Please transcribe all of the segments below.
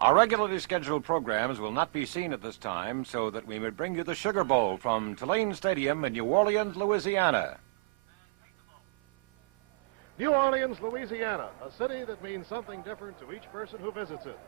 Our regularly scheduled programs will not be seen at this time, so that we may bring you the Sugar Bowl from Tulane Stadium in New Orleans, Louisiana. New Orleans, Louisiana, a city that means something different to each person who visits it.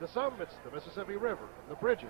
To some, it's the Mississippi River, the bridges,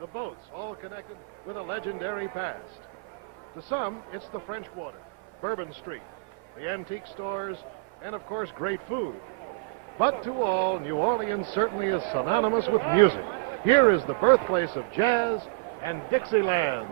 the boats, all connected with a legendary past. To some, it's the French Quarter, Bourbon Street, the antique stores, and of course, great food. But to all, New Orleans certainly is synonymous with music. Here is the birthplace of jazz and Dixieland.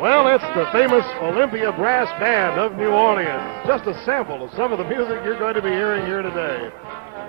Well, it's the famous Olympia Brass Band of New Orleans. Just a sample of some of the music you're going to be hearing here today.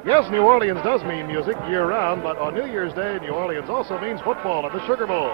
Yes, New Orleans does mean music year-round, but on New Year's Day, New Orleans also means football at the Sugar Bowl.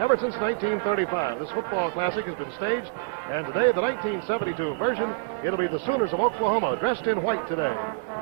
Ever since 1935, this football classic has been staged, and today, the 1972 version, it'll be the Sooners of Oklahoma, dressed in white today,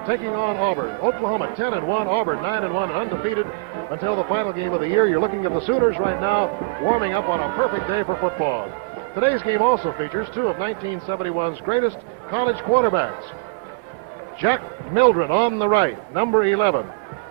taking on Auburn. Oklahoma 10-1, Auburn 9-1, undefeated until the final game of the year. You're looking at the Sooners right now, warming up on a perfect day for football. Today's game also features two of 1971's greatest college quarterbacks. Jack Mildren on the right, number 11,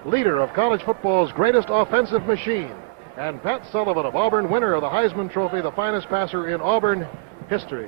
leader of college football's greatest offensive machine, and Pat Sullivan of Auburn, winner of the Heisman Trophy, the finest passer in Auburn history.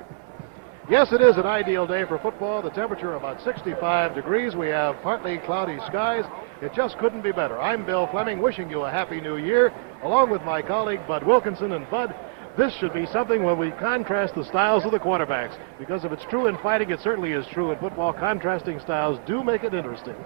Yes, it is an ideal day for football. The temperature about 65 degrees. We have partly cloudy skies. It just couldn't be better. I'm Bill Fleming, wishing you a happy new year, along with my colleague Bud Wilkinson. And Bud, this should be something when we contrast the styles of the quarterbacks, because if it's true in fighting, it certainly is true in football. Contrasting styles do make it interesting.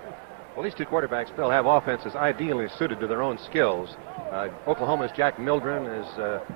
Well, these two quarterbacks, Bill, have offenses ideally suited to their own skills. Oklahoma's Jack Mildren is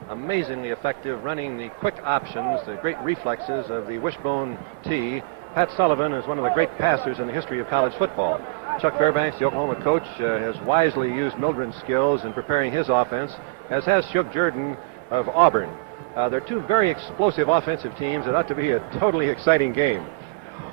amazingly effective running the quick options, the great reflexes of the wishbone tee. Pat Sullivan is one of the great passers in the history of college football. Chuck Fairbanks, the Oklahoma coach, has wisely used Mildren's skills in preparing his offense, as has Shug Jordan of Auburn. They're two very explosive offensive teams. It ought to be a totally exciting game.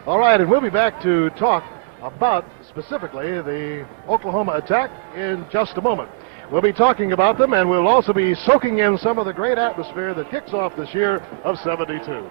All right, and we'll be back to talk about specifically the Oklahoma attack in just a moment. We'll be talking about them, and we'll also be soaking in some of the great atmosphere that kicks off this year of 72.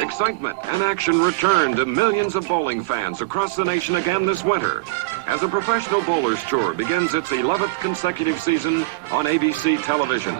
Excitement and action return to millions of bowling fans across the nation again this winter as the Professional Bowlers Tour begins its 11th consecutive season on ABC television.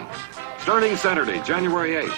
Starting Saturday, January 8th,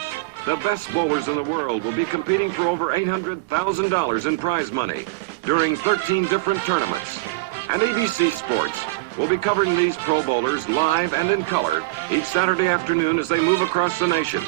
the best bowlers in the world will be competing for over $800,000 in prize money during 13 different tournaments. And ABC Sports will be covering these pro bowlers live and in color each Saturday afternoon as they move across the nation,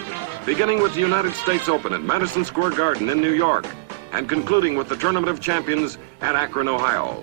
beginning with the United States Open at Madison Square Garden in New York and concluding with the Tournament of Champions at Akron, Ohio.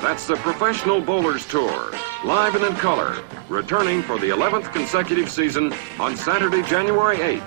That's the Professional Bowlers Tour, live and in color, returning for the 11th consecutive season on Saturday, January 8th,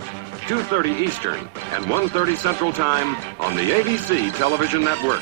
2:30 Eastern and 1:30 Central Time on the ABC television network.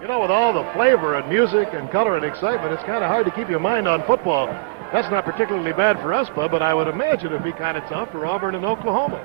You know, with all the flavor and music and color and excitement, it's kind of hard to keep your mind on football. That's not particularly bad for us, Bud, but I would imagine it'd be kind of tough for Auburn and Oklahoma.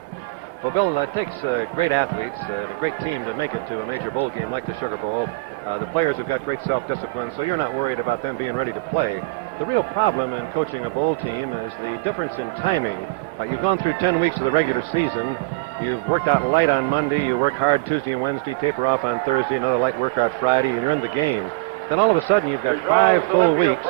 Well, Bill, it takes great athletes, a great team to make it to a major bowl game like the Sugar Bowl. The players have got great self-discipline, so you're not worried about them being ready to play. The real problem in coaching a bowl team is the difference in timing. You've gone through 10 weeks of the regular season. You've worked out light on Monday. You work hard Tuesday and Wednesday, taper off on Thursday, another light workout Friday, and you're in the game. Then all of a sudden you've got 5 full weeks,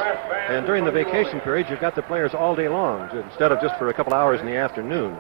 and during the vacation period you've got the players all day long instead of just for a couple hours in the afternoon.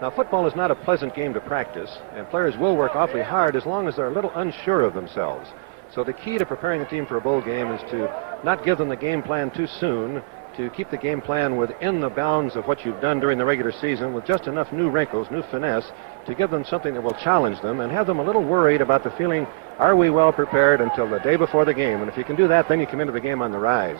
Now, football is not a pleasant game to practice, and players will work awfully hard as long as they're a little unsure of themselves. So the key to preparing a team for a bowl game is to not give them the game plan too soon, to keep the game plan within the bounds of what you've done during the regular season with just enough new wrinkles, new finesse, to give them something that will challenge them and have them a little worried about the feeling Are we well prepared until the day before the game? And if you can do that, then you come into the game on the rise.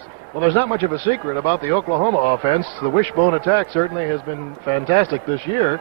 Well, there's not much of a secret about the Oklahoma offense. The wishbone attack certainly has been fantastic this year,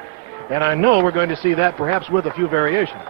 and I know we're going to see that perhaps with a few variations.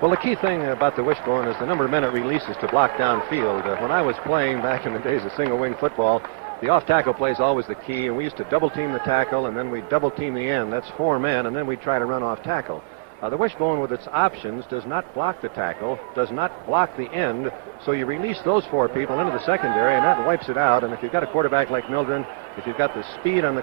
Well, the key thing about the wishbone is the number of men it releases to block downfield. When I was playing back in the days of single-wing football, the off-tackle play is always the key, and we used to double-team the tackle, and then we'd double-team the end. That's 4 men, and then we'd try to run off-tackle. The wishbone with its options does not block the tackle, does not block the end, so you release those 4 people into the secondary, and that wipes it out. And if you've got a quarterback like Mildren, if you've got the speed on the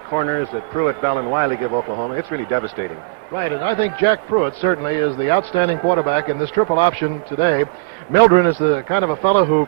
corners that Pruitt, Bell, and Wiley give Oklahoma, it's really devastating. Right, and I think Jack Pruitt certainly is the outstanding quarterback in this triple option today. Mildren is the kind of a fellow who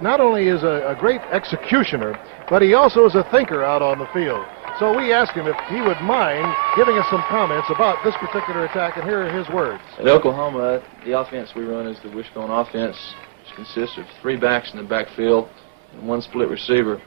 not only is a great executioner, but he also is a thinker out on the field. So we asked him if he would mind giving us some comments about this particular attack, and here are his words. At Oklahoma, the offense we run is the wishbone offense, which consists of 3 backs in the backfield and 1 split receiver.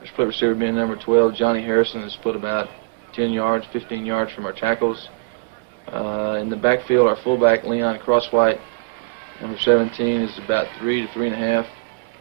Our split receiver being number 12, Johnny Harrison, is split about 10 yards, 15 yards from our tackles. In the backfield, our fullback, Leon Crosswhite, number 17, is about 3 to 3.5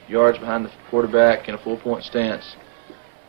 yards behind the quarterback in a full-point stance.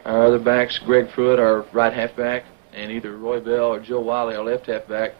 Our other backs, Greg Pruitt, our right halfback, and either Roy Bell or Joe Wiley, our left halfback,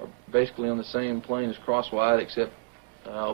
are basically on the same plane as Crosswhite, except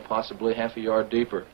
possibly half a yard deeper.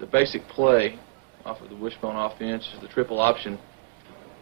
The basic play off of the wishbone offense is the triple option.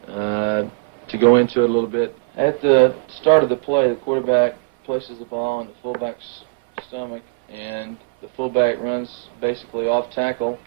To go into it a little bit, at the start of the play, the quarterback places the ball in the fullback's stomach, and the fullback runs basically off tackle,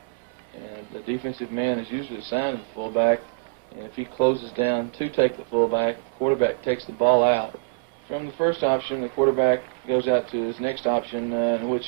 and the defensive man is usually assigned to the fullback. And if he closes down to take the fullback, the quarterback takes the ball out. From the first option, the quarterback goes out to his next option, in which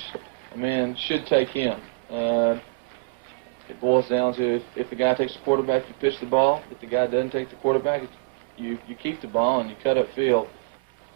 a man should take him. It boils down to if the guy takes the quarterback, you pitch the ball. If the guy doesn't take the quarterback, you keep the ball and you cut up field.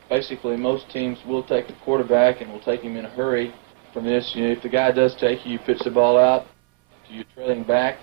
Basically, most teams will take the quarterback and will take him in a hurry. From this, if the guy does take you, you pitch the ball out to your trailing back.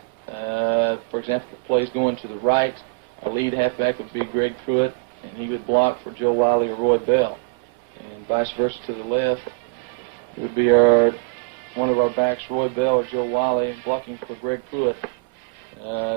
For example, if the play's going to the right, our lead halfback would be Greg Pruitt, and he would block for Joe Wiley or Roy Bell. And vice versa to the left, it would be one of our backs, Roy Bell or Joe Wiley, blocking for Greg Pruitt.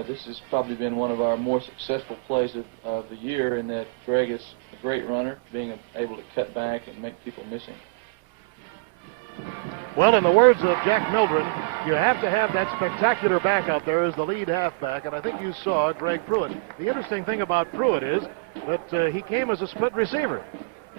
This has probably been one of our more successful plays of the year, in that Greg is a great runner, being able to cut back and make people miss him. Well, in the words of Jack Mildren, you have to have that spectacular back out there as the lead halfback, and I think you saw Greg Pruitt. The interesting thing about Pruitt is that he came as a split receiver.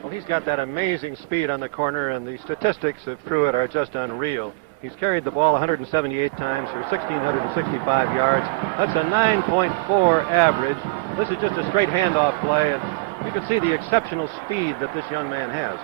Well, he's got that amazing speed on the corner, and the statistics of Pruitt are just unreal. He's carried the ball 178 times for 1,665 yards. That's a 9.4 average. This is just a straight handoff play, and you can see the exceptional speed that this young man has.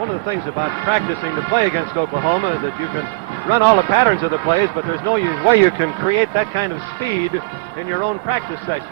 One of the things about practicing to play against Oklahoma is that you can run all the patterns of the plays, but there's no way you can create that kind of speed in your own practice sessions.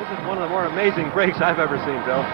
This is one of the more amazing breaks I've ever seen, Bill.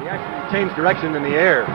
He actually changed direction in the air.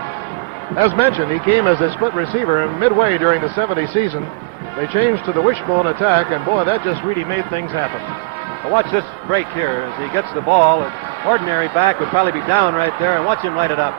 As mentioned, he came as a split receiver, and midway during the 70 season, they changed to the wishbone attack, and boy, that just really made things happen. Now watch this break here as he gets the ball. An ordinary back would probably be down right there, and watch him light it up.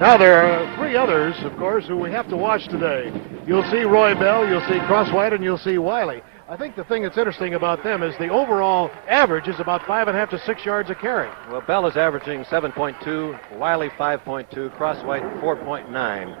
Now there are 3 others, of course, who we have to watch today. You'll see Roy Bell, you'll see Crosswhite, and you'll see Wiley. I think the thing that's interesting about them is the overall average is about 5.5 to 6 yards a carry. Well, Bell is averaging 7.2, Wiley 5.2, Crosswhite 4.9.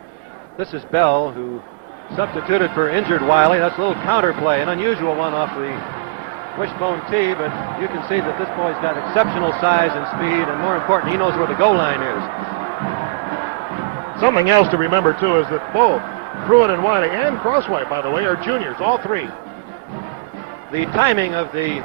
This is Bell, who substituted for injured Wiley. That's a little counter play, an unusual one off the wishbone tee, but you can see that this boy's got exceptional size and speed, and more important, he knows where the goal line is. Something else to remember, too, is that both Pruitt and Wiley, and Crosswhite, by the way, are juniors, all 3. The timing of the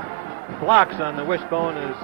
blocks on the wishbone is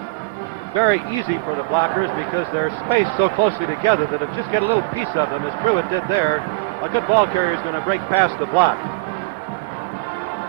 very easy for the blockers because they're spaced so closely together that if you just get a little piece of them, as Pruitt did there, a good ball carrier is going to break past the block.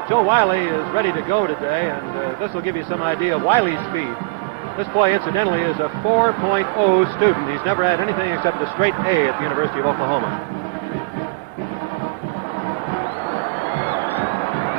Joe Wiley is ready to go today, and this will give you some idea of Wiley's speed. This boy, incidentally, is a 4.0 student. He's never had anything except a straight A at the University of Oklahoma.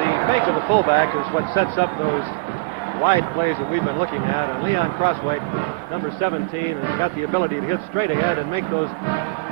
The fake of the fullback is what sets up those wide plays that we've been looking at, and Leon Crosswhite number 17, has got the ability to hit straight ahead and make those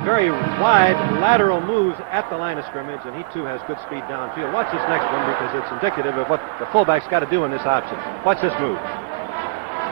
very wide lateral moves at the line of scrimmage, and he too has good speed downfield. Watch this next one because it's indicative of what the fullback's got to do in this option. Watch this move.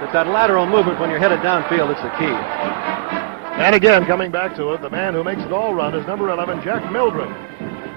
It's that lateral movement when you're headed downfield, it's the key. And again, coming back to it, the man who makes it all run is number 11, Jack Mildren.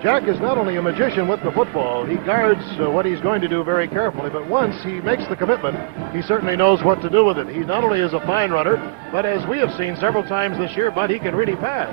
Jack is not only a magician with the football, he guards what he's going to do very carefully, but once he makes the commitment, he certainly knows what to do with it. He not only is a fine runner, but as we have seen several times this year, Bud, he can really pass.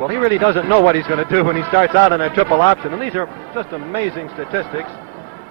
Well, he really doesn't know what he's going to do when he starts out in a triple option, and these are just amazing statistics.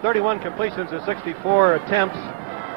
31 completions of 64 attempts,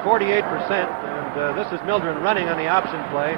48%, and this is Mildren running on the option play.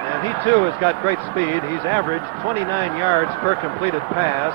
And he, too, has got great speed. He's averaged 29 yards per completed pass.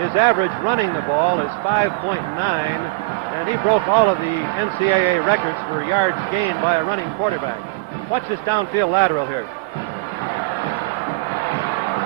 His average running the ball is 5.9, and he broke all of the NCAA records for yards gained by a running quarterback. Watch this downfield lateral here.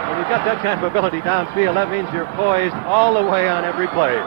When you've got that kind of ability downfield, that means you're poised all the way on every play.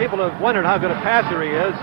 People have wondered how good a passer he is.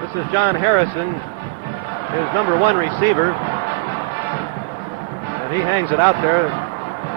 This is John Harrison, his number 1 receiver, and he hangs it out there.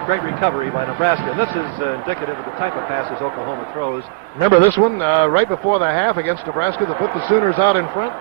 Great recovery by Nebraska. This is indicative of the type of passes Oklahoma throws. Remember this one right before the half against Nebraska that put the Sooners out in front?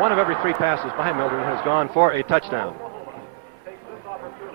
One of every 3 passes by Mildren has gone for a touchdown.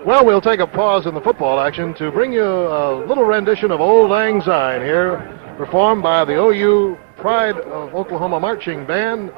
Well, we'll take a pause in the football action to bring you a little rendition of Old Lang Syne here, performed by the OU Pride of Oklahoma Marching Band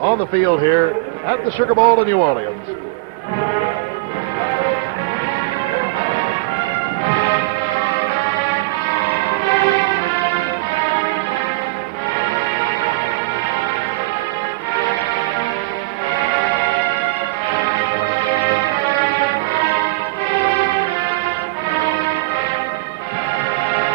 on the field here at the Sugar Bowl in New Orleans.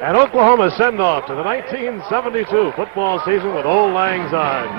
And Oklahoma send off to the 1972 football season with Old Lang Syne.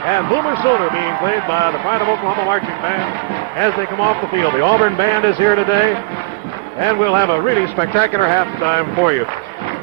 And Boomer Sooner being played by the Pride of Oklahoma Marching Band as they come off the field. The Auburn Band is here today, and we'll have a really spectacular halftime for you.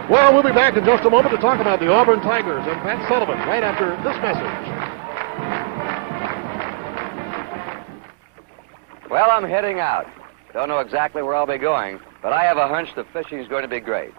Well, we'll be back in just a moment to talk about the Auburn Tigers and Pat Sullivan right after this message. Well, I'm heading out. Don't know exactly where I'll be going, but I have a hunch the fishing is going to be great.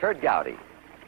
Kurt Gowdy.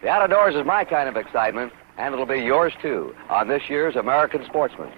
The outdoors is my kind of excitement, and it'll be yours too on this year's American Sportsman.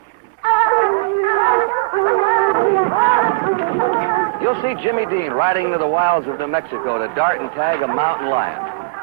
You'll see Jimmy Dean riding into the wilds of New Mexico to dart and tag a mountain lion.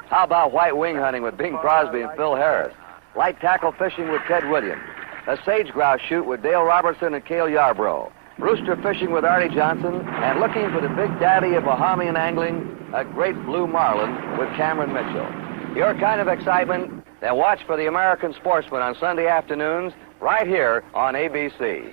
How about white wing hunting with Bing Crosby and Phil Harris? Light tackle fishing with Ted Williams. A sage grouse shoot with Dale Robertson and Cale Yarbrough. Rooster fishing with Artie Johnson, and looking for the big daddy of Bahamian angling, a great blue marlin with Cameron Mitchell. Your kind of excitement? Then watch for the American Sportsman on Sunday afternoons right here on ABC.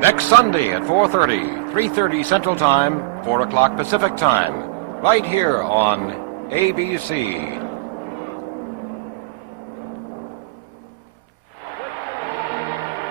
Next Sunday at 4:30, 3:30 Central Time, 4 o'clock Pacific Time, right here on ABC.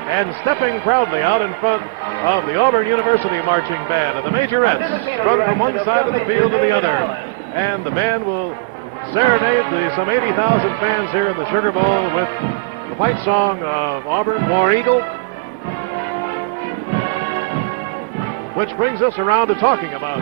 And stepping proudly out in front of the Auburn University Marching Band and the Majorettes, strung from one side of the field to the other. And the band will serenade some 80,000 fans here in the Sugar Bowl with the fight song of Auburn, War Eagle. Which brings us around to talking about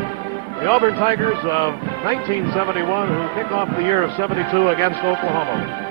the Auburn Tigers of 1971, who kick off the year of 72 against Oklahoma.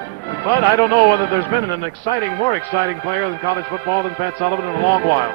But I don't know whether there's been an more exciting player in college football than Pat Sullivan in a long while.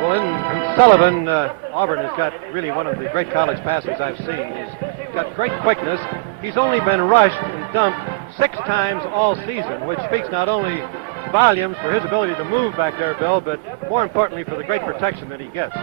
Well, in Sullivan, Auburn has got really one of the great college passers I've seen. He's got great quickness. He's only been rushed and dumped 6 times all season, which speaks not only volumes for his ability to move back there, Bill, but more importantly for the great protection that he gets.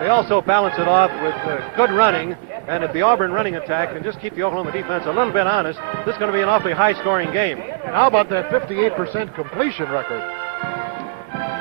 They also balance it off with good running, and if the Auburn running attack can just keep the Oklahoma defense a little bit honest, this is going to be an awfully high-scoring game. And how about that 58% completion record?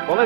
Well,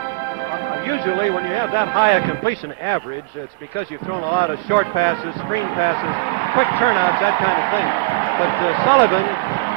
usually when you have that high a completion average, it's because you've thrown a lot of short passes, screen passes, quick turnouts, that kind of thing. But Sullivan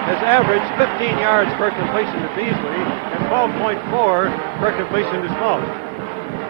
has averaged 15 yards per completion to Beasley and 12.4 per completion to Small.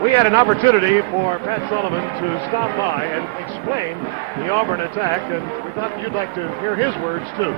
We had an opportunity for Pat Sullivan to stop by and explain the Auburn attack, and we thought you'd like to hear his words too.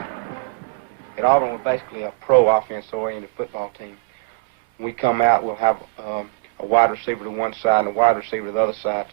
At Auburn, we're basically a pro offense-oriented football team. When we come out, we'll have a wide receiver to one side and a wide receiver to the other side.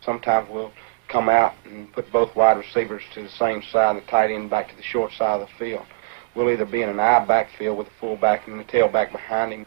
Sometimes we'll come out and put both wide receivers to the same side and the tight end back to the short side of the field. We'll either be in an I backfield with the fullback and the tailback behind him,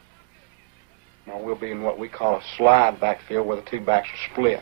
or we'll be in what we call a slide backfield where the two backs are split.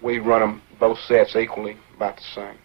We run them both sets equally, about the same.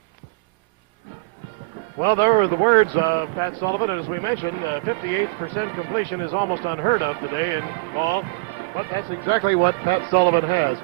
Well, there were the words of Pat Sullivan, and as we mentioned, 58% completion is almost unheard of today in ball, but that's exactly what Pat Sullivan has.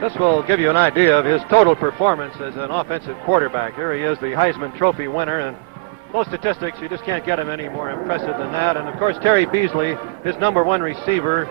This will give you an idea of his total performance as an offensive quarterback. Here he is, the Heisman Trophy winner, and those statistics, you just can't get him any more impressive than that. And, of course, Terry Beasley, his number one receiver,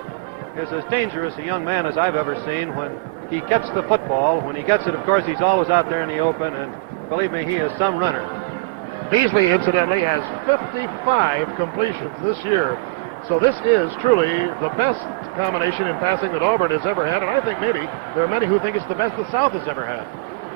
is as dangerous a young man as I've ever seen. When he gets the football, when he gets it, of course, he's always out there in the open, and believe me, he is some runner. Beasley, incidentally, has 55 completions this year. So this is truly the best combination in passing that Auburn has ever had, and I think maybe there are many who think it's the best the South has ever had.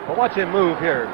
Well, watch him move here.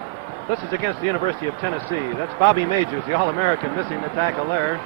This is against the University of Tennessee. That's Bobby Majors, the All-American, missing the tackle there.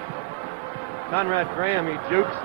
Conrad Graham, he jukes,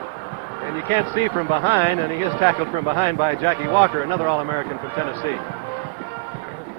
and you can't see from behind, and he is tackled from behind by Jackie Walker, another All-American from Tennessee.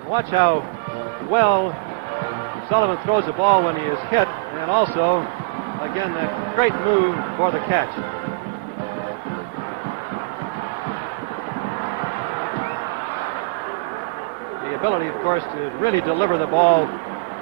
Watch how well Sullivan throws the ball when he is hit, and also, again, that great move for the catch. The ability, of course, to really deliver the ball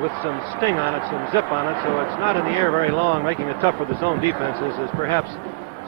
with some sting on it, some zip on it, so it's not in the air very long, making it tough for the zone defenses, is perhaps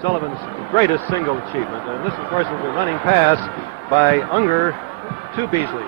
Sullivan's greatest single achievement. And this, of course, is a running pass by Unger to Beasley.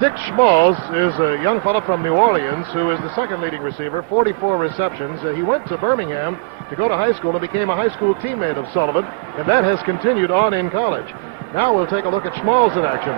Dick Schmalz is a young fellow from New Orleans who is the second leading receiver, 44 receptions. He went to Birmingham to go to high school and became a high school teammate of Sullivan, and that has continued on in college. Now we'll take a look at Schmalz in action.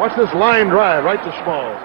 Watch this line drive right to Schmalz.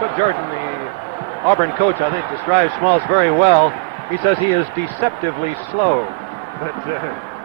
So Jordan, the Auburn coach, I think, describes Schmalz very well. He says he is deceptively slow, but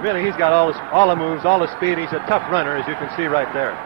really he's got all the moves, all the speed. He's a tough runner, as you can see right there.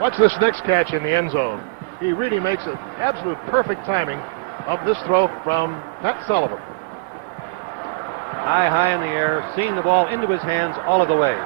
Watch this next catch in the end zone. He really makes an absolute perfect timing of this throw from Pat Sullivan. High in the air, seeing the ball into his hands all of the way.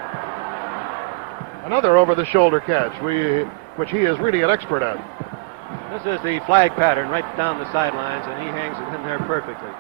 Another over-the-shoulder catch, which he is really an expert at. This is the flag pattern right down the sidelines, and he hangs it in there perfectly.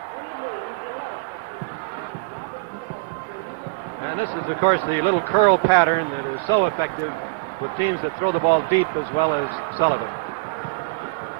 And this is, of course, the little curl pattern that is so effective with teams that throw the ball deep as well as Sullivan.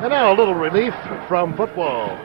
And now a little relief from football.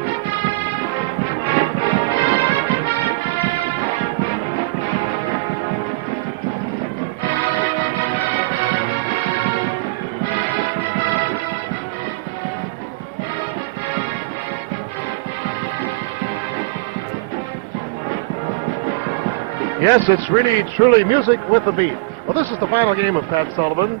Yes, it's really, truly music with a beat. Well, this is the final game of Pat Sullivan,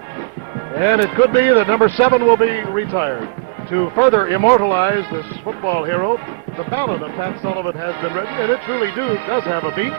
and it could be that number 7 will be retired. To further immortalize this football hero, the ballad of Pat Sullivan has been written, and it truly does have a beat.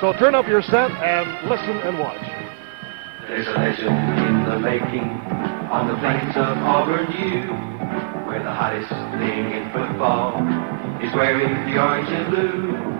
So turn up your set and listen and watch. There's a legend in the making on the plains of Auburn U, where the hottest thing in football is wearing the orange and blue.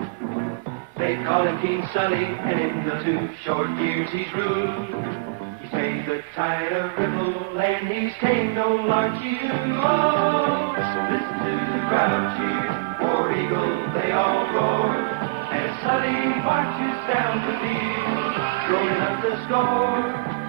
They call him King Sully, and in the 2 short years he's ruled. He's made the tide a ripple, and he's tamed old Archie. Oh, listen to the crowd cheer, War Eagle, they all roar, as Sully marches down the field, rolling up the score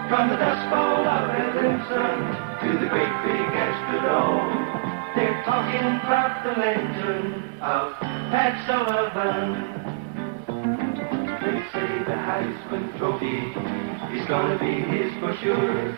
from the Dust Bowl of Edmondson to the great big Astrodome. They're talking about the legend of Pat Sullivan. They say the Heisman Trophy is gonna be his for sure,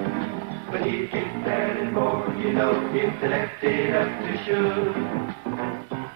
but he'd get that and more, you know, if they left it up to Suge.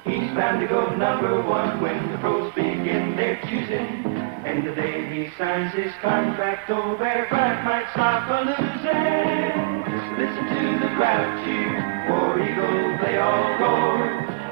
He's bound to go number one when the pros begin their choosing, and the day he signs his contract, old Bear Bryant might stop a losing. Listen to the crowd cheer, War Eagle, they all roar,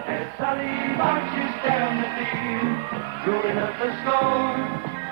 as Sully marches down the field, rolling up the score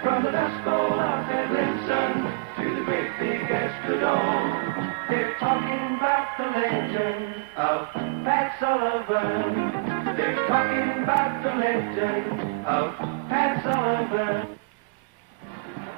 from the Dust Bowl of Edmondson to the great big Astrodome. They're talking about the legend of Pat Sullivan. They're talking about the legend of Pat Sullivan.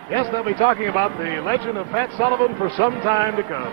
Yes, they'll be talking about the legend of Pat Sullivan for some time to come.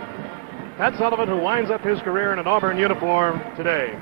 Pat Sullivan, who winds up his career in an Auburn uniform today.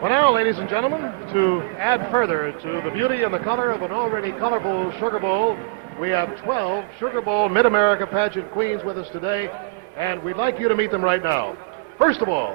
Well, now, ladies and gentlemen, to add further to the beauty and the color of an already colorful Sugar Bowl, we have 12 Sugar Bowl Mid-America pageant queens with us today, and we'd like you to meet them right now. First of all,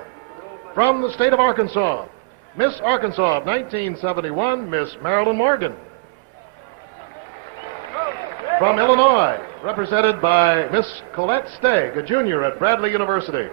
from the state of Arkansas, Miss Arkansas of 1971, Miss Marilyn Morgan. From Illinois, represented by Miss Colette Stagg, a junior at Bradley University.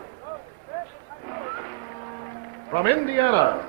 From Indiana,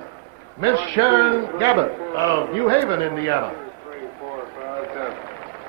Miss Sharon Gabbett of New Haven, Indiana.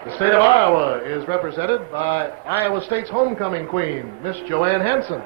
The state of Iowa is represented by Iowa State's homecoming queen, Miss Joanne Hanson.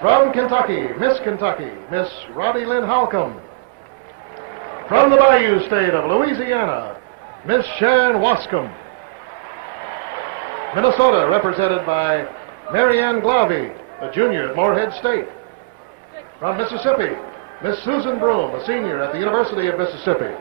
From Kentucky, Miss Robbie Lynn Holcomb. From the Bayou State of Louisiana, Miss Sharon Wascombe. Minnesota, represented by Marianne Glavy, a junior at Morehead State. From Mississippi, Miss Susan Broom, a senior at the University of Mississippi.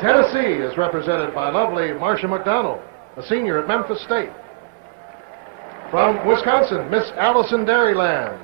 Tennessee is represented by lovely Marcia McDonald, a senior at Memphis State. From Wisconsin, Miss Allison Dairyland,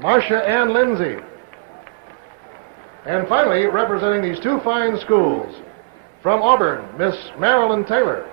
Marcia Ann Lindsay. And finally, representing these two fine schools, from Auburn, Miss Marilyn Taylor.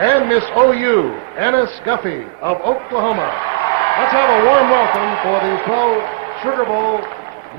And Miss OU, Annis Guffey of Oklahoma. Let's have a warm welcome for the 12 Sugar Bowl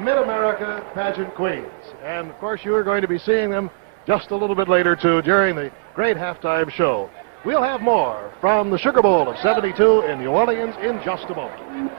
Mid-America pageant queens. And, of course, you are going to be seeing them just a little bit later, too, during the great halftime show. We'll have more from the Sugar Bowl of '72 in New Orleans in just a moment.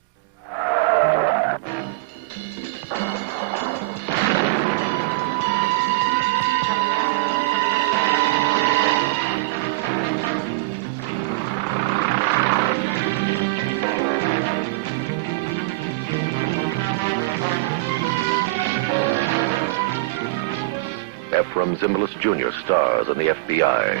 Ephraim Zimbalist Jr. stars in the FBI.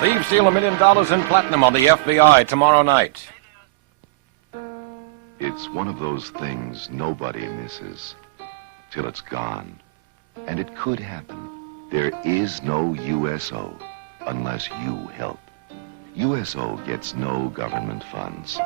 Thieves steal $1 million in platinum on the FBI tomorrow night. It's one of those things nobody misses till it's gone. And it could happen. There is no USO unless you help. USO gets no government funds.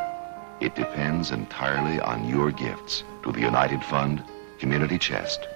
It depends entirely on your gifts to the United Fund, Community Chest,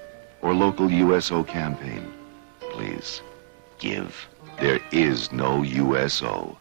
or local USO campaign. Please, give. There is no USO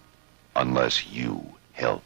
unless you help.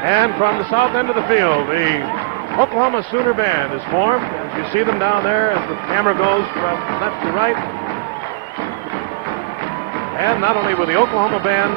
And from the south end of the field, the Oklahoma Sooner Band is formed. As you see them down there, as the camera goes from left to right. And not only will the Oklahoma Band,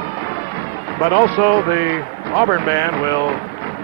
but also the Auburn Band will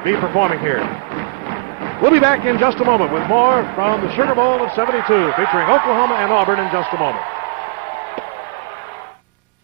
be performing here. We'll be back in just a moment with more from the Sugar Bowl of '72, featuring Oklahoma and Auburn in just a moment.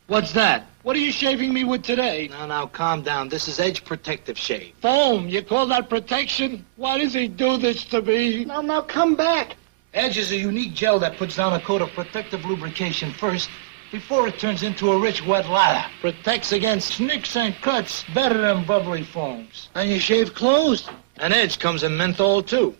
What's that? What are you shaving me with today? Now, calm down. This is Edge Protective Shave. Foam, you call that protection? Why does he do this to me? Now, come back. Edge is a unique gel that puts down a coat of protective lubrication first before it turns into a rich, wet lather. Protects against nicks and cuts better than bubbly foams. And you shave clothes? And Edge comes in menthol, too.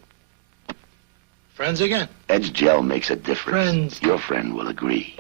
Friends again. Edge gel makes a difference. Friends. Your friend will agree.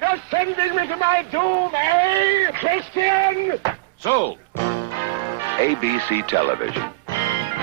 You're sending me to my doom, eh, Christian? So, ABC Television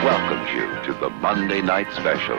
welcomes you to the Monday Night Special.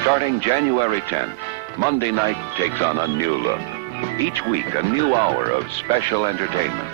Starting January 10th, Monday night takes on a new look. Each week, a new hour of special entertainment.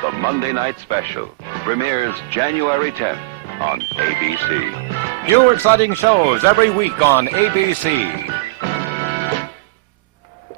The Monday Night Special premieres January 10th on ABC. new exciting shows every week on ABC.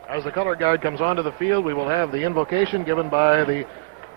As the color guard comes onto the field, we will have the invocation given by the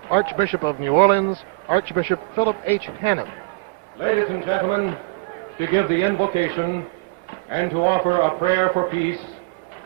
Archbishop of New Orleans, Archbishop Philip H. Hannon. Ladies and gentlemen, to give the invocation and to offer a prayer for peace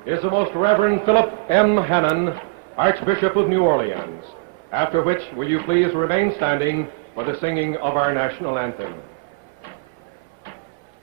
is the Most Reverend Philip M. Hannon, Archbishop of New Orleans. After which, will you please remain standing for the singing of our national anthem.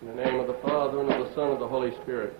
In the name of the Father, and of the Son, and of the Holy Spirit.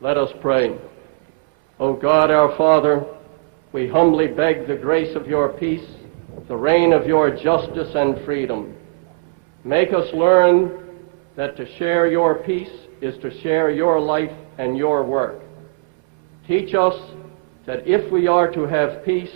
Let us pray. O God, our Father, we humbly beg the grace of your peace, the reign of your justice and freedom. Make us learn that to share your peace is to share your life and your work. Teach us that if we are to have peace,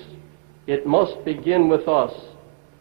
it must begin with us,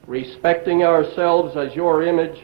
respecting ourselves as your image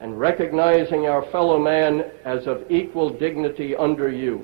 and recognizing our fellow man as of equal dignity under you.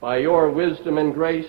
By your wisdom and grace,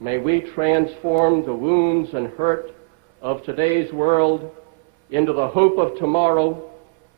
may we transform the wounds and hurt of today's world into the hope of tomorrow,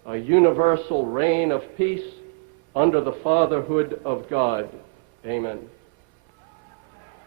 a universal reign of peace under the fatherhood of God. Amen.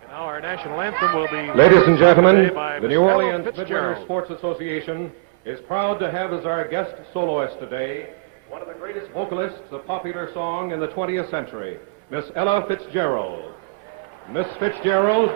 Now our national anthem will be... Ladies and gentlemen, by the Miss New Ella Orleans Midwinter Fitzgerald. Sports Association is proud to have as our guest soloist today one of the greatest vocalists of popular song in the 20th century, Miss Ella Fitzgerald. Miss Fitzgerald,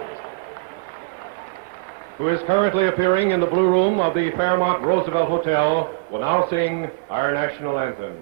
who is currently appearing in the Blue Room of the Fairmont Roosevelt Hotel, will now sing our national anthem.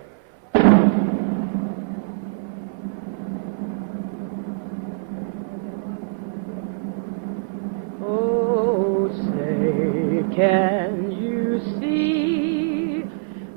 Oh, say, can you see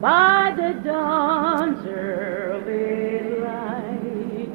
by the dawn's early light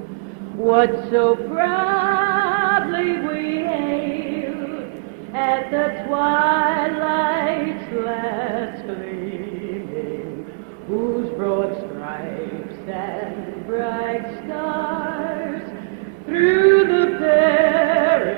what so proudly we hailed at the twilight's last gleaming, whose broad stripes and bright stars through the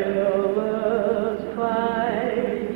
perilous fight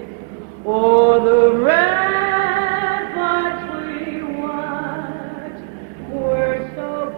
o'er the ramparts we watched were so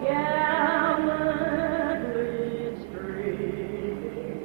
gallantly streaming,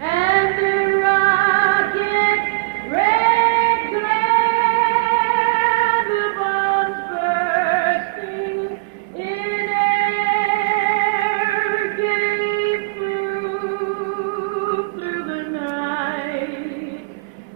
and the rocket red glare, the bombs bursting in air, gave proof through the night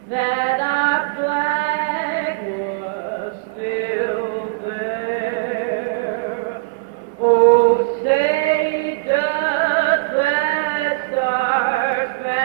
that our flag was still there. Oh, say does that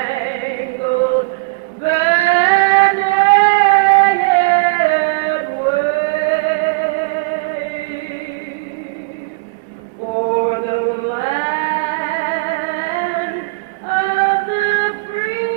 star-spangled banner yet wave o'er the land of the free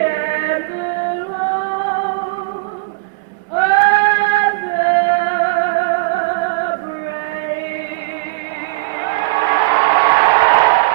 and the lone of the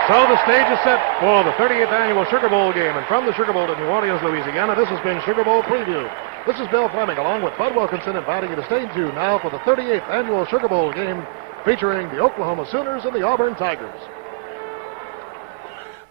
So the stage is set for the 30th annual Sugar Bowl game. And from the Sugar Bowl in New Orleans, Louisiana, this has been Sugar Bowl Preview. This is Bill Fleming, along with Bud Wilkinson, inviting you to stay tuned now for the 38th annual Sugar Bowl game featuring the Oklahoma Sooners and the Auburn Tigers.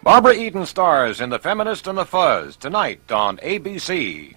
Barbara Eden stars in The Feminist and the Fuzz tonight on ABC.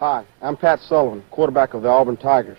Hi, I'm Pat Sullivan, quarterback of the Auburn Tigers.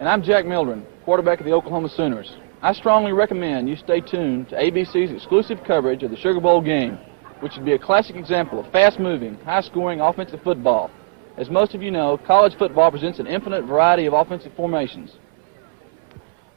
And I'm Jack Mildren, quarterback of the Oklahoma Sooners. I strongly recommend you stay tuned to ABC's exclusive coverage of the Sugar Bowl game, which would be a classic example of fast-moving, high-scoring offensive football. As most of you know, college football presents an infinite variety of offensive formations.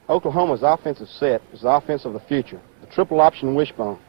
Oklahoma's offensive set is the offense of the future, the triple option wishbone.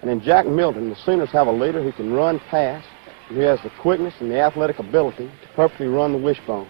And in Jack Mildren, the Sooners have a leader who can run, pass, and who has the quickness and the athletic ability to perfectly run the wishbone.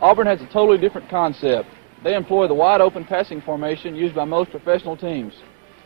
Auburn has a totally different concept. They employ the wide-open passing formation used by most professional teams.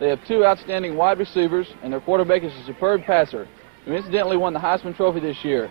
They have two outstanding wide receivers, and their quarterback is a superb passer, who incidentally won the Heisman Trophy this year.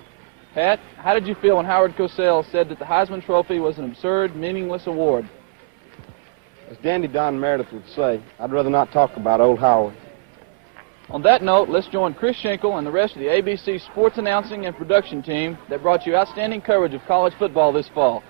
Pat, how did you feel when Howard Cosell said that the Heisman Trophy was an absurd, meaningless award? As Dandy Don Meredith would say, I'd rather not talk about old Howard. On that note, let's join Chris Schenkel and the rest of the ABC sports announcing and production team that brought you outstanding coverage of college football this fall.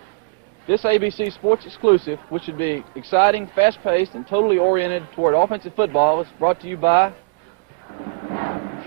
This ABC sports exclusive, which should be exciting, fast-paced, and totally oriented toward offensive football, is brought to you by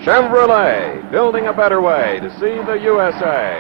Chevrolet, building a better way to see the USA.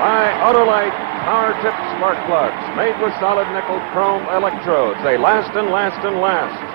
By Autolite power-tipped spark plugs made with solid nickel chrome electrodes. They last and last and last.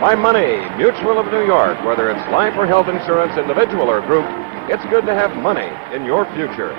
By Money, Mutual of New York. Whether it's life or health insurance, individual or group, it's good to have money in your future.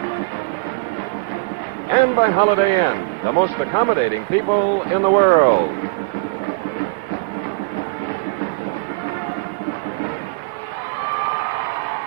And by Holiday Inn, the most accommodating people in the world.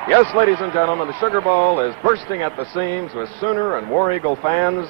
Yes, ladies and gentlemen, the Sugar Bowl is bursting at the seams with Sooner and War Eagle fans.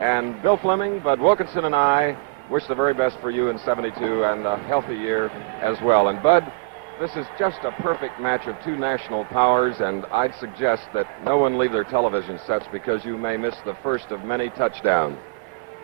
And Bill Fleming, Bud Wilkinson, and I wish the very best for you in 72 and a healthy year as well. And Bud, this is just a perfect match of two national powers, and I'd suggest that no one leave their television sets because you may miss the first of many touchdowns.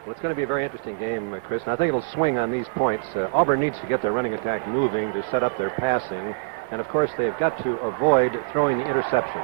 Well, it's going to be a very interesting game, Chris, and I think it'll swing on these points. Auburn needs to get their running attack moving to set up their passing, and of course they've got to avoid throwing the interception.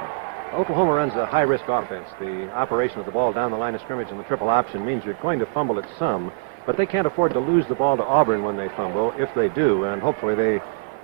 Oklahoma runs a high-risk offense. The operation of the ball down the line of scrimmage in the triple option means you're going to fumble it some, but they can't afford to lose the ball to Auburn when they fumble, if they do, and hopefully they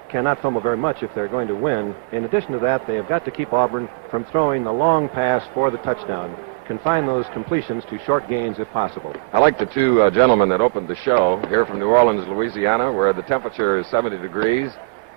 cannot fumble very much if they're going to win. In addition to that, they have got to keep Auburn from throwing the long pass for the touchdown. Confine those completions to short gains if possible. I like the two gentlemen that opened the show here from New Orleans, Louisiana, where the temperature is 70 degrees.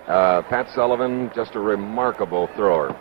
Pat Sullivan, just a remarkable thrower.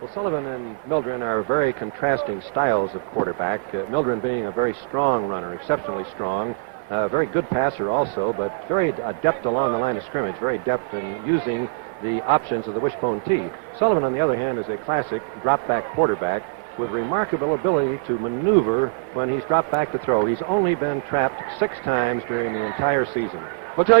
Well, Sullivan and Mildren are very contrasting styles of quarterback. Mildren being a very strong runner, exceptionally strong, very good passer also, but very adept along the line of scrimmage, very adept in using the options of the wishbone tee. Sullivan, on the other hand, is a classic drop-back quarterback with remarkable ability to maneuver when he's dropped back to throw. He's only been trapped 6 times during the entire season. We'll tell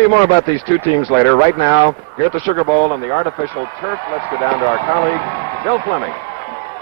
you more about these two teams later. Right now, here at the Sugar Bowl on the artificial turf, let's go down to our colleague, Bill Fleming.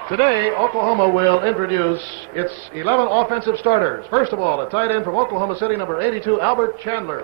Today, Oklahoma will introduce its 11 offensive starters. First of all, a tight end from Oklahoma City, number 82, Albert Chandler.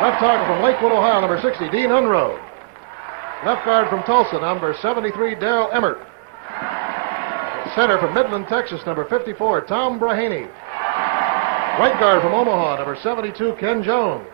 Left tackle from Lakewood, Ohio, number 60, Dean Unruh. Left guard from Tulsa, number 73, Darrell Emmert. Center from Midland, Texas, number 54, Tom Brahaney. Right guard from Omaha, number 72, Ken Jones.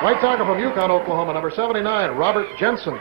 Right tackle from Yukon, Oklahoma, number 79, Robert Jensen.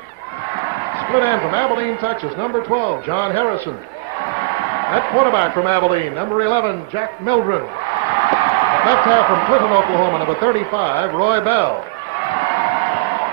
Split end from Abilene, Texas, number 12, John Harrison. At quarterback from Abilene, number 11, Jack Mildren. Left half from Clinton, Oklahoma, number 35, Roy Bell.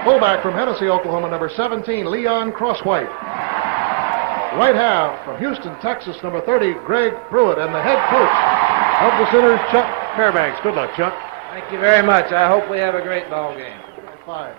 Fullback from Hennessy, Oklahoma, number 17, Leon Crosswhite. Right half from Houston, Texas, number 30, Greg Pruitt. And the head coach of the Sooners, Chuck Fairbanks. Good luck, Chuck. Thank you very much. I hope we have a great ball game. Five.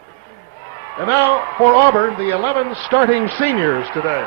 And now for Auburn, the 11 starting seniors today.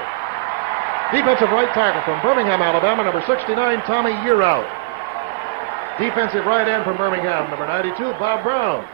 Defensive right tackle from Birmingham, Alabama, number 69, Tommy Yearout. Defensive right end from Birmingham, number 92, Bob Brown.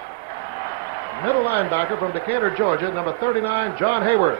Middle linebacker from Decatur, Georgia, number 39, John Hayward.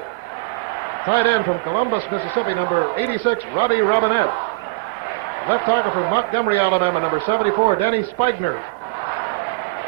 Tight end from Columbus, Mississippi, number 86, Robbie Robinette. Left tackle from Montgomery, Alabama, number 74, Danny Spigner.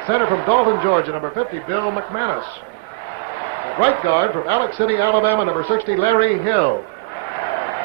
Center from Dalton, Georgia, number 50, Bill McManus. Right guard from Alex City, Alabama, number 60, Larry Hill.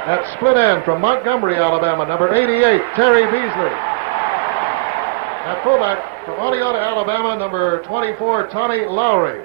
At split end from Montgomery, Alabama, number 88, Terry Beasley. At fullback from Oneonta, Alabama, number 24, Tommy Lowry.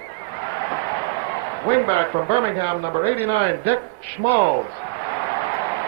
Wingback from Birmingham, number 89, Dick Schmalls.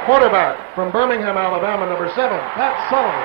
Quarterback from Birmingham, Alabama, number 7, Pat Sullivan.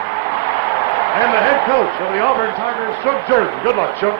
And the head coach of the Auburn Tigers, Shook Jordan. Good luck, Shook.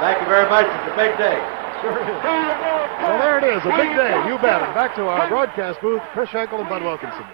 Thank you very much. It's a big day. Sure is. Well, there it is, a big day. You bet. And back to our broadcast booth, Chris Schenkel and Bud Wilkinson.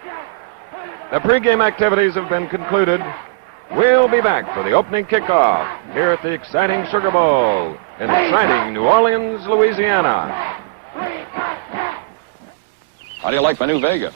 The pregame activities have been concluded. We'll be back for the opening kickoff here at the exciting Sugar Bowl in exciting New Orleans, Louisiana. How do you like my new Vega?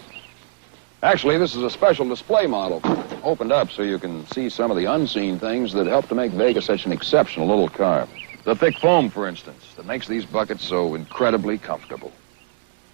Actually, this is a special display model. Opened up so you can see some of the unseen things that help to make Vega such an exceptional little car. The thick foam, for instance, that makes these buckets so incredibly comfortable.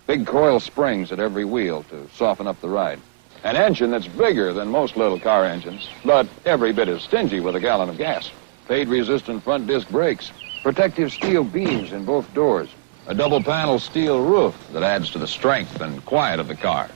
Big coil springs at every wheel to soften up the ride. An engine that's bigger than most little car engines, but every bit as stingy with a gallon of gas. Fade-resistant front disc brakes. Protective steel beams in both doors. A double-panel steel roof that adds to the strength and quiet of the car.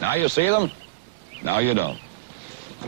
Now you see them, now you don't.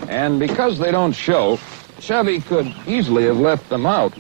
And because they don't show, Chevy could easily have left them out.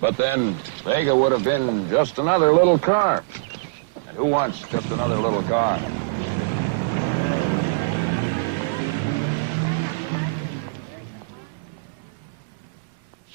But then Vega would have been just another little car. And who wants just another little car?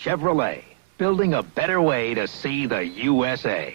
Chevrolet, building a better way to see the USA.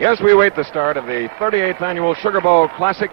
Yes, we await the start of the 38th Annual Sugar Bowl Classic,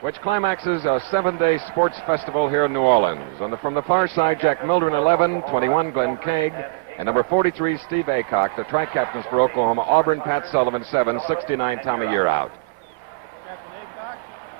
which climaxes a 7-day sports festival here in New Orleans. From the far side, Jack Mildren, 11, 21, Glenn Cagg, and number 43, Steve Aycock, the tri-captains for Oklahoma, Auburn, Pat Sullivan, 7, 69, Tommy Yearout.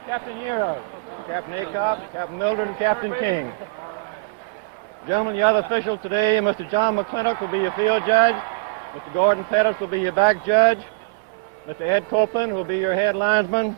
Captain Yearout, Captain Aycock, Captain Mildren, and Captain King. Gentlemen, the other officials today, Mr. John McClintock will be your field judge. Mr. Gordon Pettis will be your back judge. Mr. Ed Copeland will be your head linesman.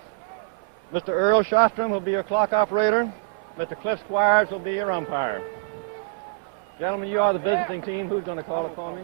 Mr. Earl Shostrom will be your clock operator. Mr. Cliff Squires will be your umpire. Gentlemen, you are the visiting team. Who's going to call it for me?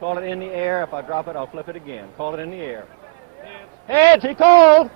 Call it in the air. If I drop it, I'll flip it again. Call it in the air. Heads, he called.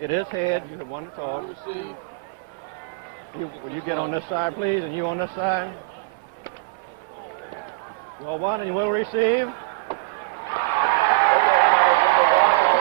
It is heads. You have one to call. Will you get on this side, please, and you on this side? You all one, and you will receive.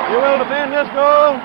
You will defend this goal.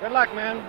Good luck, men.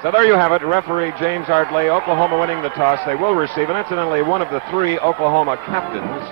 So there you have it. Referee James Ardley, Oklahoma winning the toss. They will receive, and incidentally, one of the 3 Oklahoma captains,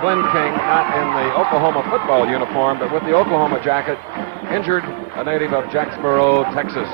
Glenn King, not in the Oklahoma football uniform, but with the Oklahoma jacket, injured, a native of Jacksboro, Texas.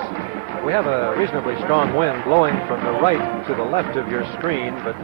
We have a reasonably strong wind blowing from the right to the left of your screen, but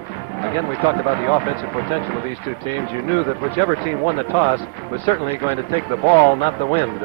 again, we talked about the offensive potential of these two teams. You knew that whichever team won the toss was certainly going to take the ball, not the wind.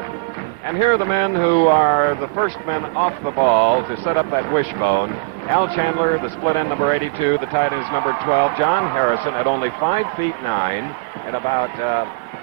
And here are the men who are the first men off the ball to set up that wishbone. Al Chandler, the split end number 82, the tight end is number 12. John Harrison at only 5 feet 9 and about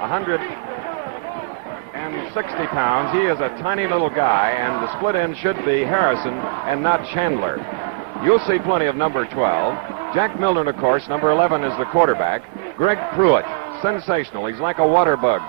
160 pounds. He is a tiny little guy, and the split end should be Harrison and not Chandler. You'll see plenty of number 12. Jack Mildren, of course, number 11 is the quarterback. Greg Pruitt, sensational. He's like a water bug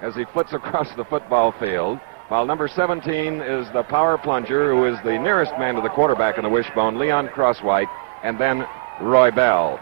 as he flits across the football field. While number 17 is the power plunger, who is the nearest man to the quarterback in the wishbone, Leon Crosswhite, and then Roy Bell.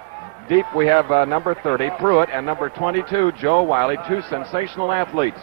Deep we have number 30, Pruitt, and number 22, Joe Wiley, 2 sensational athletes.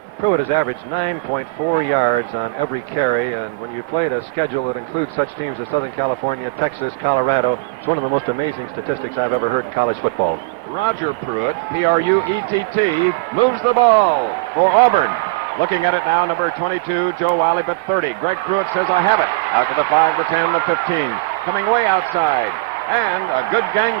Pruitt has averaged 9.4 yards on every carry, and when you played a schedule that includes such teams as Southern California, Texas, Colorado, it's one of the most amazing statistics I've ever heard in college football. Roger Pruitt, P-R-U-E-T-T, moves the ball for Auburn. Looking at it now, number 22, Joe Wiley, but 30. Greg Pruitt says, I have it. Out to the 5, the 10, the 15. Coming way outside. And a good gang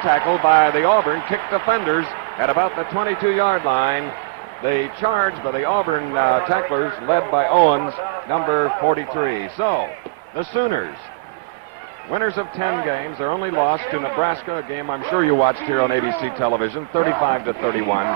tackle by the Auburn kick defenders at about the 22-yard line. The charge by the Auburn tacklers, led by Owens, number 43. So, the Sooners, winners of 10 games, their only loss to Nebraska, a game I'm sure you watched here on ABC television, 35-31,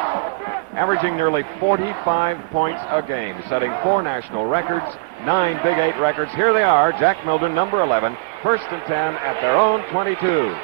averaging nearly 45 points a game, setting 4 national records, 9 Big 8 records. Here they are, Jack Mildren, number 11, first and 10 at their own 22.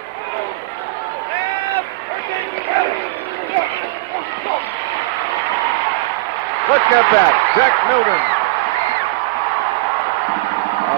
Look at that, Jack Mildren.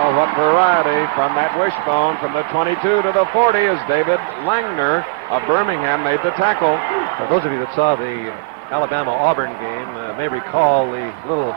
Oh, what variety from that wishbone from the 22 to the 40 as David Langner of Birmingham made the tackle. For those of you that saw the Alabama-Auburn game may recall the little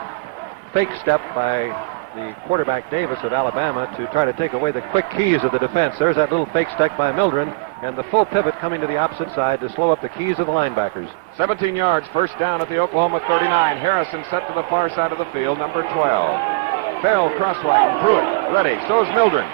fake step by the quarterback Davis of Alabama to try to take away the quick keys of the defense. There's that little fake step by Mildren, and the full pivot coming to the opposite side to slow up the keys of the linebackers. 17 yards, first down at the Oklahoma 39. Harrison set to the far side of the field, number 12. Bell, Crosswhite, and Pruitt ready. So is Mildren.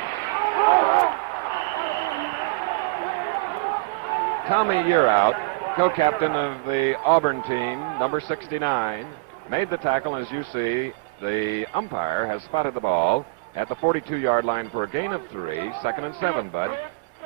Tommy Yearout, co-captain of the Auburn team, number 69, made the tackle. As you see, the umpire has spotted the ball at the 42-yard line for a gain of 3, 2nd and 7, Bud.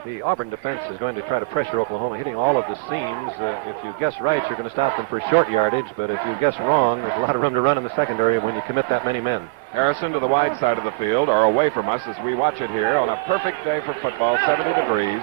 The Auburn defense is going to try to pressure Oklahoma, hitting all of the seams. If you guess right, you're going to stop them for short yardage, but if you guess wrong, there's a lot of room to run in the secondary when you commit that many men. Harrison to the wide side of the field, or away from us as we watch it here on a perfect day for football, 70 degrees.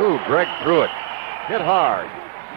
Ooh, Greg Pruitt hit hard,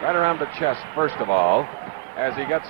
right around the chest first of all, as he gets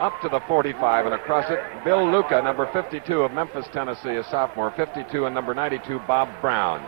up to the 45 and across it. Bill Luca, number 52 of Memphis, Tennessee, a sophomore. 52 and number 92, Bob Brown.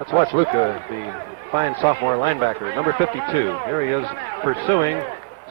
Let's watch Luca, the fine sophomore linebacker, number 52. Here he is pursuing,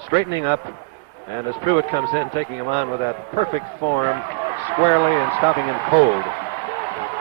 straightening up, and as Pruitt comes in, taking him on with that perfect form, squarely and stopping him cold.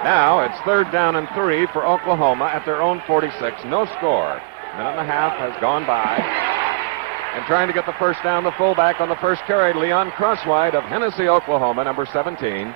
Now it's 3rd down and 3 for Oklahoma at their own 46. No score. Minute and a half has gone by. And trying to get the first down, the fullback on the first carry, Leon Crosswhite of Hennessy, Oklahoma, number 17.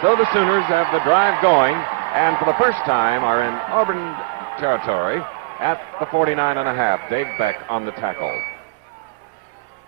So the Sooners have the drive going, and for the first time are in Auburn territory at the 49.5. Dave Beck on the tackle.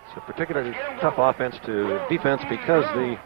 It's a particularly tough offense to defense because the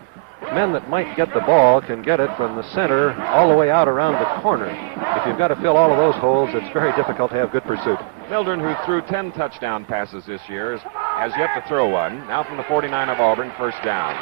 men that might get the ball can get it from the center all the way out around the corner. If you've got to fill all of those holes, it's very difficult to have good pursuit. Mildren, who threw 10 touchdown passes this year, has yet to throw one. Now from the 49 of Auburn, first down.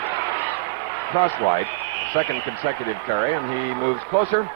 Crosswhite, second consecutive carry, and he moves closer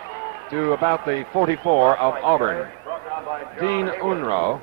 to about the 44 of Auburn. Dean Unruh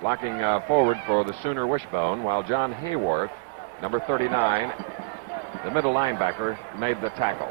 blocking forward for the Sooner Wishbone, while John Hayworth, number 39, the middle linebacker, made the tackle.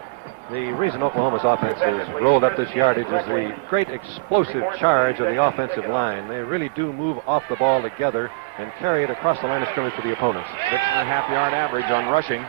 The reason Oklahoma's offense has rolled up this yardage is the great explosive charge of the offensive line. They really do move off the ball together and carry it across the line of scrimmage to the opponents. 6.5-yard average on rushing.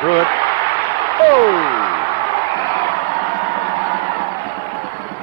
Pruitt. Oh!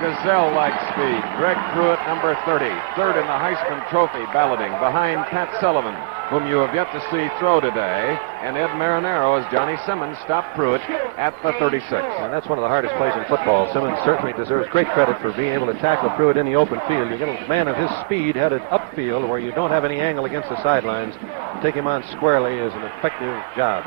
Gazelle-like speed. Greg Pruitt, number 30. 3rd in the Heisman Trophy balloting behind Pat Sullivan, whom you have yet to see throw today, and Ed Marinaro as Johnny Simmons stopped Pruitt at the 36. And that's one of the hardest plays in football. Simmons certainly deserves great credit for being able to tackle Pruitt in the open field. You get a man of his speed headed upfield where you don't have any angle against the sidelines. Take him on squarely is an effective job.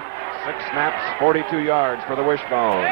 6 snaps, 42 yards for the Wishbone.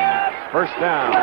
First down.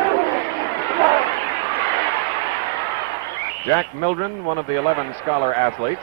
Jack Mildren, one of the 11 scholar athletes,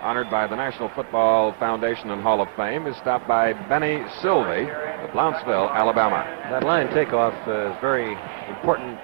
honored by the National Football Foundation and Hall of Fame, is stopped by Benny Sylvie of Blountesville, Alabama. That line takeoff is very important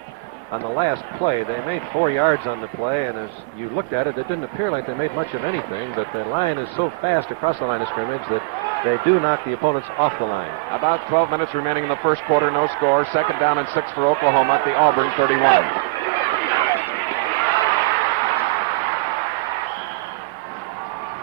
on the last play. They made 4 yards on the play, and as you looked at it, it didn't appear like they made much of anything, but the line is so fast across the line of scrimmage that they do knock the opponents off the line. About 12 minutes remaining in the first quarter, no score. 2nd down and 6 for Oklahoma at the Auburn 31.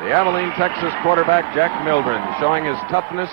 The Abilene, Texas quarterback, Jack Mildren, showing his toughness,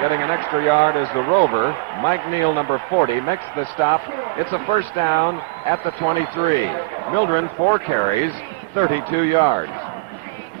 getting an extra yard as the Rover. Mike Neal, number 40, makes the stop. It's a first down at the 23. Mildren, 4 carries, 32 yards.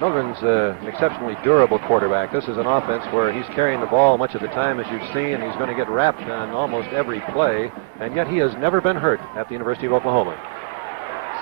Mildren's an exceptionally durable quarterback. This is an offense where he's carrying the ball much of the time, as you've seen, and he's going to get wrapped on almost every play, and yet he has never been hurt at the University of Oklahoma.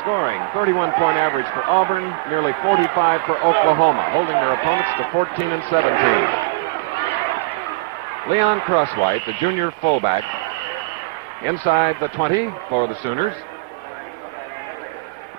Scoring, 31-point average for Auburn, nearly 45 for Oklahoma, holding their opponents to 14 and 17. Leon Crosswhite, the junior fullback, inside the 20 for the Sooners.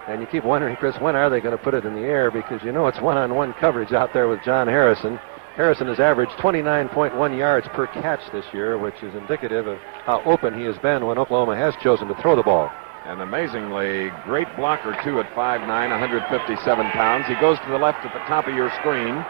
And you keep wondering, Chris, when are they going to put it in the air? Because you know it's one-on-one coverage out there with John Harrison. Harrison has averaged 29.1 yards per catch this year, which is indicative of how open he has been when Oklahoma has chosen to throw the ball. An amazingly great blocker, too, at 5'9", 157 pounds. He goes to the left at the top of your screen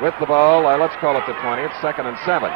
with the ball. Let's call it the 20. It's 2nd and 7.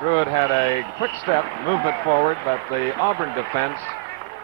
Pruitt had a quick step movement forward, but the Auburn defense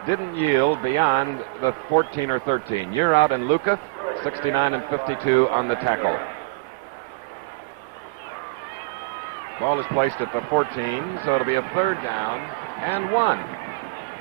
didn't yield beyond the 14 or 13. Year out and Luca, 69 and 52 on the tackle. Ball is placed at the 14, so it'll be a 3rd down and 1.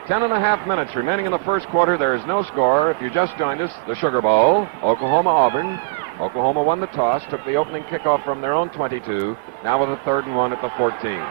10.5 minutes remaining in the first quarter. There is no score. If you just joined us, the Sugar Bowl, Oklahoma-Auburn. Oklahoma won the toss, took the opening kickoff from their own 22, now with a 3rd and 1 at the 14.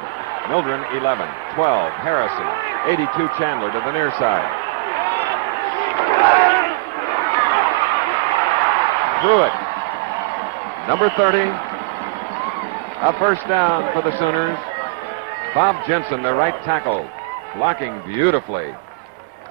Mildren, 11, 12, Harrison, 82, Chandler to the near side. Pruitt, number 30, a 1st down for the Sooners. Bob Jensen, the right tackle, blocking beautifully.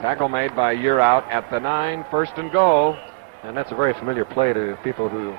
Tackle made by Year Out at the 9, 1st and goal. And that's a very familiar play to people who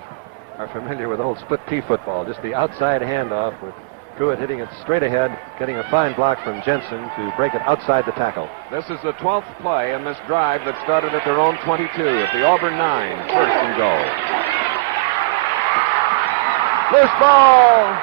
are familiar with old split T football. Just the outside handoff with Pruitt hitting it straight ahead, getting a fine block from Jensen to break it outside the tackle. This is the 12th play in this drive that started at their own 22 at the Auburn 9, 1st and goal. Loose ball.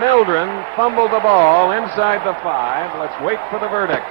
Mildren fumbled the ball inside the 5. Let's wait for the verdict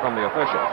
from the officials.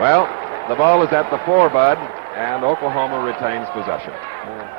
Well, the ball is at the 4, Bud, and Oklahoma retains possession.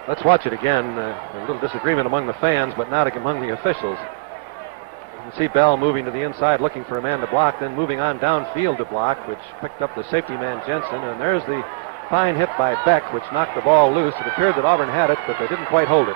Let's watch it again. A little disagreement among the fans, but not among the officials. You can see Bell moving to the inside, looking for a man to block, then moving on downfield to block, which picked up the safety man Jensen, and there's the fine hit by Beck, which knocked the ball loose. It appeared that Auburn had it, but they didn't quite hold it.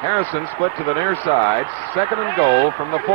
Harrison split to the near side, 2nd and goal from the 4.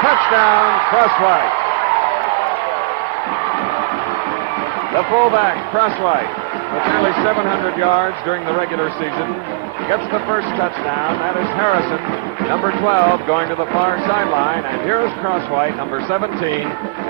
Touchdown, Crosswhite. The fullback, Crosswhite, with nearly 700 yards during the regular season, gets the first touchdown. That is Harrison, number 12, going to the far sideline. And here is Crosswhite, number 17,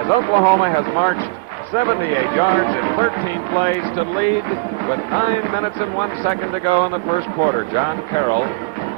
as Oklahoma has marched 78 yards in 13 plays to lead with 9 minutes and 1 second to go in the first quarter. John Carroll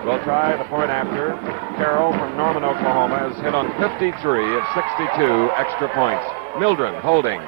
will try the point after. Carroll from Norman, Oklahoma, has hit on 53 of 62 extra points. Mildren holding.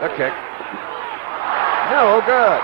The kick. No good.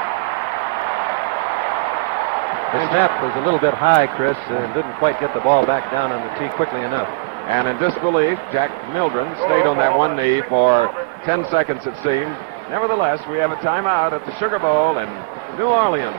The snap was a little bit high, Chris, and didn't quite get the ball back down on the tee quickly enough. And in disbelief, Jack Mildren stayed on that one knee for 10 seconds, it seemed. Nevertheless, we have a timeout at the Sugar Bowl in New Orleans.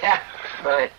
Yeah, right.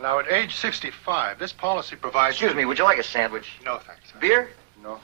Now, at age 65, this policy provides... Excuse me, would you like a sandwich? No, thanks. Beer? No.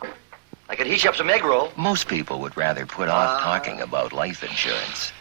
I could heat you up some egg roll. Most people would rather put off talking about life insurance.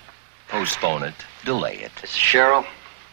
Postpone it, delay it. This is Cheryl.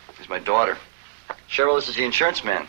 This is my daughter. Cheryl, this is the insurance man.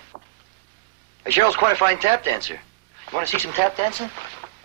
Hey, Cheryl's quite a fine tap dancer. You want to see some tap dancing?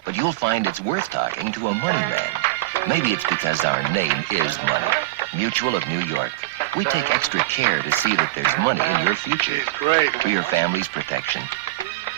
But you'll find it's worth talking to a money man. Maybe it's because our name is Money. Mutual of New York. We take extra care to see that there's money in your future. Great. For your family's protection,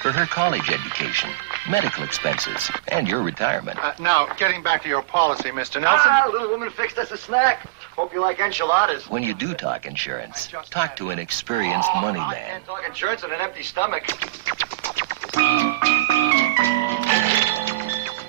for her college education, medical expenses, and your retirement. Now, getting back to your policy, Mr. Nelson. Little woman fixed us a snack. Hope you like enchiladas. When you do talk insurance, talk to an experienced money I man. can't talk insurance on an empty stomach.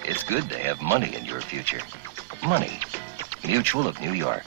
It's good to have money in your future. Money. Mutual of New York.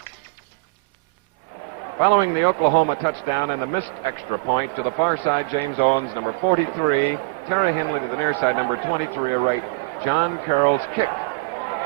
Following the Oklahoma touchdown and the missed extra point to the far side, James Owens, number 43. Terry Henley to the near side, number 23, a right. John Carroll's kick.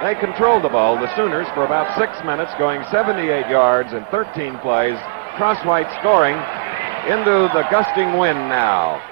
They controlled the ball, the Sooners, for about 6 minutes, going 78 yards in 13 plays. Crosswhite scoring into the gusting wind now.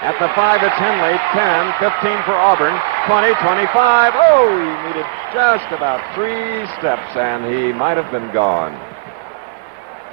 At the 5, it's Henley, 10, 15 for Auburn, 20, 25. Oh, he needed just about 3 steps, and he might have been gone.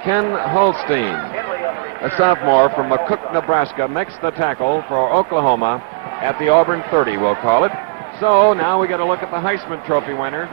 Ken Holstein, a sophomore from McCook, Nebraska, makes the tackle for Oklahoma at the Auburn 30, we'll call it. So now we got to look at the Heisman Trophy winner.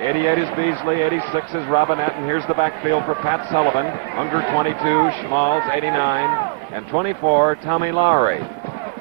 88 is Beasley, 86 is Robinette, and here's the backfield for Pat Sullivan. Under 22, Schmalz, 89, and 24, Tommy Lowry.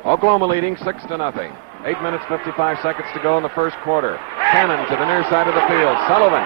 Oklahoma leading 6-0. 8 minutes, 55 seconds to go in the first quarter. Cannon to the near side of the field. Sullivan.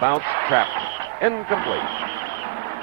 Bounce, trapped, incomplete.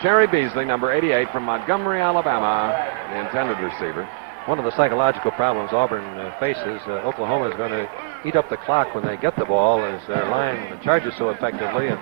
Terry Beasley, number 88 from Montgomery, Alabama, the intended receiver. one of the psychological problems Auburn faces. Oklahoma is going to eat up the clock when they get the ball as their line charges so effectively. And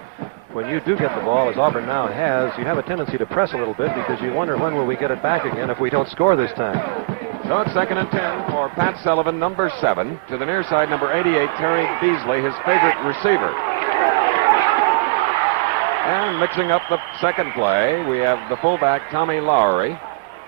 when you do get the ball, as Auburn now has, you have a tendency to press a little bit because you wonder when will we get it back again if we don't score this time. So it's 2nd and 10 for Pat Sullivan, number 7, to the near side, number 88, Terry Beasley, his favorite receiver. And mixing up the second play, we have the fullback, Tommy Lowry,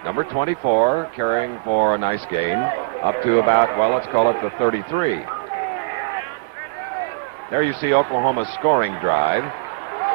number 24, carrying for a nice gain, up to about, well, let's call it the 33. There you see Oklahoma's scoring drive.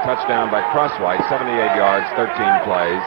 Touchdown by Crosswhite, 78 yards, 13 plays.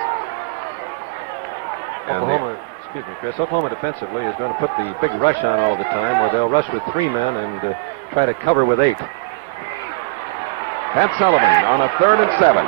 Oklahoma defensively is going to put the big rush on all the time, where they'll rush with 3 men and try to cover with 8. Pat Sullivan on a 3rd and 7.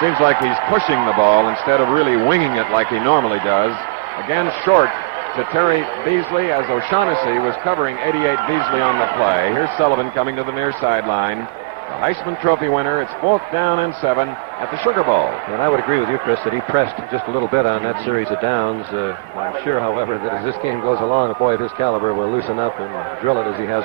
Seems like he's pushing the ball instead of really winging it like he normally does. Again, short to Terry Beasley as O'Shaughnessy was covering 88 Beasley on the play. Here's Sullivan coming to the near sideline. The Heisman Trophy winner. It's 4th down and 7 at the Sugar Bowl. And I would agree with you, Chris, that he pressed just a little bit on that series of downs. I'm sure, however, that as this game goes along, a boy of his caliber will loosen up and drill it as he has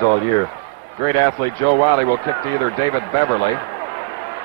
all year. Great athlete Joe Wiley will kick to either David Beverly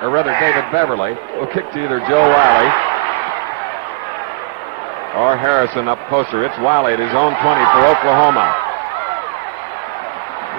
will kick to either Joe Wiley or Harrison up closer. It's Wiley at his own 20 for Oklahoma.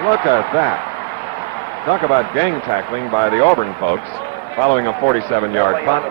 Look at that. Talk about gang tackling by the Auburn folks following a 47-yard punt.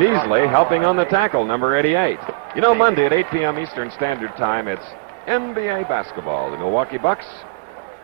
Beasley helping on the tackle, number 88. You know, Monday at 8 p.m. Eastern Standard Time, it's NBA basketball. The Milwaukee Bucks,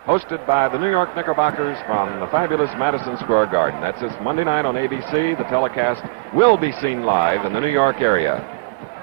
hosted by the New York Knickerbockers from the fabulous Madison Square Garden. That's this Monday night on ABC. The telecast will be seen live in the New York area.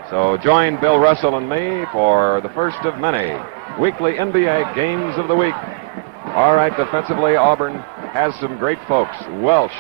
So join Bill Russell and me for the first of many weekly NBA Games of the Week. All right, defensively, Auburn has some great folks. Welsh,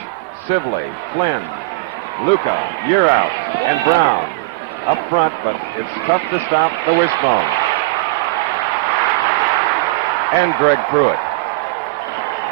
Sibley, Flynn, Luca, Yearout, and Brown up front, but it's tough to stop the wishbone. And Greg Pruitt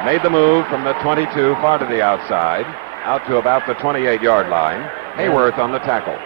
made the move from the 22 far to the outside, out to about the 28-yard line. Hayworth on the tackle.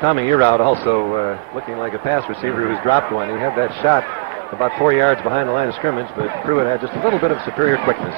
Tommy Yearout also looking like a pass receiver who's dropped one. He had that shot about 4 yards behind the line of scrimmage, but Pruitt had just a little bit of superior quickness.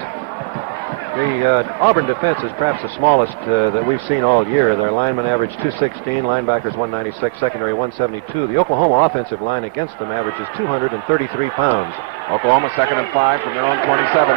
The Auburn defense is perhaps the smallest that we've seen all year. Their linemen average 216, linebackers 196, secondary 172. The Oklahoma offensive line against them averages 233 pounds. Oklahoma 2nd and 5 from their own 27.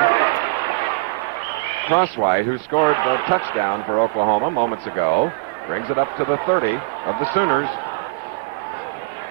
Crosswhite, who scored the touchdown for Oklahoma moments ago, brings it up to the 30 of the Sooners.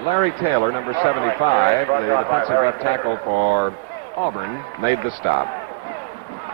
Larry Taylor, number 75, the defensive left tackle for Auburn, made the stop.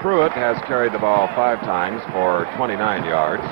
Pruitt has carried the ball 5 times for 29 yards.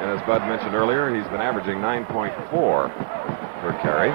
And as Bud mentioned earlier, he's been averaging 9.4 per carry.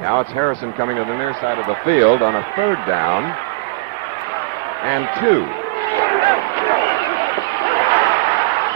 Now it's Harrison coming to the near side of the field on a 3rd down and 2.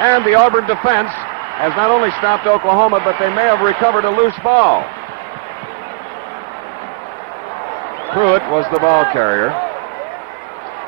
And the Auburn defense has not only stopped Oklahoma, but they may have recovered a loose ball. Pruitt was the ball carrier.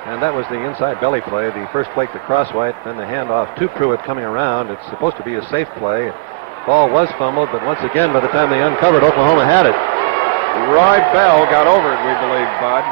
And that was the inside belly play. The first play to Crosswhite, then the handoff to Pruitt coming around. It's supposed to be a safe play. Ball was fumbled, but once again, by the time they uncovered, Oklahoma had it. Roy Bell got over it, we believe, Bud.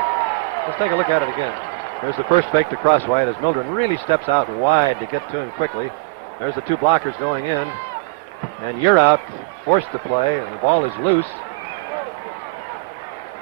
Let's take a look at it again. There's the first fake to Crosswhite as Mildren really steps out wide to get to him quickly. There's the 2 blockers going in. And Yearout forced the play, and the ball is loose.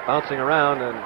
Bouncing around, and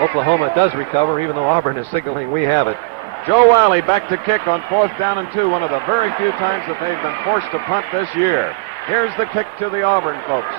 Oklahoma does recover, even though Auburn is signaling we have it. Joe Wiley back to kick on 4th down and 2, one of the very few times that they've been forced to punt this year. Here's the kick to the Auburn folks.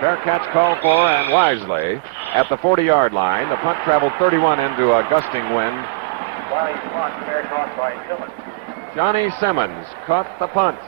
Fair catch called for, and wisely, at the 40-yard line. The punt traveled 31 into a gusting wind. Wiley's punt, fair caught by Simmons. Johnny Simmons caught the punt.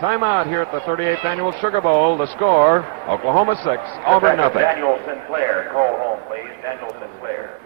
Timeout here at the 38th Annual Sugar Bowl. The score, Oklahoma 6, Auburn nothing. Daniel Sinclair, call home, please. Daniel Sinclair.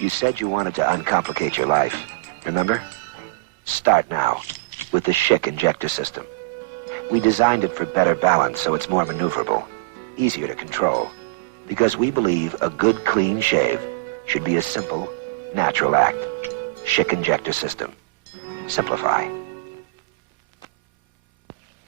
You said you wanted to uncomplicate your life. Remember? Start now with the Schick injector system. We designed it for better balance so it's more maneuverable, easier to control. Because we believe a good clean shave should be a simple, natural act. Schick injector system. Simplify.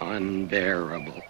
Unbearable.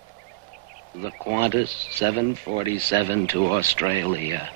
The Qantas 747 to Australia.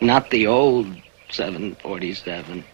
Not the old 747.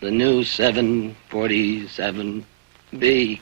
The new 747B.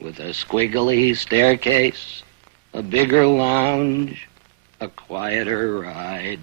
With a squiggly staircase, a bigger lounge, a quieter ride.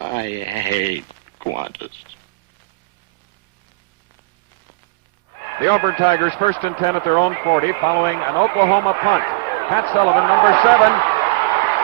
I hate Qantas. The Auburn Tigers first and 10 at their own 40 following an Oklahoma punt. Pat Sullivan, number 7.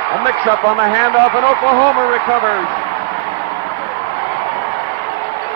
A mix-up on the handoff, and Oklahoma recovers.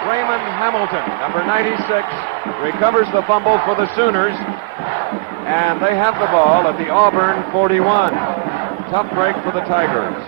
Raymond Hamilton, number 96, recovers the fumble for the Sooners, and they have the ball at the Auburn 41. Tough break for the Tigers.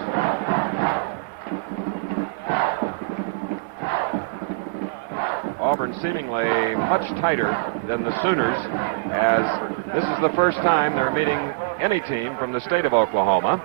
Auburn seemingly much tighter than the Sooners, as this is the first time they're meeting any team from the state of Oklahoma.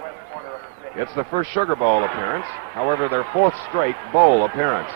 It's the first Sugar Bowl appearance, however, their 4th straight bowl appearance.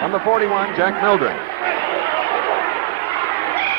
From the 41, Jack Mildren.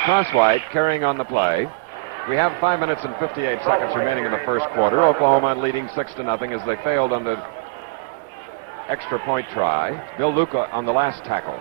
Crosswhite carrying on the play. We have 5 minutes and 58 seconds remaining in the first quarter. Oklahoma leading 6-0 as they failed on the extra point try. Bill Luca on the last tackle.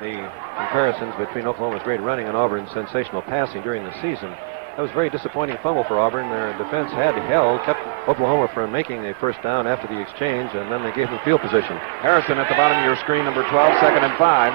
The comparisons between Oklahoma's great running and Auburn's sensational passing during the season. That was a very disappointing fumble for Auburn. Their defense had held, kept Oklahoma from making a first down after the exchange, and then they gave them field position. Harrison at the bottom of your screen, number 12, 2nd and 5.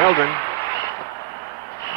Mildren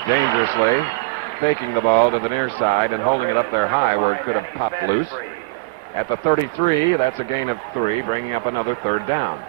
dangerously faking the ball to the near side and holding it up there high where it could have popped loose. At the 33, that's a gain of 3, bringing up another 3rd down.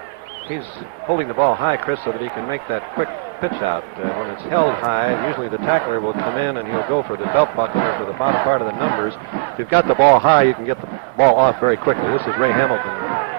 He's holding the ball high, Chris, so that he can make that quick pitch out. When it's held high, usually the tackler will come in and he'll go for the belt buckle or for the bottom part of the numbers. If you've got the ball high, you can get the ball off very quickly. This is Ray Hamilton,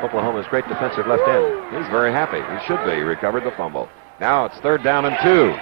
Oklahoma's great defensive left end. He's very happy. He should be. He recovered the fumble. Now it's 3rd down and 2.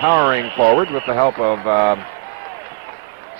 Powering forward with the help of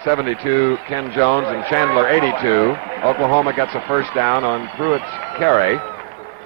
72 Ken Jones and Chandler 82. Oklahoma gets a first down on Pruitt's carry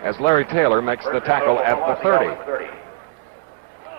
as Larry Taylor makes the tackle at the 30.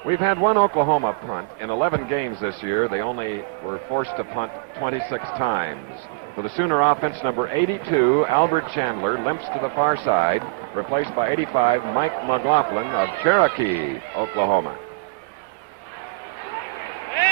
We've had one Oklahoma punt in 11 games this year. They only were forced to punt 26 times. For the Sooner offense, number 82, Albert Chandler, limps to the far side, replaced by 85, Mike McLaughlin of Cherokee, Oklahoma.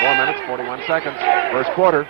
4 minutes, 41 seconds, first quarter.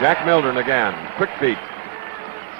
Jack Mildren again, quick feet.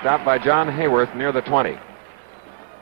Stopped by John Hayworth near the 20.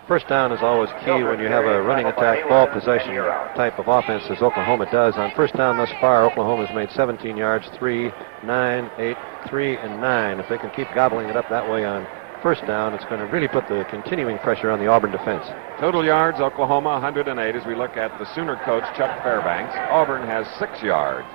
First down is always key when you have a running attack, ball possession type of offense as Oklahoma does. On first down thus far, Oklahoma's made 17 yards, 3, 9, 8, 3, and 9. If they can keep gobbling it up that way on first down, it's going to really put the continuing pressure on the Auburn defense. Total yards, Oklahoma 108 as we look at the Sooner coach, Chuck Fairbanks. Auburn has 6 yards.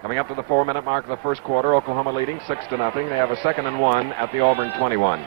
Coming up to the 4-minute mark of the first quarter, Oklahoma leading 6-0. They have a 2nd and 1 at the Auburn 21.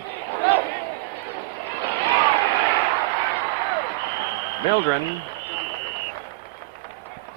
Mildren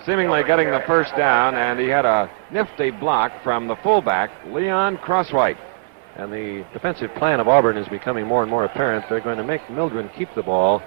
seemingly getting the first down, and he had a nifty block from the fullback, Leon Crosswhite. And the defensive plan of Auburn is becoming more and more apparent. They're going to make Mildren keep the ball.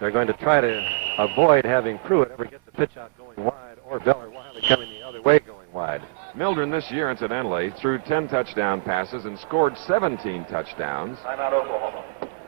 They're going to try to avoid having Pruitt ever get the pitch out going wide or Beller Wiley coming the other way going wide. Mildren this year, incidentally, threw 10 touchdown passes and scored 17 touchdowns. Timeout, Oklahoma.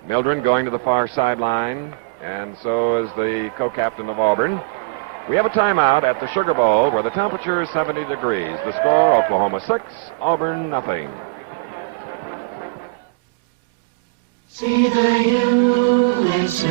Mildren going to the far sideline, and so is the co-captain of Auburn. We have a timeout at the Sugar Bowl where the temperature is 70 degrees. The score, Oklahoma 6, Auburn nothing. See the USA.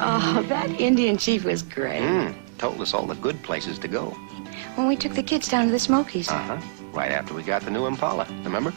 Oh, that Indian chief was great. Told us all the good places to go. When we took the kids down to the Smokies. Uh-huh. Right after we got the new Impala, remember?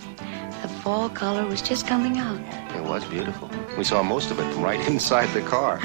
The fall color was just coming out. It was beautiful. We saw most of it right inside the car.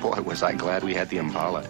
Boy, was I glad we had the Impala.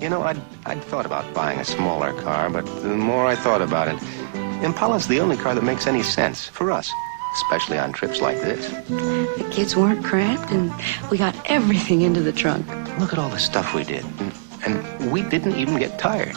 You know, I'd thought about buying a smaller car, but the more I thought about it, Impala's the only car that makes any sense for us, especially on trips like this. The kids weren't cramped, and we got everything into the trunk. Look at all the stuff we did. And we didn't even get tired.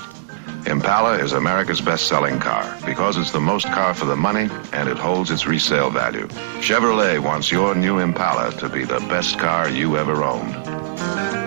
Impala is America's best-selling car because it's the most car for the money and it holds its resale value. Chevrolet wants your new Impala to be the best car you ever owned.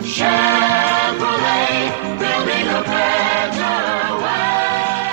Chevrolet, building a better way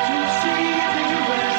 to see the USA.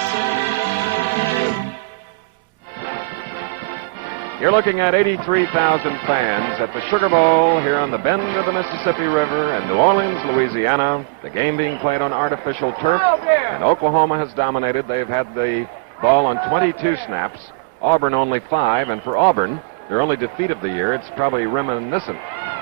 You're looking at 83,000 fans at the Sugar Bowl here on the bend of the Mississippi River in New Orleans, Louisiana. The game being played on artificial turf, and Oklahoma has dominated. They've had the ball on 22 snaps, Auburn only 5, and for Auburn, their only defeat of the year, it's probably reminiscent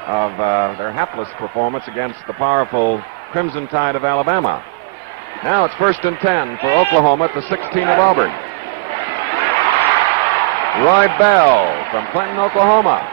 of their hapless performance against the powerful Crimson Tide of Alabama. Now it's 1st and 10 for Oklahoma at the 16 of Auburn. Roy Bell from Clinton, Oklahoma.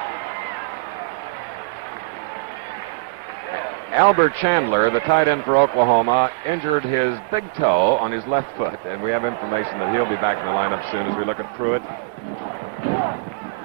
Albert Chandler, the tight end for Oklahoma, injured his big toe on his left foot, and we have information that he'll be back in the lineup soon as we look at Pruitt.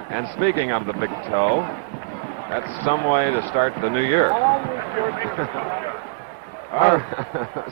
And speaking of the big toe, that's some way to start the new year.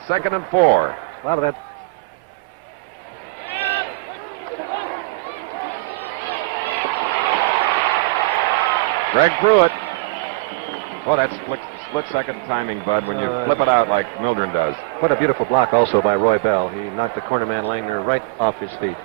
2nd and 4. A lot of that. Greg Pruitt. Oh, that's split-second timing, Bud, when you flip it out like Mildren does. What a beautiful block also by Roy Bell. He knocked the cornerman Langner right off his feet.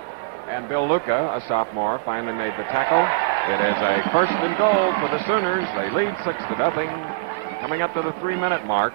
And Bill Luca, a sophomore, finally made the tackle. It is a 1st and goal for the Sooners. They lead 6-0, coming up to the 3-minute mark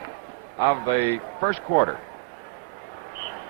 of the first quarter.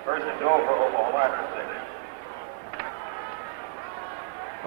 1st and goal for Oklahoma.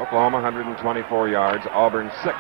Oklahoma 124 yards, Auburn 6.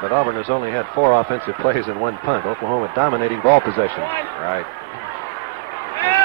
But Auburn has only had 4 offensive plays and 1 punt. Oklahoma dominating ball possession. Right.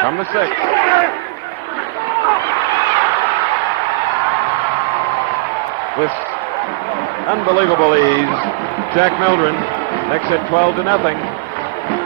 From the 6. With unbelievable ease, Jack Mildren makes it 12-0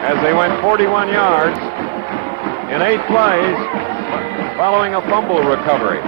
as they went 41 yards in 8 plays following a fumble recovery.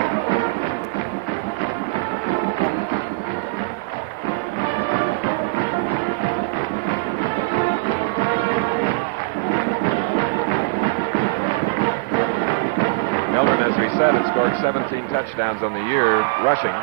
As we said, had scored 17 touchdowns on the year rushing,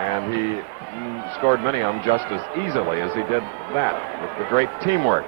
and he scored many of them just as easily as he did that with the great teamwork.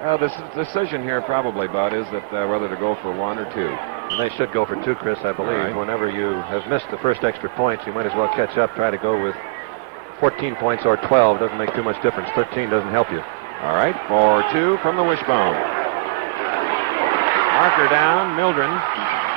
The decision here probably, Bud, is that whether to go for 1 or 2. And they should go for 2, Chris, I believe. Right. Whenever you have missed the first extra points, you might as well catch up, try to go with 14 points or 12. Doesn't make too much difference. 13 doesn't help you. All right, for 2 from the wishbone. Marker down. Mildren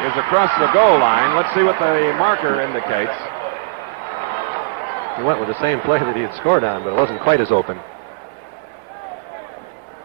is across the goal line. Let's see what the marker indicates. He went with the same play that he had scored on, but it wasn't quite as open.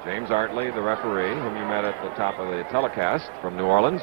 James Artley, the referee, whom you met at the top of the telecast from New Orleans.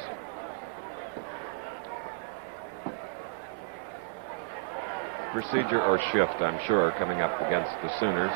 Procedure or shift, I'm sure, coming up against the Sooners.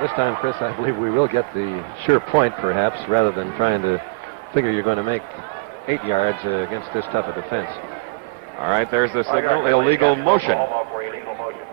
This time, Chris, I believe we will get the sure point, perhaps, rather than trying to figure you're going to make 8 yards against this tough a defense. All right, there's the signal, illegal motion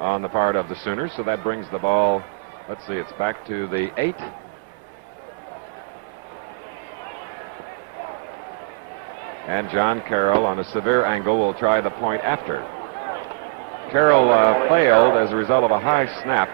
on the part of the Sooners, so that brings the ball, let's see, it's back to the 8. And John Carroll, on a severe angle, will try the point after. Carroll failed as a result of a high snap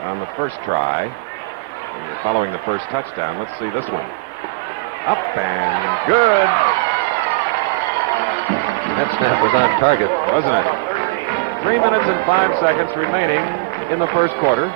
on the first try, following the first touchdown. Let's see this one. Up and good. That snap was on target, wasn't it? 3 minutes and 5 seconds remaining in the first quarter,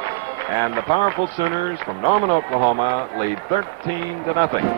and the powerful Sooners from Norman, Oklahoma lead 13-0.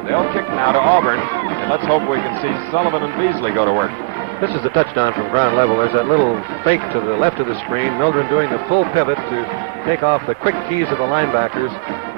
They'll kick now to Auburn, and let's hope we can see Sullivan and Beasley go to work. This is a touchdown from ground level. There's that little fake to the left of the screen. Mildren doing the full pivot to take off the quick keys of the linebackers,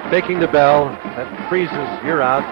faking to Bell. That freezes you're out.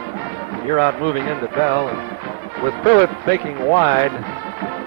You're out moving into Bell. And with Pruitt faking wide,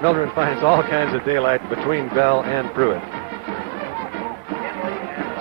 Mildren finds all kinds of daylight between Bell and Pruitt.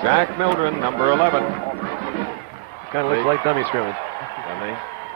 Jack Mildren, number 11. Kind of looks like dummy scrimmage.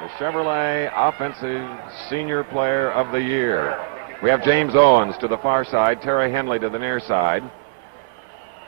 The Chevrolet Offensive Senior Player of the Year. We have James Owens to the far side, Terry Henley to the near side.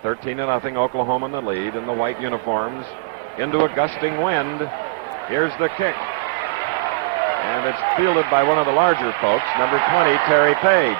13-0, Oklahoma in the lead in the white uniforms. Into a gusting wind. Here's the kick. And it's fielded by one of the larger folks, number 20, Terry Page.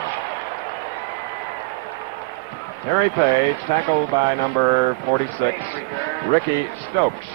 Terry Page, tackled by number 46, Ricky Stokes.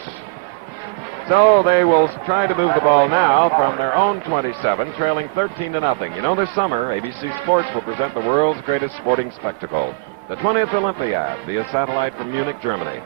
So they will try to move the ball now from their own 27, trailing 13-0. You know, this summer, ABC Sports will present the world's greatest sporting spectacle, the 20th Olympiad, via satellite from Munich, Germany.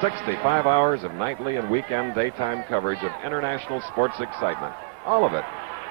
65 hours of nightly and weekend daytime coverage of international sports excitement. All of it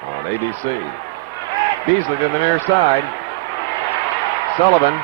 on ABC. Beasley to the near side. Sullivan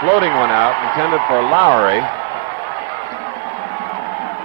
floating one out, intended for Lowry.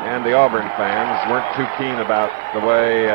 And the Auburn fans weren't too keen about the way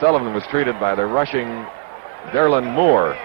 Sullivan was treated by the rushing Derlin Moore.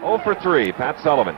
0 for 3, Pat Sullivan.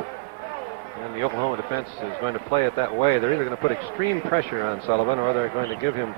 And the Oklahoma defense is going to play it that way. They're either going to put extreme pressure on Sullivan or they're going to give him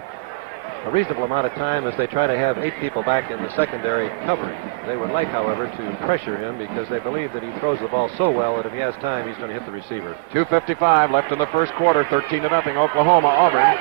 a reasonable amount of time as they try to have 8 people back in the secondary covering. They would like, however, to pressure him because they believe that he throws the ball so well that if he has time, he's going to hit the receiver. 2:55 left in the first quarter, 13-0, Oklahoma, Auburn.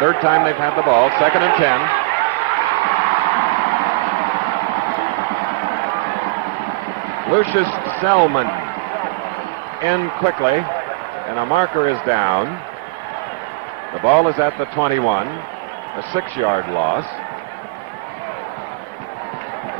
Third time they've had the ball, 2nd and 10. Lucius Selman in quickly, and a marker is down. The ball is at the 21. A 6-yard loss.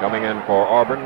Coming in for Auburn.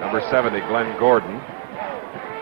Number 70, Glenn Gordon.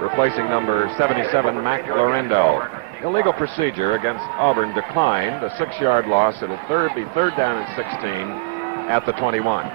Replacing number 77, Mac Lorendo. Illegal procedure against Auburn declined. A 6-yard loss. It'll be third down and 16 at the 21.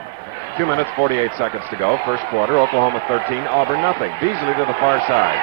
2 minutes, 48 seconds to go. First quarter, Oklahoma 13, Auburn nothing. Beasley to the far side.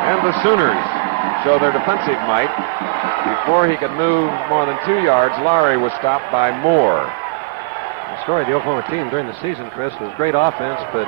And the Sooners show their defensive might. Before he could move more than 2 yards, Lowry was stopped by Moore. The story of the Oklahoma team during the season, Chris, was great offense, but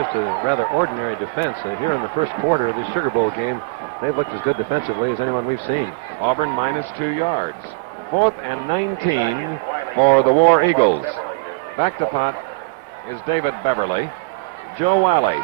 just a rather ordinary defense. Here in the first quarter of this Sugar Bowl game, they've looked as good defensively as anyone we've seen. Auburn minus 2 yards. 4th and 19 for the War Eagles. Back to punt is David Beverly. Joe Wiley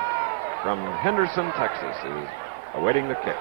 from Henderson, Texas, is awaiting the kick.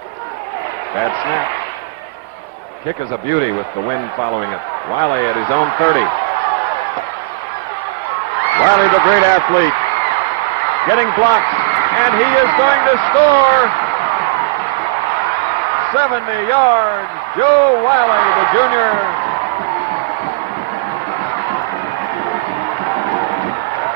Bad snap. Kick is a beauty with the wind following it. Wiley at his own 30. Wiley, the great athlete, getting blocked, and he is going to score. 70 yards. Joe Wiley, the junior.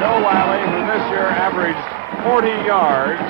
Joe Wiley, who this year averaged 40 yards,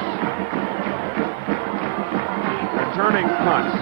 returning punts.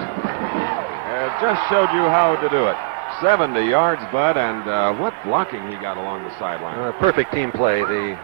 Just showed you how to do it. 70 yards, Bud, and what blocking he got along the sideline. Perfect team play. The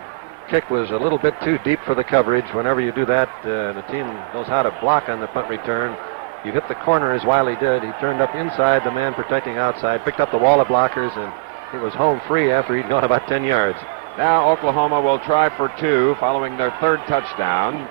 kick was a little bit too deep for the coverage. Whenever you do that, the team knows how to block on the punt return. You hit the corner as Wiley did. He turned up inside, the man protecting outside, picked up the wall of blockers, and he was home free after he'd gone about 10 yards. Now Oklahoma will try for 2 following their 3rd touchdown.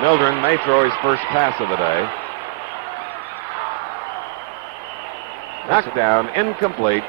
Mildren may throw his first pass of the day. Knocked down, incomplete.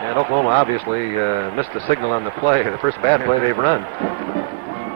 And Oklahoma obviously missed the signal on the play, the first bad play they've run.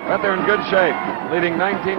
But they're in good shape, leading 19-0.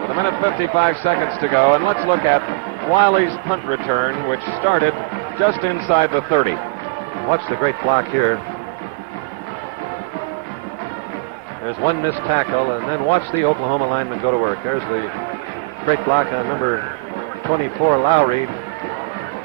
With 1:55 seconds to go, and let's look at Wiley's punt return, which started just inside the 30. Watch the great block here. There's one missed tackle, and then watch the Oklahoma lineman go to work. There's the great block on number 24, Lowry.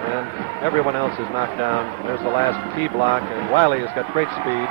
And everyone else is knocked down. There's the last key block, and Wiley has got great speed.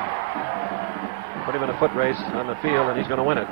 Put him in a foot race on the field, and he's going to win it.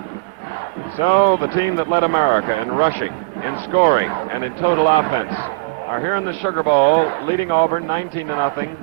So the team that led America in rushing, in scoring, and in total offense are here in the Sugar Bowl, leading Auburn 19-0.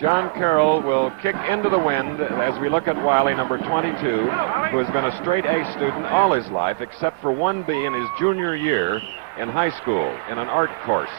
John Carroll will kick into the wind as we look at Wiley, number 22, who has been a straight A student all his life, except for 1B in his junior year in high school in an art course.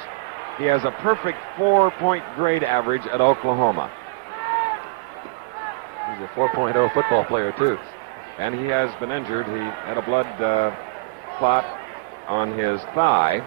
He has a perfect 4-point grade average at Oklahoma. He's a 4.0 football player, too. And he has been injured. He had a blood clot on his thigh.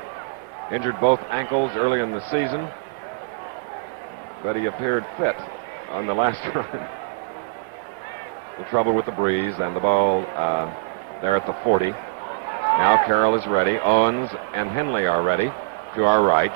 Injured both ankles early in the season, but he appeared fit on the last run. The trouble with the breeze and the ball there at the 40. Now Carroll is ready. Owens and Henley are ready to our right.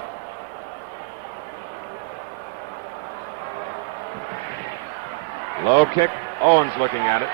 Low kick. Owens looking at it.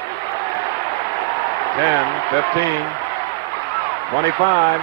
10, 15, 25.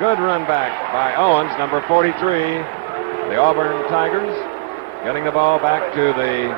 Good run back by Owens, number 43. The Auburn Tigers getting the ball back to the...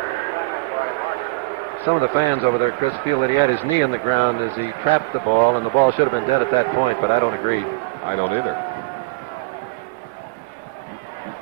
Some of the fans over there, Chris, feel that he had his knee in the ground as he trapped the ball, and the ball should have been dead at that point, but I don't agree. I don't either.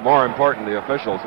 More important, the officials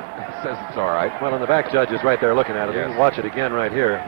says it's all right. Well, and the back judge is right there looking at it. Yes. You can watch it again right here.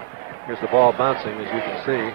Here's the ball bouncing, as you can see.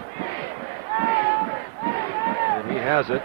And he has it.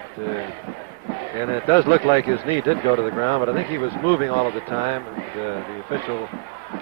And it does look like his knee did go to the ground, but I think he was moving all of the time, and the official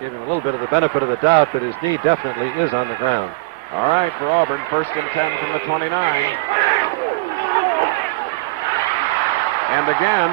gave him a little bit of the benefit of the doubt, but his knee definitely is on the ground. All right, for Auburn, 1st and 10 from the 29. And again,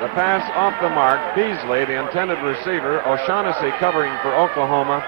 the pass off the mark. Beasley, the intended receiver. O'Shaughnessy covering for Oklahoma.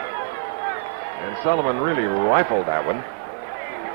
And Sullivan really rifled that one.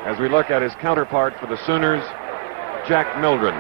As we look at his counterpart for the Sooners, Jack Mildren,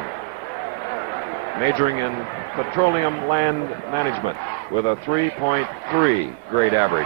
majoring in petroleum land management with a 3.3 grade average.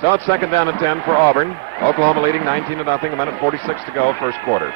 So it's 2nd down and 10 for Auburn. Oklahoma leading 19-0, a minute 46 to go, first quarter.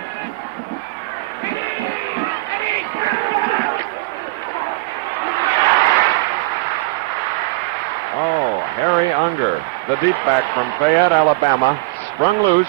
Oh, Harry Unger, the deep back from Fayette, Alabama, sprung loose.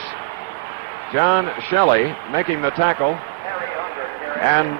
John Shelley making the tackle. And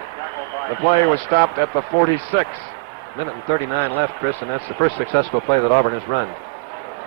the play was stopped at the 46. Minute and 39 left, Chris, and that's the first successful play that Auburn has run.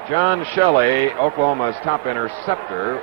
John Shelley, Oklahoma's top interceptor,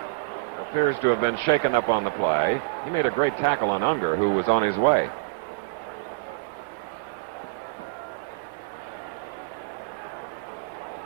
appears to have been shaken up on the play. He made a great tackle on Unger, who was on his way.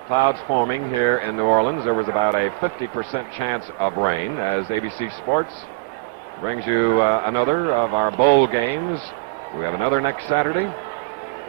Clouds forming here in New Orleans. There was about a 50% chance of rain as ABC Sports brings you another of our bowl games. We have another next Saturday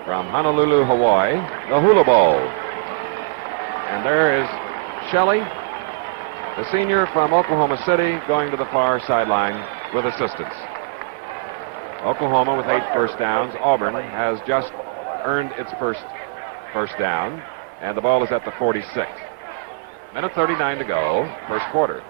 from Honolulu, Hawaii, the Hula Bowl. And there is Shelley, the senior from Oklahoma City, going to the far sideline with assistance. Oklahoma with 8 first downs. Auburn has just earned its first down, and the ball is at the 46. Minute 39 to go, first quarter.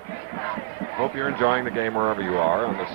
Hope you're enjoying the game wherever you are, on the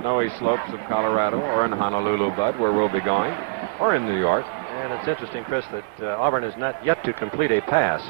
snowy slopes of Colorado, or in Honolulu, Bud, where we'll be going, or in New York. And it's interesting, Chris, that Auburn has not yet to complete a pass.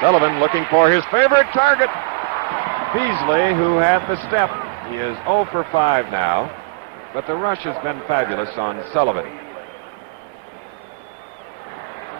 Sullivan looking for his favorite target, Beasley, who had the step. He is 0 for 5 now, but the rush has been fabulous on Sullivan.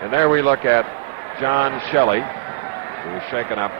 And there we look at John Shelley, who was shaken up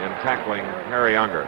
in tackling Harry Unger.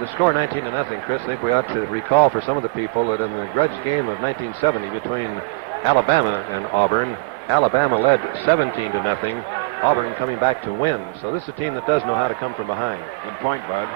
The score 19-0, Chris. I think we ought to recall for some of the people that in the grudge game of 1970 between Alabama and Auburn, Alabama led 17-0. Auburn coming back to win. So this is a team that does know how to come from behind. Good point, Bud.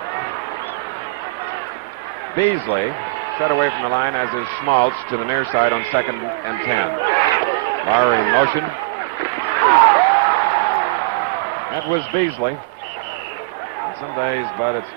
Beasley set away from the line, as is Schmaltz, to the near side on 2nd and 10. Lowry in motion. That was Beasley. And some days, Bud, it's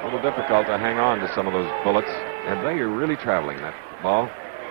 a little difficult to hang on to some of those bullets. And they are really traveling, that ball.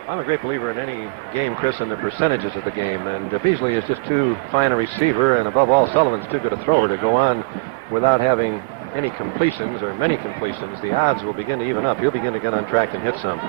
I'm a great believer in any game, Chris, in the percentages of the game. And Beasley is just too fine a receiver, and above all, Sullivan's too good a thrower to go on without having any completions or many completions. The odds will begin to even up. He'll begin to get on track and hit some.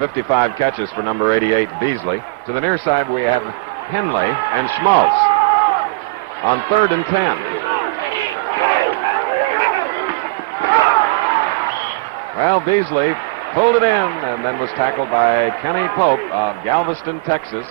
55 catches for number 88, Beasley. To the near side, we have Henley and Schmaltz on 3rd and 10. Well, Beasley pulled it in and then was tackled by Kenny Pope of Galveston, Texas.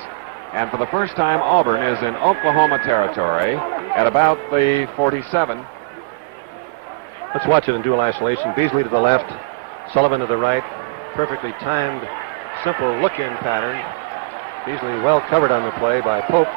And for the first time, Auburn is in Oklahoma territory at about the 47. Let's watch it in dual isolation. Beasley to the left, Sullivan to the right. Perfectly timed, simple look-in pattern. Beasley well covered on the play by Pope.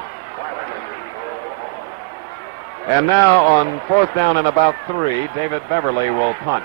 And now on 4th down and about 3, David Beverly will punt.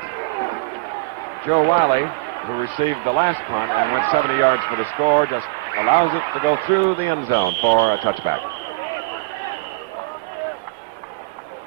Joe Wiley, who received the last punt and went 70 yards for the score, just allows it to go through the end zone for a touchback.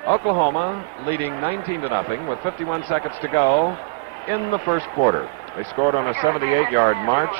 Oklahoma leading 19-0 with 51 seconds to go in the first quarter. They scored on a 78-yard march.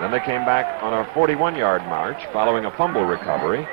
Then they came back on a 41-yard march following a fumble recovery,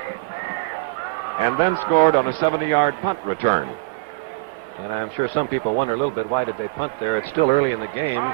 and then scored on a 70-yard punt return. And I'm sure some people wonder a little bit, why did they punt there? It's still early in the game.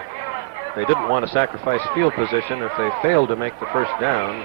They didn't want to sacrifice field position if they failed to make the first down.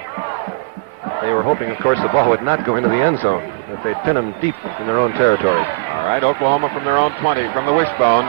They were hoping, of course, the ball would not go into the end zone, that they'd pin them deep in their own territory. All right, Oklahoma from their own 20, from the wishbone.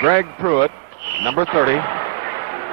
Greg Pruitt, number 30,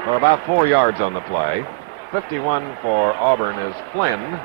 for about 4 yards on the play. 51 for Auburn is Flynn.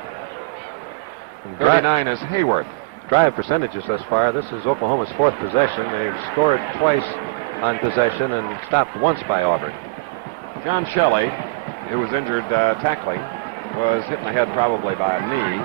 39 is Hayworth. Drive percentages thus far. This is Oklahoma's 4th possession. They've scored twice on possession and stopped once by Auburn. John Shelley, who was injured tackling, was hit in the head probably by a knee.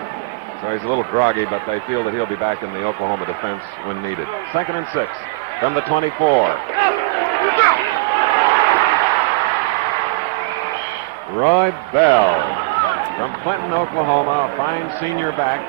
So he's a little groggy, but they feel that he'll be back in the Oklahoma defense when needed. 2nd and 6 from the 24. Roy Bell from Clinton, Oklahoma, a fine senior back.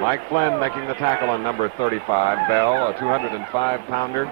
Mike Flynn making the tackle on number 35. Bell, a 205-pounder.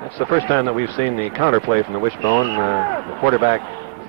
That's the first time that we've seen the counterplay from the wishbone. The quarterback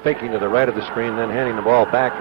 faking to the right of the screen, then handing the ball back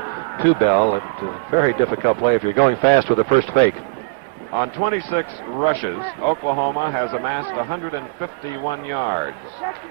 to Bell. It's a very difficult play if you're going fast with the first fake. On 26 rushes, Oklahoma has amassed 151 yards.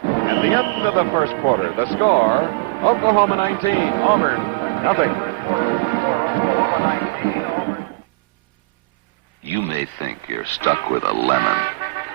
At the end of the first quarter, the score, Oklahoma 19, Auburn nothing. You may think you're stuck with a lemon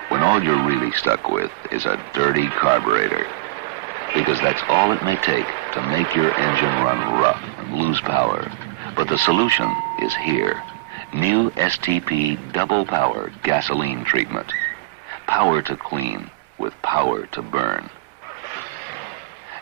when all you're really stuck with is a dirty carburetor. Because that's all it may take to make your engine run rough and lose power. But the solution is here. New STP Double Power Gasoline Treatment. Power to clean with power to burn.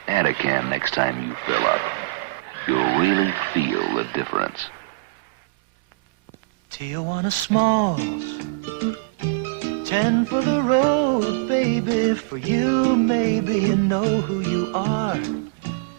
Add a can next time you fill up. You'll really feel the difference. Tijuana Smalls, 10 for the road, baby. For you, maybe you know who you are.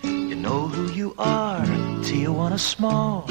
You know who you are, Tijuana Smalls.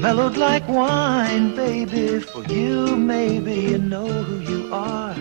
Mellowed like wine, baby. For you, maybe you know who you are.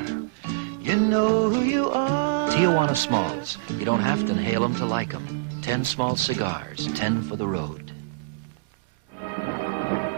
You know who you are. Tijuana Smalls. You don't have to inhale them to like them. 10 small cigars, 10 for the road.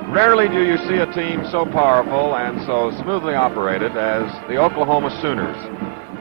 Rarely do you see a team so powerful and so smoothly operated as the Oklahoma Sooners.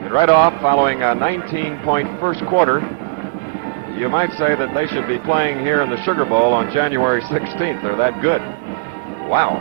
And right off, following a 19-point first quarter, you might say that they should be playing here in the Sugar Bowl on January 16th. They're that good. Wow.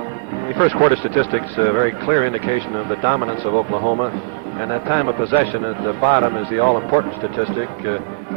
The first quarter statistics, a very clear indication of the dominance of Oklahoma. And that time of possession at the bottom is the all-important statistic.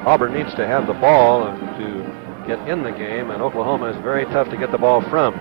Auburn needs to have the ball to get in the game, and Oklahoma is very tough to get the ball from.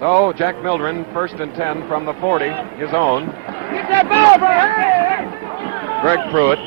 So Jack Mildren, 1st and 10 from the 40, his own. Get that ball, bro! Greg Pruitt,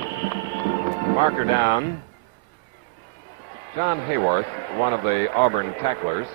marker down. John Hayworth, one of the Auburn tacklers,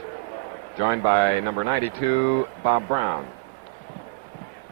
joined by number 92, Bob Brown.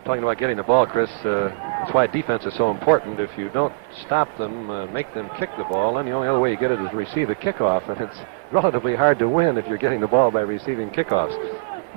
Talking about getting the ball, Chris, that's why defense is so important. If you don't stop them, make them kick the ball, then the only other way you get it is to receive the kickoff, and it's relatively hard to win if you're getting the ball by receiving kickoffs.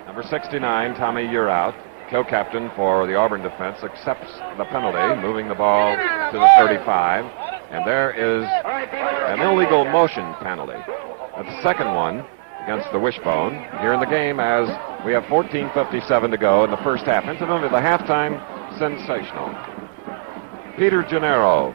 Number 69, Tommy Yearout, co-captain for the Auburn defense, accepts the penalty, moving the ball to the 35. And there is an illegal motion penalty. That's the second one against the Wishbone here in the game as we have 14:57 to go in the first half. Incidentally, the halftime sensational. Peter Gennaro,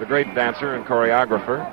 the great dancer and choreographer,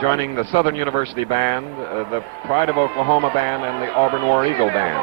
joining the Southern University Band, the Pride of Oklahoma Band, and the Auburn War Eagle Band.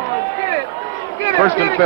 1st and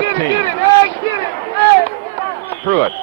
15. Pruitt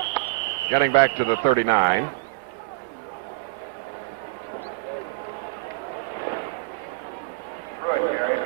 getting back to the 39.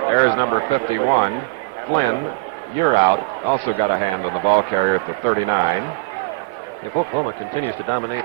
There's number 51, Flynn. Yearout also got a hand on the ball carrier at the 39. If Oklahoma continues to dominate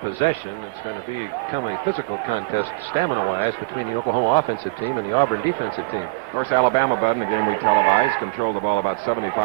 possession, it's going to become a physical contest, stamina-wise, between the Oklahoma offensive team and the Auburn defensive team. Of course, Alabama, Bud, in the game we televised, controlled the ball about 75%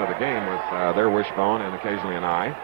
of the game with their wishbone and occasionally an eye.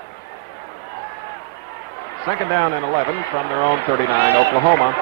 Second down and 11 from their own 39, Oklahoma.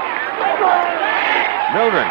Mildren.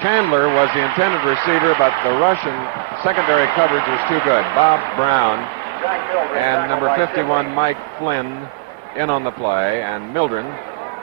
Chandler was the intended receiver, but the Russian secondary coverage was too good. Bob Brown and number 51, Mike Flynn, in on the play, and Mildren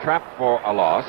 trapped for a loss.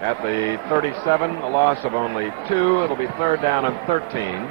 At the 37, a loss of only 2. It'll be third down and 13.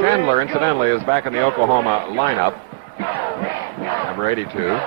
Chandler, incidentally, is back in the Oklahoma lineup. Number 82.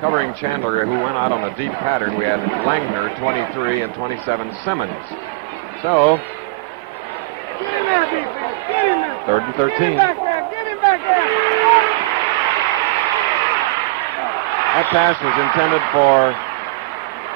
Covering Chandler, who went out on a deep pattern, we had Langner, 23, and 27, Simmons. So, Get him there, defense. Get him there. third and 13. Get him back there. Get him back there. That pass was intended for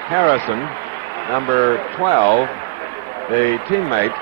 Harrison, number 12, the teammate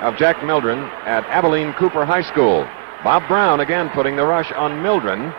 of Jack Mildren at Abilene Cooper High School. Bob Brown again putting the rush on Mildren.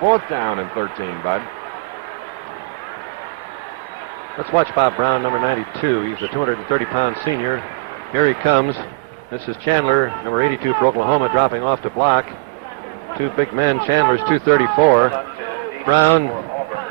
Fourth down and 13, Bud. Let's watch Bob Brown, number 92. He's a 230-pound senior. Here he comes. This is Chandler, number 82 for Oklahoma, dropping off to block. Two big men. Chandler's 234. Brown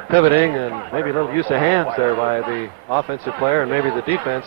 pivoting, and maybe a little use of hands there by the offensive player and maybe the defense.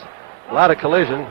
A lot of collision.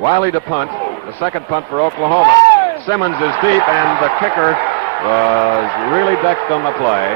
Wiley to punt. The second punt for Oklahoma. Simmons is deep, and the kicker was really decked on the play.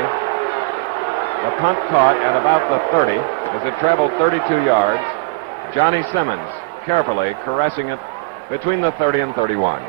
The punt caught at about the 30 as it traveled 32 yards. Johnny Simmons carefully caressing it between the 30 and 31.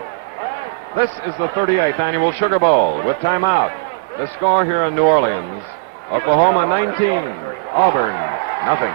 This is the 38th annual Sugar Bowl with timeout. The score here in New Orleans, Oklahoma 19, Auburn nothing.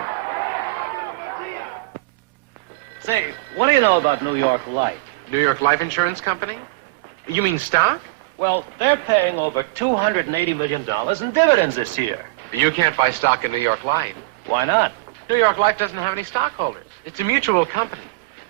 Say, what do you know about New York Life? New York Life Insurance Company? You mean stock? Well, they're paying over $280 million in dividends this year. You can't buy stock in New York Life. Why not? New York Life doesn't have any stockholders. It's a mutual company.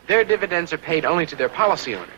Their dividends are paid only to their policy owners.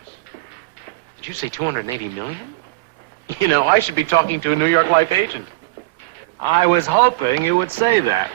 Did you say $280 million? You know, I should be talking to a New York Life agent. I was hoping you would say that.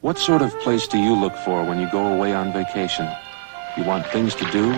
What sort of place do you look for when you go away on vacation? You want things to do?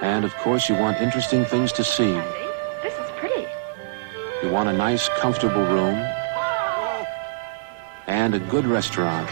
And, of course, you want interesting things to see. This is pretty. You want a nice, comfortable room and a good restaurant.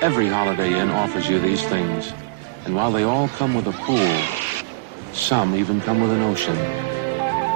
Every Holiday Inn offers you these things. And while they all come with a pool, some even come with an ocean.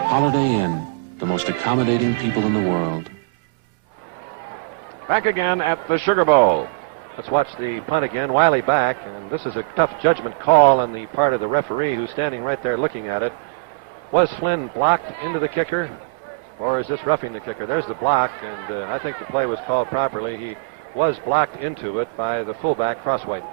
Holiday Inn, the most accommodating people in the world. Back again at the Sugar Bowl. Let's watch the punt again. Wiley back, and this is a tough judgment call on the part of the referee who's standing right there looking at it. Was Flynn blocked into the kicker, or is this roughing the kicker? There's the block, and I think the play was called properly. He was blocked into it by the fullback, Crosswhite.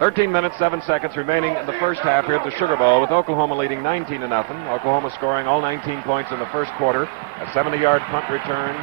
13 minutes, 7 seconds remaining in the first half here at the Sugar Bowl, with Oklahoma leading 19-0. Oklahoma scoring all 19 points in the first quarter. A 70-yard punt return,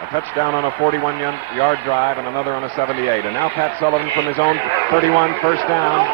a touchdown on a 41-yard drive, and another on a 78. And now Pat Sullivan from his own 31, first down,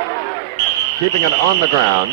keeping it on the ground.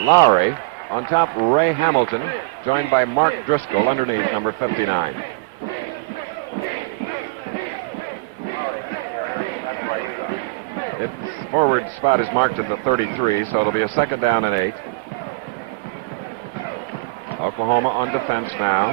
Lowry on top, Ray Hamilton, joined by Mark Driscoll underneath, number 59. Its forward spot is marked at the 33, so it'll be a second down and 8. Oklahoma on defense now.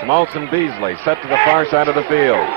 Schmaltz and Beasley set to the far side of the field.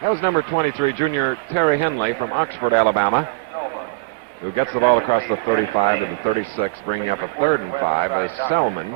That was number 23, junior Terry Henley from Oxford, Alabama, who gets the ball across the 35 to the 36, bringing up a 3rd and 5 as Selman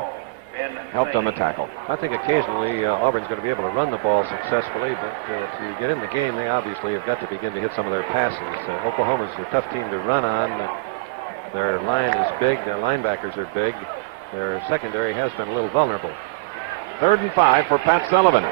helped on the tackle. I think occasionally Auburn's going to be able to run the ball successfully, but to get in the game, they obviously have got to begin to hit some of their passes. Oklahoma's a tough team to run on. Their line is big. Their linebackers are big. Their secondary has been a little vulnerable. 3rd and 5 for Pat Sullivan.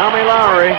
Tommy Lowry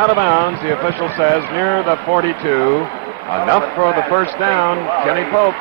Out of bounds, the official says, near the 42. Enough for the first down. Kenny Pope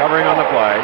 covering on the play.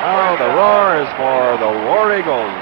Oh, the roar is for the War Eagles.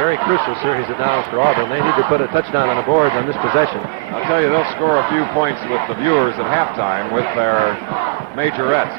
Very crucial series of downs for Auburn. They need to put a touchdown on the board on this possession. I'll tell you, they'll score a few points with the viewers at halftime with their majorettes.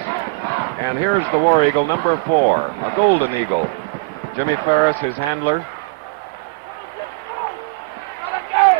And here's the War Eagle, number 4, a Golden Eagle. Jimmy Ferris, his handler.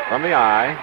From the eye.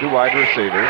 2 wide receivers.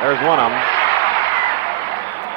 There's one of them.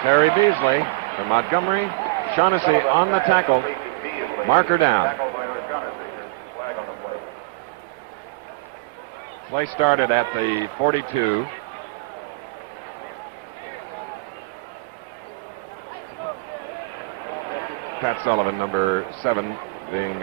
Terry Beasley from Montgomery. Shaughnessy on the tackle. Marker down. Play started at the 42. Pat Sullivan, number 7, being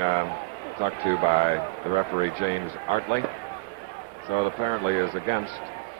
talked to by the referee, James Artley. So it apparently is against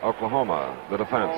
Oklahoma, the defense.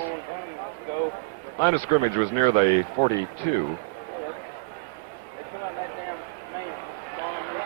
Line of scrimmage was near the 42.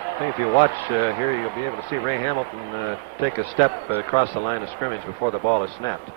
I think if you watch here, you'll be able to see Ray Hamilton take a step across the line of scrimmage before the ball is snapped.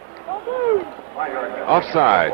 Offside.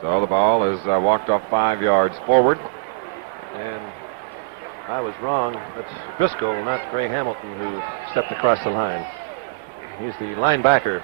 So the ball is walked off 5 yards forward. And I was wrong. That's Driscoll, not Ray Hamilton, who stepped across the line. He's the linebacker.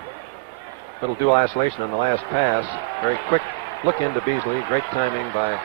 Little dual isolation on the last pass. Very quick look into Beasley. Great timing by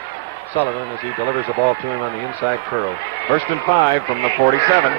Sullivan as he delivers the ball to him on the inside curl. 1st and 5 from the 47.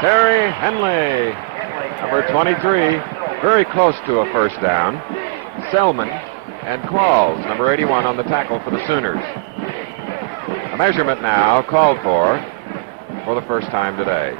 Terry Henley, number 23, very close to a first down. Selman and Qualls, number 81, on the tackle for the Sooners. A measurement now called for the first time today.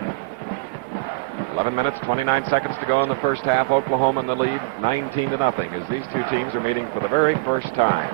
11 minutes, 29 seconds to go in the first half. Oklahoma in the lead, 19-0, as these two teams are meeting for the very first time.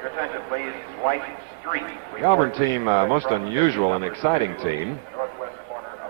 Your attention, please. White Street. The Auburn team, most unusual and exciting team.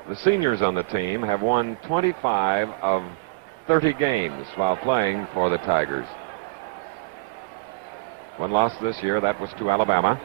The seniors on the team have won 25 of 30 games while playing for the Tigers. One loss this year, that was to Alabama.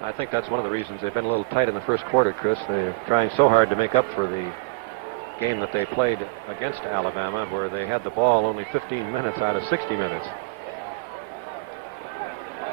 I think that's one of the reasons they've been a little tight in the first quarter, Chris. They're trying so hard to make up for the game that they played against Alabama, where they had the ball only 15 minutes out of 60 minutes.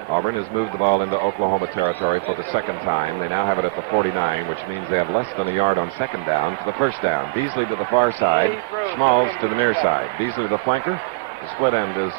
Auburn has moved the ball into Oklahoma territory for the second time. They now have it at the 49, which means they have less than a yard on second down for the first down. Beasley to the far side, Smalls to the near side. Beasley the flanker. The split end is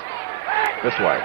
this way.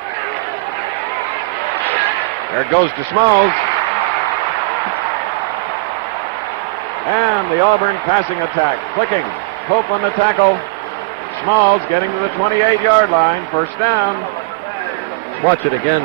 There it goes to Smalls. And the Auburn passing attack. Clicking. Pope on the tackle. Smalls getting to the 28-yard line. First down. Watch it again.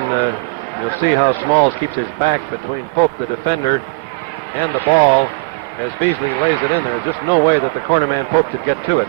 You'll see how Smalls keeps his back between Pope, the defender, and the ball as Beasley lays it in there. Just no way that the cornerman Pope could get to it.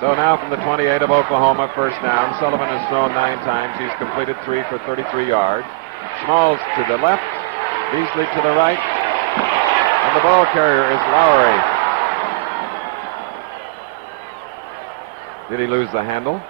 So now from the 28 of Oklahoma, first down. Sullivan has thrown 9 times. He's completed 3 for 33 yards. Smalls to the left. Beasley to the right. And the ball carrier is Lowry. Did he lose the handle?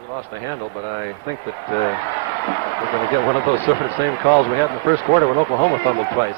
He lost the handle, but I think that we're going to get one of those sort of same calls we had in the first quarter when Oklahoma fumbled twice.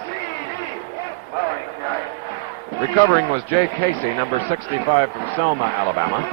Recovering was Jay Casey, number 65 from Selma, Alabama.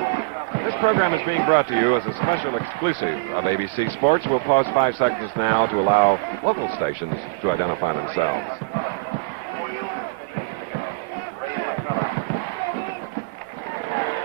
This program is being brought to you as a special exclusive of ABC Sports. We'll pause 5 seconds now to allow local stations to identify themselves.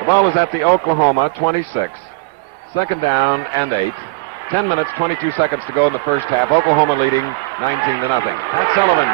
The ball is at the Oklahoma 26. Second down and 8. 10 minutes, 22 seconds to go in the first half. Oklahoma leading 19-0. Pat Sullivan.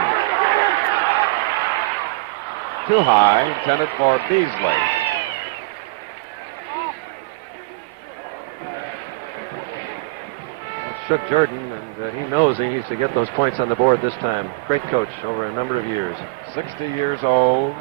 Too high, intended for Beasley. Shook Jordan, and he knows he needs to get those points on the board this time. Great coach over a number of years. 60 years old,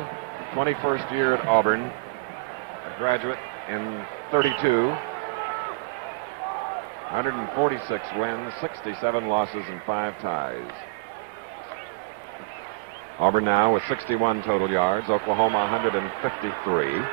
21st year at Auburn, a graduate in 32, 146 wins, 67 losses, and 5 ties. Auburn now with 61 total yards, Oklahoma 153.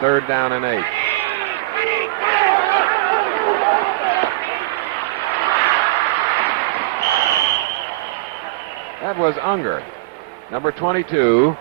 3rd down and 8. That was Unger, number 22,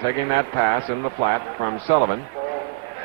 taking that pass in the flat from Sullivan.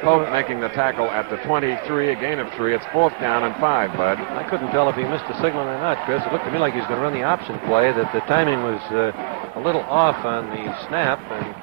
Pope making the tackle at the 23, a gain of 3. It's 4th down and 5, Bud. I couldn't tell if he missed the signal or not, Chris. It looked to me like he was going to run the option play, that the timing was a little off on the snap, and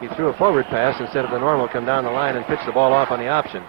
he threw a forward pass instead of the normal come down the line and pitch the ball off on the option.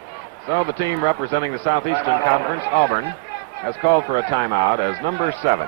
So the team representing the Southeastern Conference, Auburn, has called for a timeout as number 7,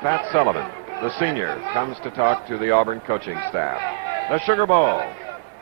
Pat Sullivan, the senior, comes to talk to the Auburn coaching staff. The Sugar Bowl,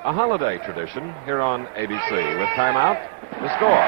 a holiday tradition here on ABC. With timeout, the score,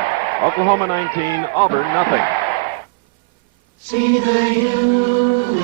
Oklahoma 19, Auburn nothing. See the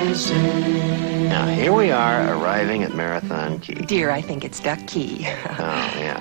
USA. Now, here we are arriving at Marathon Key. Dear, I think it's Duck Key. Oh, yeah.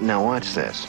Now, watch this.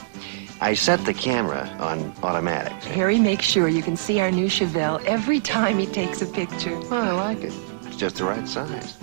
I set the camera on automatic. Harry makes sure you can see our new Chevelle every time he takes a picture. Well, I like it. It's just the right size.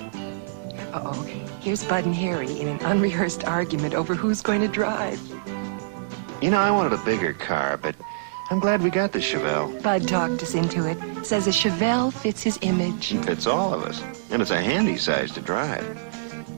Uh-oh. Here's Bud and Harry in an unrehearsed argument over who's going to drive. You know, I wanted a bigger car, but I'm glad we got the Chevelle. Bud talked us into it. Says a Chevelle fits his image. It fits all of us. And it's a handy size to drive.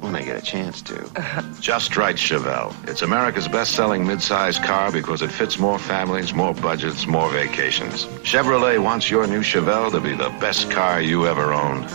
When I get a chance to. Just right, Chevelle. It's America's best-selling mid-size car because it fits more families, more budgets, more vacations. Chevrolet wants your new Chevelle to be the best car you ever owned.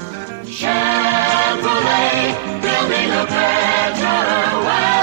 Chevrolet, building a better way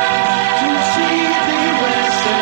to see the USA.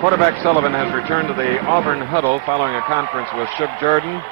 Quarterback Sullivan has returned to the Auburn huddle following a conference with Shug Jordan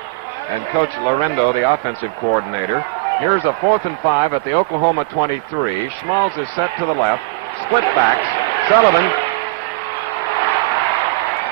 and Coach Lorendo, the offensive coordinator. Here's a 4th and 5 at the Oklahoma 23. Schmalz is set to the left. Split backs. Sullivan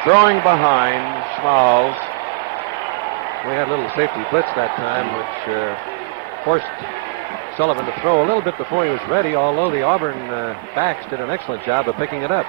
throwing behind Schmalz. We had a little safety blitz that time, which forced Sullivan to throw a little bit before he was ready, although the Auburn backs did an excellent job of picking it up.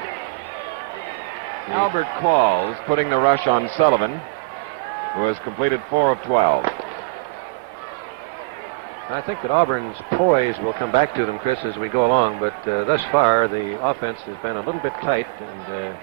Albert Qualls putting the rush on Sullivan, who has completed 4 of 12. I think that Auburn's poise will come back to them, Chris, as we go along, but thus far the offense has been a little bit tight, and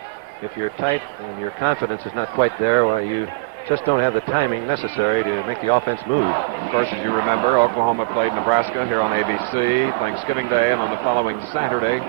if you're tight and your confidence is not quite there, well, you just don't have the timing necessary to make the offense move. Of course, as you remember, Oklahoma played Nebraska here on ABC Thanksgiving Day, and on the following Saturday,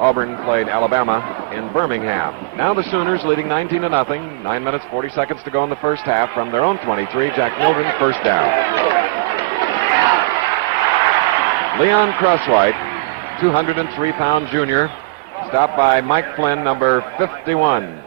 Auburn played Alabama in Birmingham. Now the Sooners leading 19-0. 9 minutes, 40 seconds to go in the first half from their own 23. Jack Mildren, first down. Leon Crosswhite, 203-pound junior, stopped by Mike Flynn, number 51.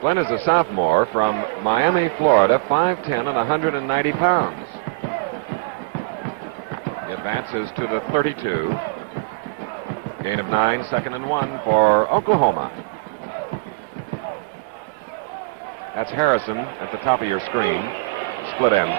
Flynn is a sophomore from Miami, Florida, 5'10" and 190 pounds. He advances to the 32. Gain of 9, 2nd and 1 for Oklahoma. That's Harrison at the top of your screen. Split end.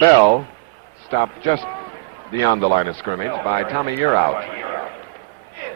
Bell stopped just beyond the line of scrimmage by Tommy Yearout.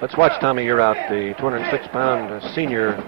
Let's watch Tommy Yearout, the 206-pound senior,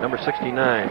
number 69,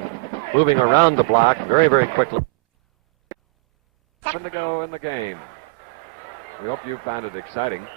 moving around the block very, very quickly. 7 to go in the game. We hope you found it exciting.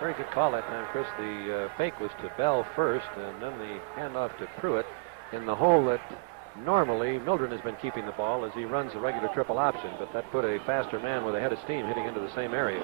Very good call that time, Chris. The fake was to Bell first, and then the handoff to Pruitt in the hole that normally Mildren has been keeping the ball as he runs a regular triple option, but that put a faster man with a head of steam hitting into the same area.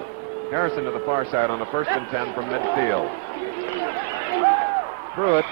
Harrison to the far side on the 1st and 10 from midfield. Pruitt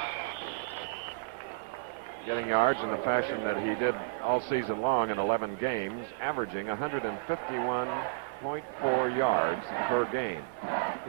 getting yards in the fashion that he did all season long in 11 games, averaging 151.4 yards per game.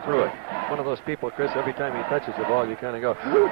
Pruitt, one of those people, Chris, every time he touches the ball, you kind of go, you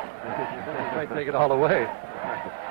might take it all away.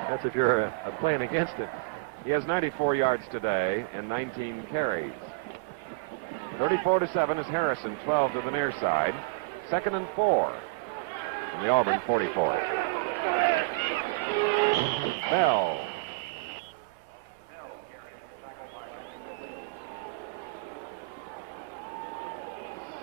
That's if you're playing against it. He has 94 yards today and 19 carries. 34-7 is Harrison, 12 to the near side. 2nd and 4 from the Auburn 44. Bell.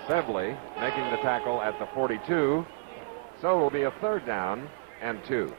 Sevely making the tackle at the 42. So it will be a 3rd down and 2.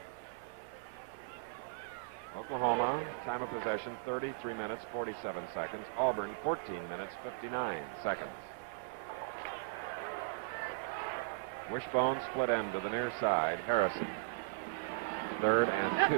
Oklahoma, time of possession 33 minutes, 47 seconds. Auburn, 14 minutes, 59 seconds. Wishbone split end to the near side. Harrison. 3rd and 2.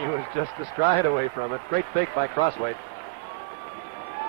He was just a stride away from it. Great fake by Crossway.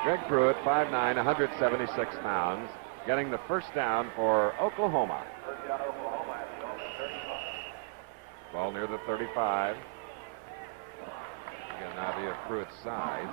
Greg Pruitt, 5'9", 176 pounds, getting the first down for Oklahoma. Ball near the 35. Get an idea of Pruitt's size.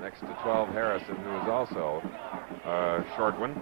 Next to 12, Harrison, who is also a short one.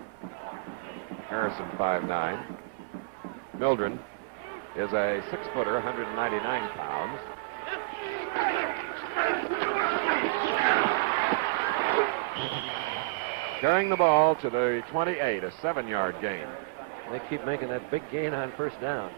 Harrison, 5'9". Mildren is a 6-footer, 199 pounds. Carrying the ball to the 28, a 7-yard gain. They keep making that big gain on first down.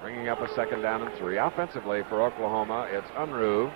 Bringing up a 2nd down and 3. Offensively for Oklahoma, it's Unruh,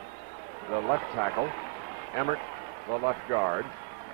the left tackle, Emmert, the left guard,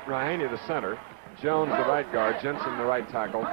Rahaney, the center, Jones, the right guard, Jensen, the right tackle,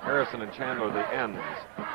Harrison and Chandler, the ends.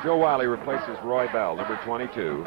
Joe Wiley replaces Roy Bell, number 22.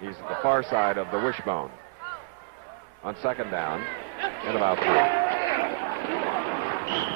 He's at the far side of the wishbone. On 2nd down, and about 3.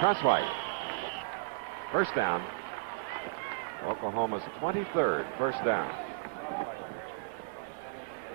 Crosswhite. First down. Oklahoma's 23rd first down.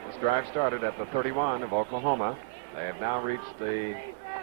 This drive started at the 31 of Oklahoma. They have now reached the,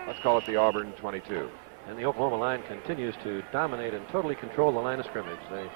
let's call it the Auburn 22. And the Oklahoma line continues to dominate and totally control the line of scrimmage. They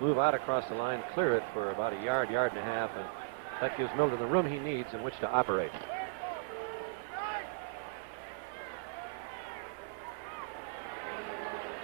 move out across the line, clear it for about a yard, yard and a half, and that gives Mildren the room he needs in which to operate.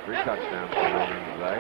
Three touchdowns for Mildren today.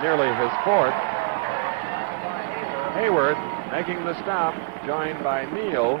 Nearly his 4th. Hayward making the stop, joined by Neal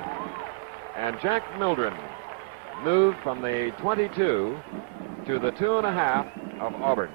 and Jack Mildren. Moved from the 22 to the 2.5 of Auburn.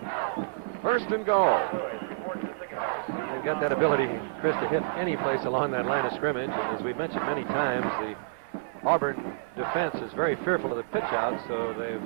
1st and goal. They've got that ability, Chris, to hit any place along that line of scrimmage. And as we've mentioned many times, the Auburn defense is very fearful of the pitch out, so they've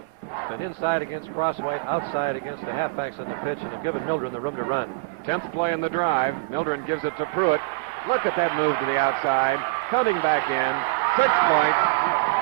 been inside against Crosswhite, outside against the halfbacks on the pitch, and have given Mildren the room to run. 10th play in the drive. Mildren gives it to Pruitt. Look at that move to the outside. Cutting back in. 6 points.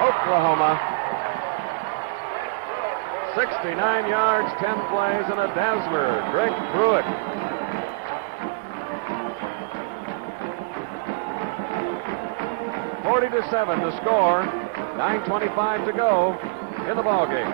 Oklahoma. 69 yards, 10 plays, and a dazzler. Greg Pruitt. (40-7) the score. 9:25 to go in the ballgame.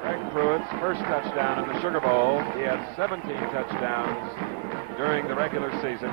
Greg Pruitt's first touchdown in the Sugar Bowl. He had 17 touchdowns during the regular season.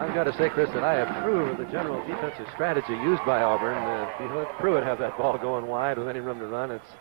I've got to say, Chris, that I approve of the general defensive strategy used by Auburn. If you let Pruitt have that ball going wide with any room to run, it's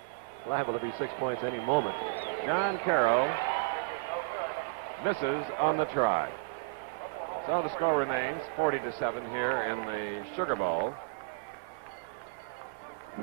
liable to be 6 points any moment. John Carroll misses on the try. So the score remains 40-7 here in the Sugar Bowl.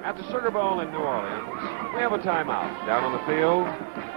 At the Sugar Bowl in New Orleans, we have a timeout. Down on the field,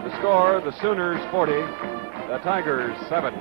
the score, the Sooners 40, the Tigers 7.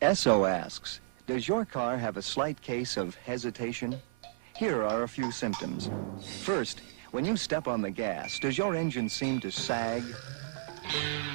Esso asks, does your car have a slight case of hesitation? Here are a few symptoms. First, when you step on the gas, does your engine seem to sag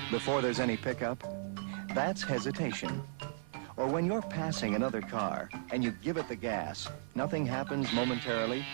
before there's any pickup? That's hesitation. Or when you're passing another car and you give it the gas, nothing happens momentarily?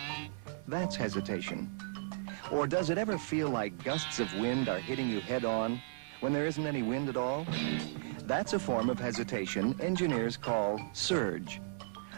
That's hesitation. Or does it ever feel like gusts of wind are hitting you head on when there isn't any wind at all? That's a form of hesitation engineers call surge.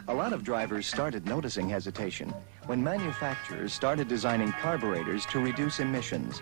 A lot of drivers started noticing hesitation when manufacturers started designing carburetors to reduce emissions.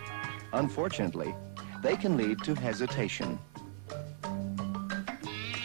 Unfortunately, they can lead to hesitation.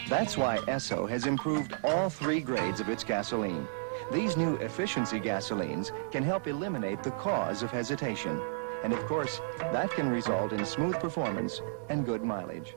That's why Esso has improved all 3 grades of its gasoline. These new efficiency gasolines can help eliminate the cause of hesitation. And of course, that can result in smooth performance and good mileage.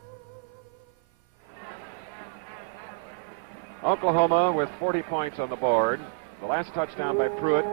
Oklahoma with 40 points on the board. The last touchdown by Pruitt,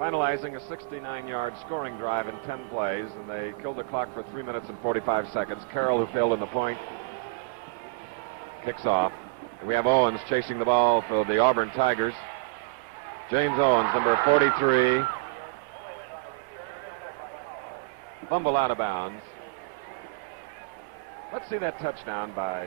finalizing a 69-yard scoring drive in 10 plays, and they killed the clock for 3 minutes and 45 seconds. Carroll, who filled in the point, kicks off. We have Owens chasing the ball for the Auburn Tigers. James Owens, number 43. Fumble out of bounds. Let's see that touchdown by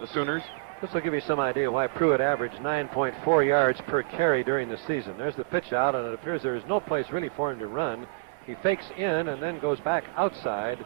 the Sooners. This will give you some idea why Pruitt averaged 9.4 yards per carry during the season. There's the pitch out, and it appears there is no place really for him to run. He fakes in and then goes back outside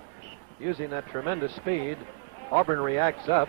using that tremendous speed. Auburn reacts up.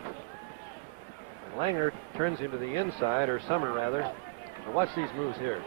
And Langer turns him to the inside, or Summer rather. Now watch these moves here.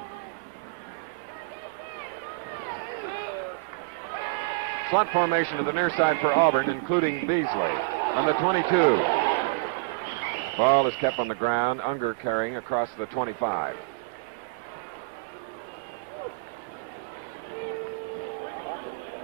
Slot formation to the near side for Auburn, including Beasley on the 22. Ball is kept on the ground. Unger carrying across the 25.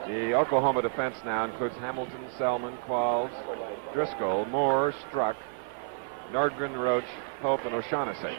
The Oklahoma defense now includes Hamilton, Selman, Qualls, Driscoll, Moore, Struck, Nordgren, Roach, Pope, and O'Shaughnessy. You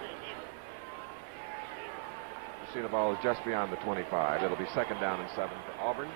see the ball is just beyond the 25. It'll be second down and 7 for Auburn.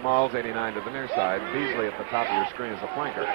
Smalls, 89 to the near side. Beasley at the top of your screen is the flanker.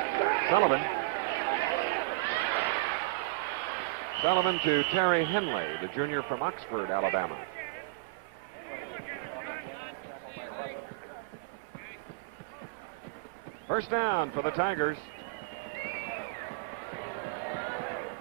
Sullivan to Terry Henley, the junior from Oxford, Alabama. First down for the Tigers.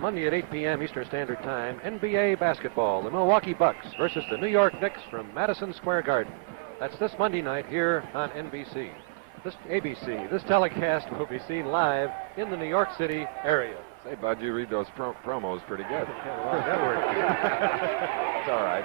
Monday at 8 p.m. Eastern Standard Time, NBA basketball. The Milwaukee Bucks versus the New York Knicks from Madison Square Garden. That's this Monday night here on NBC. ABC. This telecast will be seen live in the New York City area. Say, Bud, you read those promos pretty good. Network. It's all right.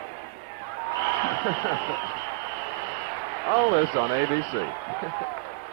All this on ABC.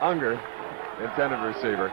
Unger, intended receiver.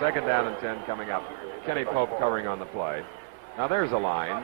Second down and 10 coming up. Kenny Pope covering on the play. Now there's a line,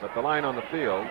but the line on the field,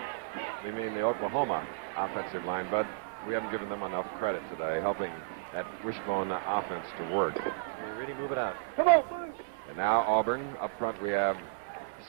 we mean the Oklahoma offensive line, but we haven't given them enough credit today, helping that wishbone offense to work. They really move it out. Come on. And now Auburn. Up front we have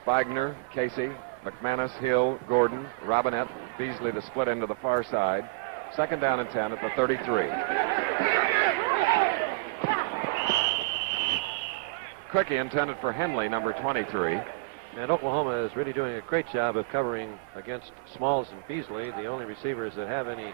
Spigner, Casey, McManus, Hill, Gordon, Robinette, Beasley to split into the far side. Second down and 10 at the 33. Quickie intended for Henley, number 23. And Oklahoma is really doing a great job of covering against Smalls and Beasley. The only receivers that have any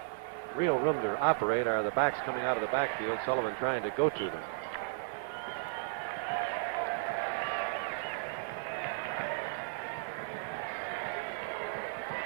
real room to operate are the backs coming out of the backfield. Sullivan trying to go to them.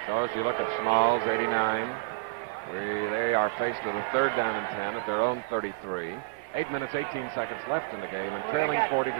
So as you look at Smalls, 89, they are faced with a third down and 10 at their own 33. 8 minutes, 18 seconds left in the game and trailing 40-7.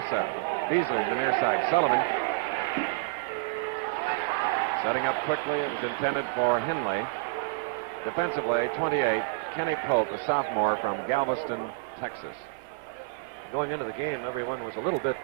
Beasley to the near side. Sullivan setting up quickly. It was intended for Henley. Defensively, 28, Kenny Pope, a sophomore from Galveston, Texas. Going into the game, everyone was a little bit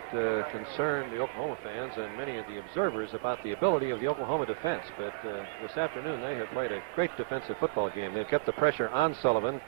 concerned, the Oklahoma fans and many of the observers, about the ability of the Oklahoma defense. But this afternoon, they have played a great defensive football game. They've kept the pressure on Sullivan.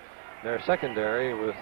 Their secondary, with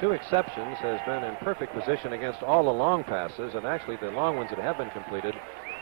2 exceptions, has been in perfect position against all the long passes, and actually the long ones that have been completed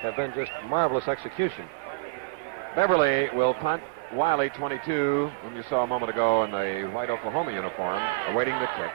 have been just marvelous execution. Beverly will punt. Wiley, 22, whom you saw a moment ago in the white Oklahoma uniform, awaiting the kick.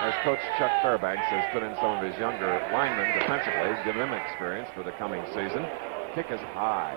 As Coach Chuck Fairbanks has put in some of his younger linemen defensively, give them experience for the coming season. Kick is high.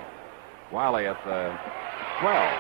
Wiley at the 12.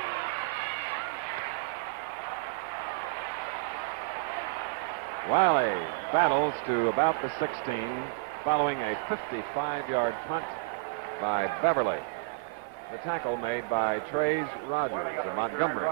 Wiley battles to about the 16, following a 55-yard punt by Beverly. The tackle made by Trace Rogers of Montgomery.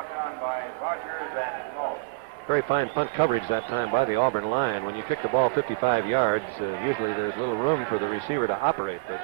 Very fine punt coverage that time by the Auburn line. When you kick the ball 55 yards, usually there's little room for the receiver to operate, but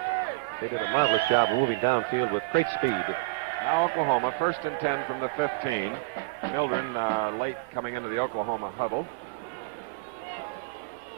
they did a marvelous job of moving downfield with great speed. Now Oklahoma, first and 10 from the 15. Mildren late coming into the Oklahoma huddle.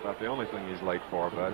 About the only thing he's late for, bud.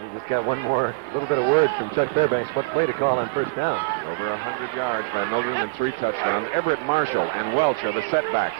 We just got one more little bit of word from Chuck Fairbanks. What play to call on first down? Over 100 yards by Mildren and 3 touchdowns. Everett Marshall and Welch are the setbacks.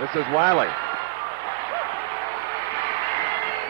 This is Wiley.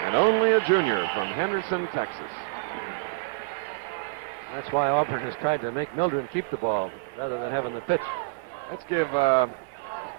And only a junior from Henderson, Texas. That's why Auburn has tried to make Mildren keep the ball rather than having the pitch. Let's give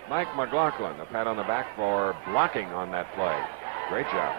Mike McLaughlin a pat on the back for blocking on that play. Great job.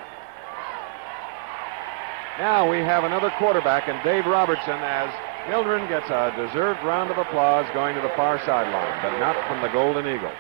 Now we have another quarterback, and Dave Robertson, as Mildren gets a deserved round of applause going to the far sideline, but not from the Golden Eagle.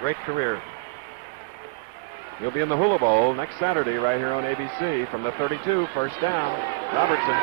Great career. He'll be in the Hula Bowl next Saturday right here on ABC from the 32, first down. Robertson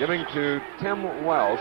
giving to Tim Welsh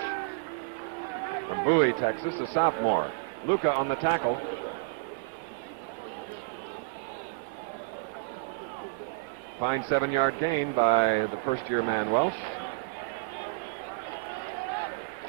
from Bowie, Texas, a sophomore. Luca on the tackle. Fine 7-yard gain by the first-year man Welsh.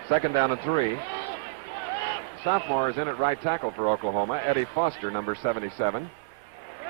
Second down and 3. Sophomore is in at right tackle for Oklahoma, Eddie Foster, number 77.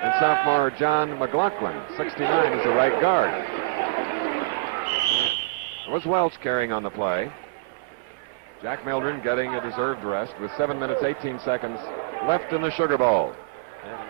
And sophomore John McLaughlin, 69, is the right guard. It was Welch carrying on the play. Jack Mildren getting a deserved rest with 7 minutes, 18 seconds left in the Sugar Bowl.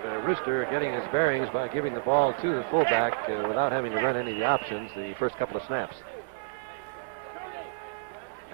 And Rooster getting his bearings by giving the ball to the fullback without having to run any of the options the first couple of snaps.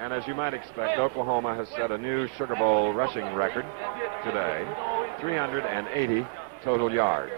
And as you might expect, Oklahoma has set a new Sugar Bowl rushing record today, 380 total yards.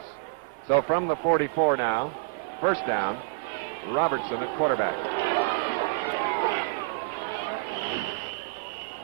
So from the 44 now, first down, Robertson at quarterback.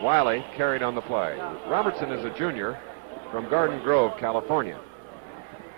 Wiley carried on the play. Robertson is a junior from Garden Grove, California.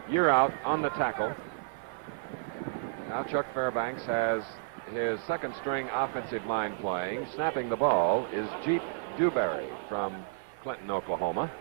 Year out on the tackle. Now Chuck Fairbanks has his second string offensive line playing. Snapping the ball is Jeep Dewberry from Clinton, Oklahoma.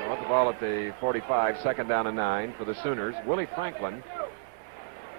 So with the ball at the 45, second down and 9 for the Sooners. Willie Franklin is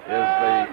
the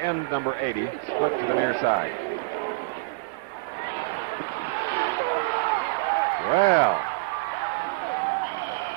end number 80, split to the near side. Well,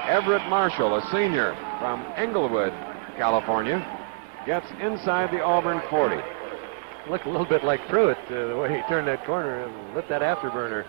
Everett Marshall, a senior from Englewood, California, gets inside the Auburn 40. Looked a little bit like Pruitt, the way he turned that corner and lit that afterburner.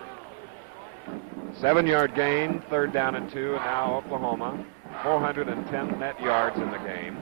7-yard gain, third down and 2, and now Oklahoma, 410 net yards in the game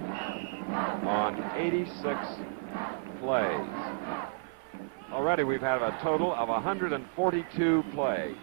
on 86 plays. Already we've had a total of 142 plays.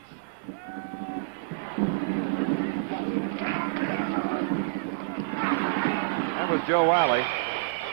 That was Joe Wiley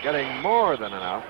getting more than enough.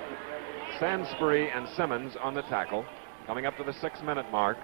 Sansbury and Simmons on the tackle, coming up to the 6-minute mark.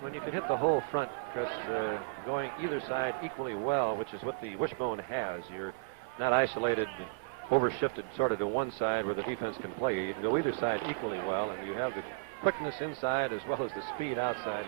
When you can hit the whole front, Chris, going either side equally well, which is what the wishbone has, you're not isolated, overshifted sort of to one side where the defense can play. You can go either side equally well, and you have the quickness inside as well as the speed outside.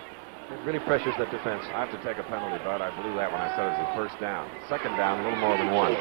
It really pressures that defense. I have to take a penalty, Bud. I blew that when I said it was a first down. Second down, a little more than 1.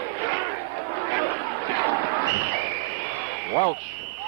Welch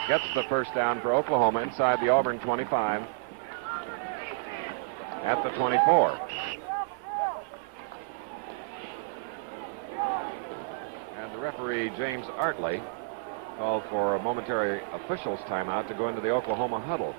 gets the first down for Oklahoma inside the Auburn 25 at the 24. And the referee, James Artley, called for a momentary officials timeout to go into the Oklahoma huddle.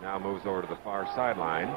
Now moves over to the far sideline.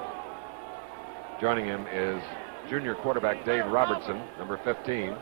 Joining him is junior quarterback Dave Robertson, number 15.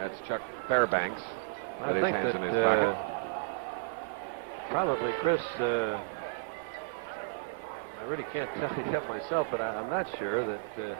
That's Chuck Fairbanks. I think hands that in his pocket. Probably, Chris, I really can't tell you that myself, but I'm not sure that the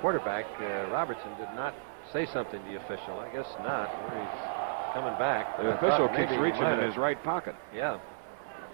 quarterback, Robertson, did not say something to the official. I guess not. He's coming back. The official keeps reaching in his right pocket. Yeah.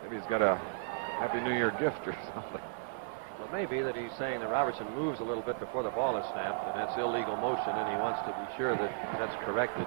Maybe he's got a Happy New Year gift or something. Well, maybe that he's saying that Robertson moves a little bit before the ball is snapped, and that's illegal motion, and he wants to be sure that that's corrected.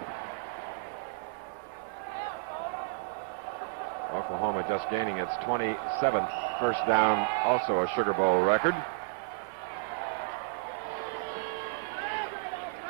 Oklahoma just gaining its 27th first down, also a Sugar Bowl record.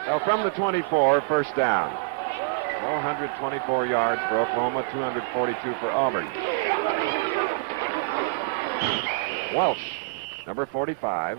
So from the 24, first down. 424 yards for Oklahoma, 242 for Auburn. Welch, number 45.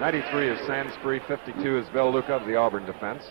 93 is Sansbury, 52 is Bill Luca of the Auburn defense,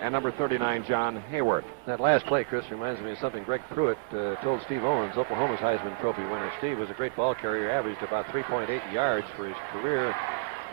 and number 39, John Hayward. That last play, Chris, reminds me of something Greg Pruitt told Steve Owens, Oklahoma's Heisman Trophy winner. Steve was a great ball carrier, averaged about 3.8 yards for his career.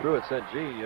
Pruitt said, gee,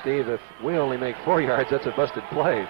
Steve, if we only make 4 yards, that's a busted play.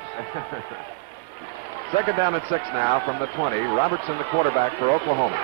Second down at 6 now from the 20. Robertson, the quarterback for Oklahoma.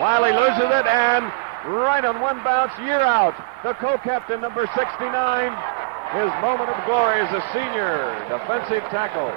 Wiley loses it, and right on one bounce, Year out. The co-captain, number 69. His moment of glory as a senior defensive tackle.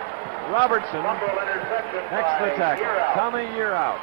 Robertson next the tackle. Tommy Year out.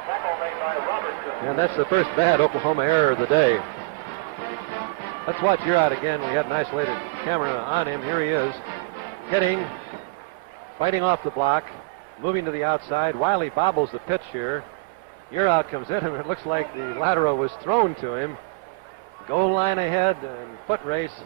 And that's the first bad Oklahoma error of the day. Let's watch Year out again. We had an isolated camera on him. Here he is, hitting, fighting off the block, moving to the outside. Wiley bobbles the pitch here. Year out comes in, and it looks like the lateral was thrown to him. Goal line ahead and foot race.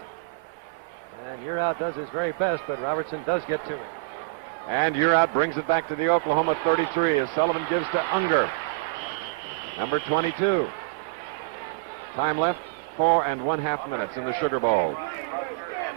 And Year out does his very best, but Robertson does get to him. And Year out brings it back to the Oklahoma 33 as Sullivan gives to Unger. Number 22. Time left, 4 1/2 minutes in the Sugar Bowl.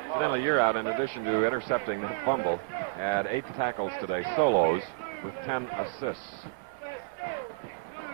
Incidentally, Year out, in addition to intercepting that fumble, had 8 tackles today, solos, with 10 assists.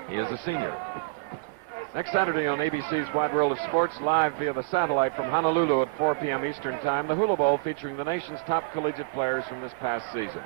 He is a senior. Next Saturday on ABC's Wide World of Sports, live via the satellite from Honolulu at 4 p.m. Eastern Time, the Hula Bowl featuring the nation's top collegiate players from this past season.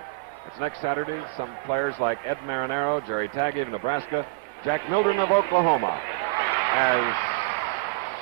It's next Saturday. Some players like Ed Marinero, Jerry Taggy of Nebraska, Jack Mildren of Oklahoma, as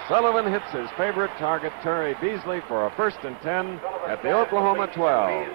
Sullivan hits his favorite target, Terry Beasley, for a 1st and 10 at the Oklahoma 12.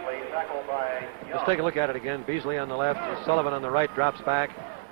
Let's take a look at it again. Beasley on the left, Sullivan on the right, drops back.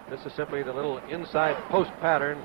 This is simply the little inside post pattern.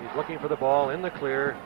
He's looking for the ball in the clear.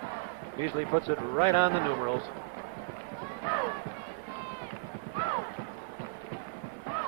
Beasley puts it right on the numerals.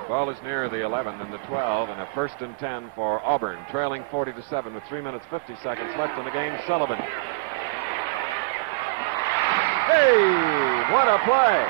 Ball is near the 11 and the 12, and a 1st and 10 for Auburn, trailing 40-7 with 3 minutes 50 seconds left in the game. Sullivan. Hey, what a play!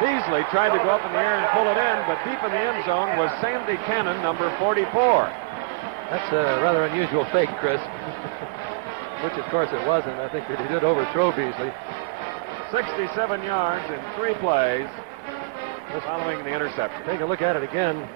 Beasley tried to go up in the air and pull it in, but deep in the end zone was Sandy Cannon, number 44. That's a rather unusual fake, Chris. Which, of course, it wasn't. I think that he did overthrow Beasley. 67 yards in 3 plays following the interception. Take a look at it again.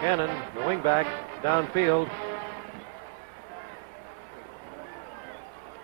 Cannon, the wingback, downfield.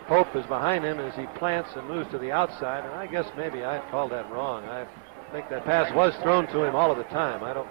Pope is behind him as he plants and moves to the outside, and I guess maybe I called that wrong. I think that pass was thrown to him all of the time. I don't...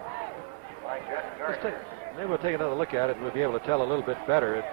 Maybe we'll take another look at it and we'll be able to tell a little bit better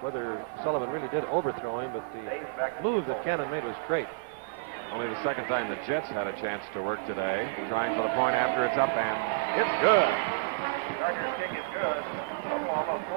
whether Sullivan really did overthrow him, but the move that Cannon made was great. Only the second time the Jets had a chance to work today. Trying for the point after it's up, and it's good.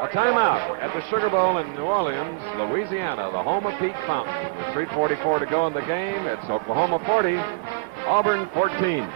A timeout at the Sugar Bowl in New Orleans, Louisiana, the home of Pete Fountain. With 3:44 to go in the game, it's Oklahoma 40, Auburn 14.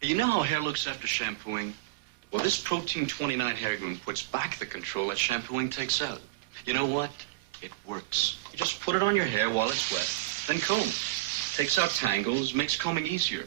You know how hair looks after shampooing? Well, this Protein 29 hair groom puts back the control that shampooing takes out. You know what? It works. You just put it on your hair while it's wet, then comb. Takes out tangles, makes combing easier.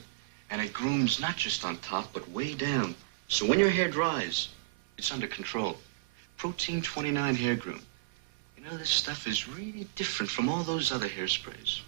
And it grooms not just on top, but way down. So when your hair dries, it's under control. Protein 29 hair groom. You know, this stuff is really different from all those other hairsprays.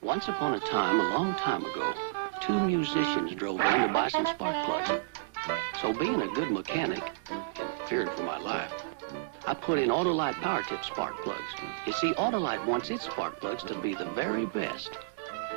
Once upon a time, a long time ago, 2 musicians drove in to buy some spark plugs. So being a good mechanic, and feared for my life, I put in Autolite Power Tip spark plugs. You see, Autolite wants its spark plugs to be the very best.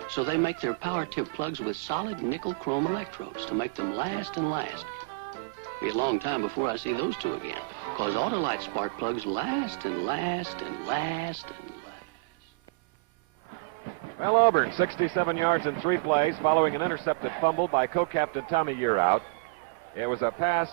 So they make their Power Tip plugs with solid nickel chrome electrodes to make them last and last. It'll be a long time before I see those two again, because Autolite spark plugs last and last and last and last. Well, Auburn, 67 yards in 3 plays following an intercepted fumble by co-captain Tommy Year out. It was a pass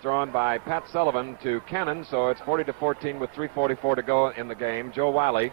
thrown by Pat Sullivan to Cannon, so it's 40-14 with 3:44 to go in the game. Joe Wiley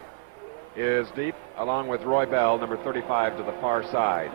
is deep, along with Roy Bell, number 35, to the far side.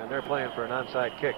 And they're playing for an onside kick.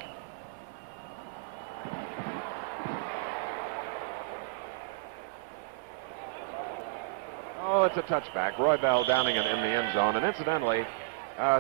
Oh, it's a touchback. Roy Bell downing it in the end zone. And incidentally,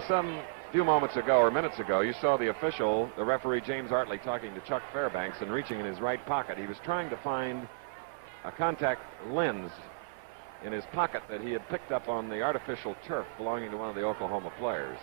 some few moments ago or minutes ago, you saw the official, the referee James Artley, talking to Chuck Fairbanks and reaching in his right pocket. He was trying to find a contact lens in his pocket that he had picked up on the artificial turf belonging to one of the Oklahoma players.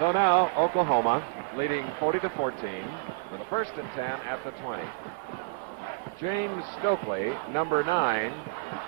So now Oklahoma leading 40-14 with a 1st and 10 at the 20. James Stokely, number 9,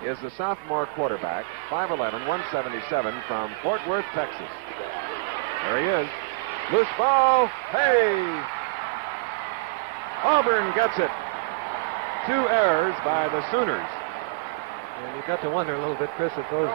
is the sophomore quarterback, 5'11", 177 from Fort Worth, Texas. There he is. Loose ball. Hey! Auburn gets it. 2 errors by the Sooners. And you've got to wonder a little bit, Chris, if those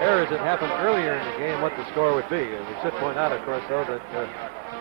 errors had happened earlier in the game, what the score would be. We should point out, of course, though, that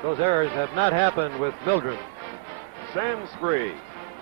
those errors have not happened with Mildren. Sansbury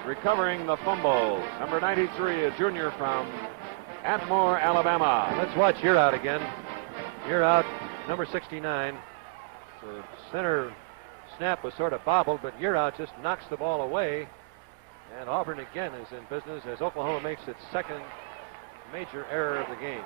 recovering the fumble. Number 93, a junior from Atmore, Alabama. Let's watch You're Out again. You're Out, number 69. The center snap was sort of bobbled, but You're Out just knocks the ball away. And Auburn again is in business as Oklahoma makes its 2nd major error of the game.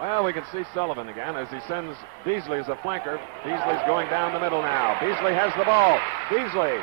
Well, we can see Sullivan again as he sends Beasley as a flanker. Beasley's going down the middle now. Beasley has the ball. Beasley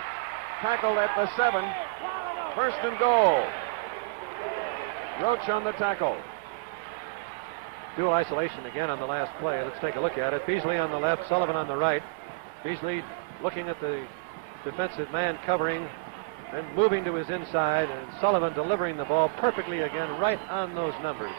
tackled at the 7. 1st and goal. Roach on the tackle. Dual isolation again on the last play. Let's take a look at it. Beasley on the left, Sullivan on the right. Beasley looking at the defensive man covering, then moving to his inside, and Sullivan delivering the ball perfectly again right on those numbers.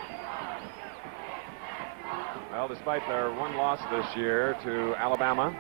Well, despite their 1 loss this year to Alabama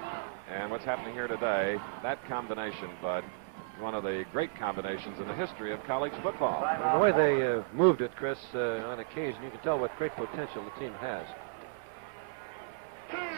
and what's happening here today, that combination, Bud, is one of the great combinations in the history of college football. And the way they moved it, Chris, on occasion, you can tell what great potential the team has.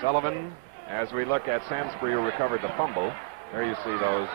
Sullivan, as we look at Sansbury, who recovered the fumble. There you see those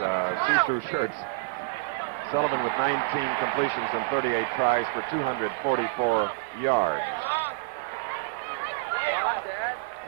see-through shirts. Sullivan with 19 completions and 38 tries for 244 yards.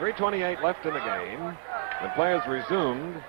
3:28 left in the game. The play has resumed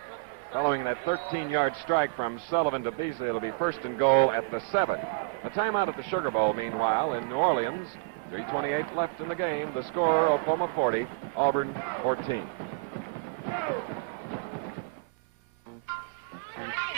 following that 13-yard strike from Sullivan to Beasley. It'll be 1st and goal at the 7. A timeout at the Sugar Bowl, meanwhile, in New Orleans. 3:28 left in the game. The score, Oklahoma 40, Auburn 14.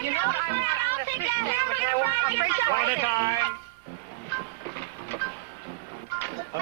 You know, I'll take that sandwich. I want a French fry. One at a time.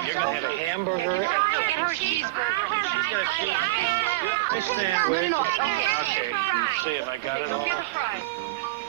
You're going to have a hamburger. No, get her a cheeseburger. She's got a cheese sandwich. Okay, see if I got it all. Get a fry.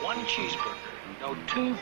1 cheeseburger. No, 2.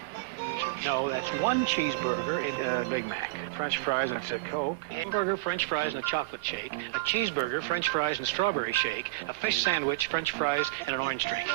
No, that's 1 cheeseburger in a Big Mac. French fries and a Coke. Hamburger, French fries, and a chocolate shake. A cheeseburger, French fries, and strawberry shake. A fish sandwich, French fries, and an orange drink.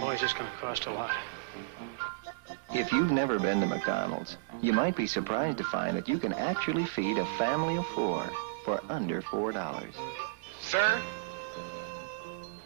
Boy, is this going to cost a lot. If you've never been to McDonald's, you might be surprised to find that you can actually feed a family of 4 for under $4. Sir,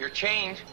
your change.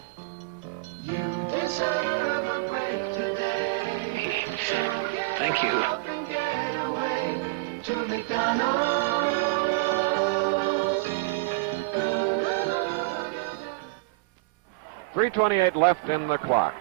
You deserve a break today. Thank you. Get away to McDonald's. 3:28 left in the clock.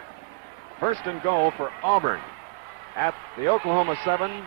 1st and goal for Auburn at the Oklahoma 7,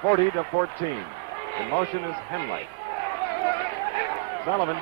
40-14. In motion is Henley. Sullivan.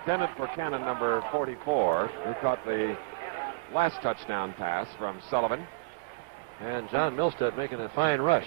Intended for Cannon, number 44, who caught the last touchdown pass from Sullivan. And John Milstead making a fine rush.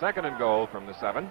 2nd and goal from the 7.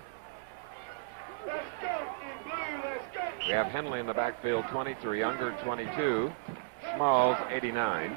We have Henley in the backfield, 23, Unger 22, Schmalz 89,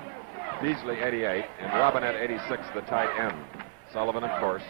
Beasley 88, and Robinette 86, the tight end. Sullivan, of course,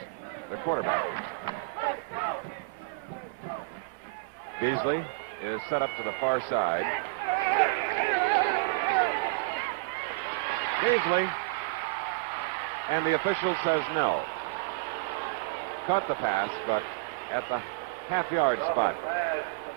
the quarterback. Beasley is set up to the far side. Beasley, and the official says no. Caught the pass, but at the half-yard spot.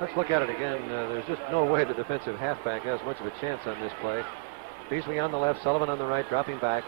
Let's look at it again. There's just no way the defensive halfback has much of a chance on this play. Beasley on the left, Sullivan on the right, dropping back.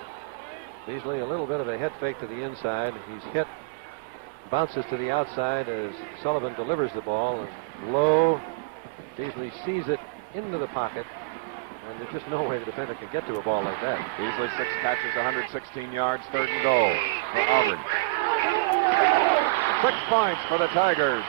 Beasley a little bit of a head fake to the inside. He's hit, bounces to the outside as Sullivan delivers the ball. And low, Beasley sees it into the pocket, and there's just no way the defender can get to a ball like that. Beasley 6 catches, 116 yards, 3rd and goal for Auburn. 6 points for the Tigers.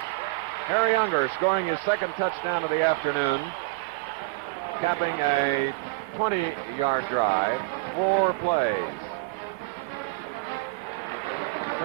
Harry Unger scoring his 2nd touchdown of the afternoon, capping a 20-yard drive, 4 plays.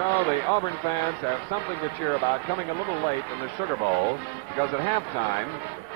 know, the Auburn fans have something to cheer about coming a little late in the Sugar Bowl because at halftime,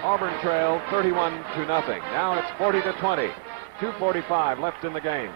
Auburn trailed 31-0. Now it's 40-20. 2:45 left in the game.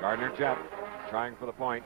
Gardner Jeff trying for the point.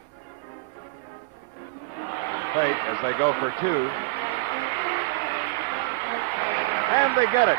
Fate as they go for two. And they get it.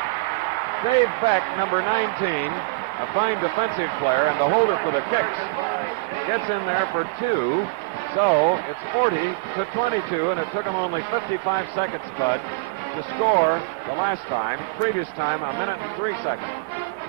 Dave Beck, number 19, a fine defensive player and the holder for the kicks, gets in there for two. So it's 40-22, and it took them only 55 seconds, Bud, to score the last time. Previous time, 1 minute and 3 seconds.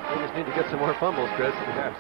They just need to get some more fumbles, Chris. Yes.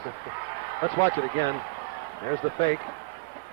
Let's watch it again. There's the fake.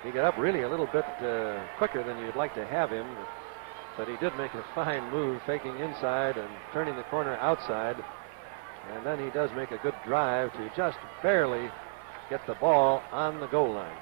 He got up really a little bit quicker than you'd like to have him, but he did make a fine move, faking inside and turning the corner outside. And then he does make a good drive to just barely get the ball on the goal line.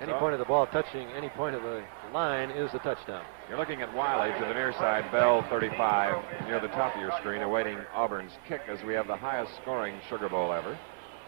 Any point of the ball touching any point of the line is the touchdown. You're looking at Wiley to the near side, Bell 35 near the top of your screen, awaiting Auburn's kick as we have the highest scoring Sugar Bowl ever.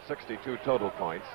62 total points.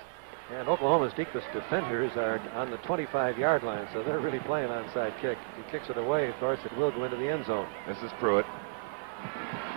And Oklahoma's deepest defenders are on the 25-yard line, so they're really playing onside kick. If he kicks it away, of course, it will go into the end zone. This is Pruitt.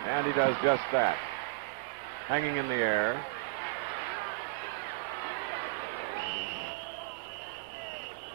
And he does just that. Hanging in the air.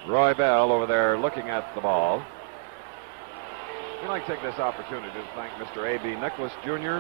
Roy Bell over there looking at the ball. We'd like to take this opportunity to thank Mr. A.B. Nicholas Jr.,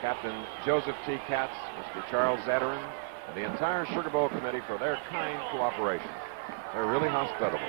Captain Joseph T. Katz, Mr. Charles Zatterin, and the entire Sugar Bowl committee for their kind cooperation. They're really hospitable.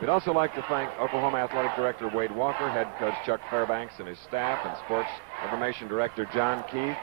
We'd also like to thank Oklahoma Athletic Director Wade Walker, head coach Chuck Fairbanks and his staff, and sports information director John Keith.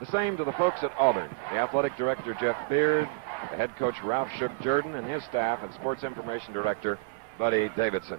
The same to the folks at Auburn, the athletic director Jeff Beard, the head coach Ralph Shook Jordan and his staff, and sports information director Buddy Davidson.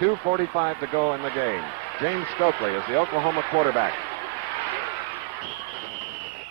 2:45 to go in the game. James Stokely is the Oklahoma quarterback.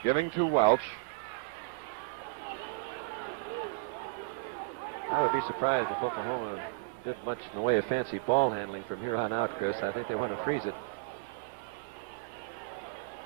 Giving to Welch. I would be surprised if Oklahoma did much in the way of fancy ball handling from here on out, Chris. I think they want to freeze it.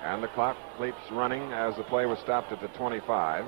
And the clock keeps running as the play was stopped at the 25.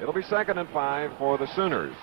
It'll be 2nd and 5 for the Sooners.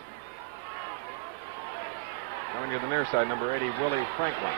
Coming to the near side, number 80, Willie Franklin.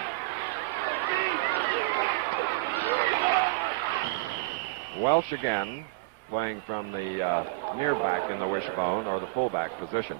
Welch again, playing from the near back in the wishbone, or the fullback position.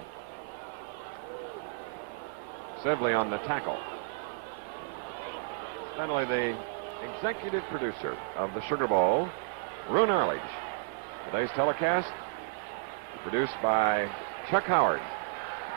Sibley on the tackle. Finally, the executive producer of the Sugar Bowl, Roone Arledge. Today's telecast, produced by Chuck Howard,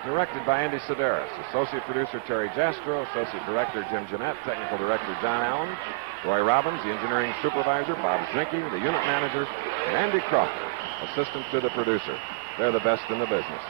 directed by Andy Sedaris, associate producer Terry Jastro, associate director Jim Jeanette, technical director John Allen, Roy Robbins, the engineering supervisor Bob Zinke, the unit manager, and Andy Crawford, assistant to the producer. They're the best in the business.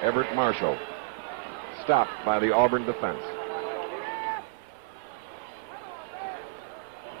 Everett Marshall, stopped by the Auburn defense.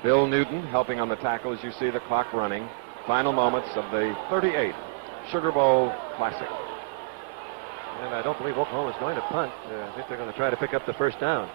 Bill Newton helping on the tackle as you see the clock running. Final moments of the 38th Sugar Bowl Classic. And I don't believe Oklahoma's going to punt. I think they're going to try to pick up the first down.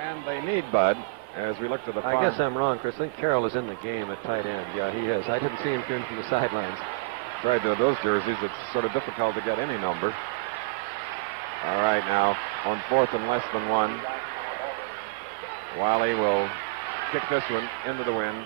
And they need Bud as we look to the far. I guess I'm wrong, Chris. I think Carroll is in the game at tight end. Yeah, he is. I didn't see him from the sidelines. Tried to those jerseys. It's sort of difficult to get any number. All right, now on 4th and less than 1. Wiley will kick this one into the wind.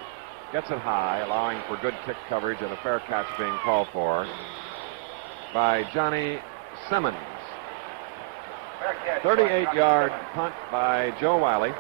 Gets it high, allowing for good kick coverage and a fair catch being called for by Johnny Simmons. 38-yard punt by Joe Wiley.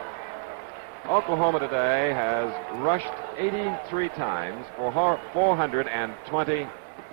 Oklahoma today has rushed 83 times for 420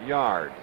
yards.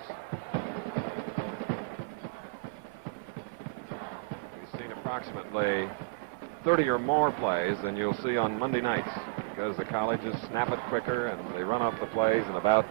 We've seen approximately 30 or more plays than you'll see on Monday nights because the colleges snap it quicker and they run off the plays in about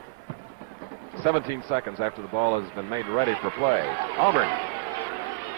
17 seconds after the ball has been made ready for play. Auburn.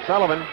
Sullivan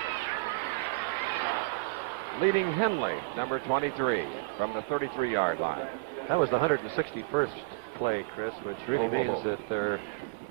leading Henley, number 23, from the 33-yard line. That was the 161st play, Chris, which really means that there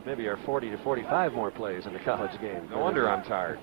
maybe are 40 to 45 more plays in the college game. No wonder I'm tired.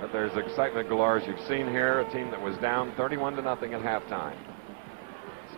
But there's excitement galore, as you've seen here. A team that was down 31-0 at halftime.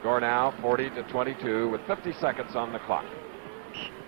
Score now 40-22 with 50 seconds on the clock.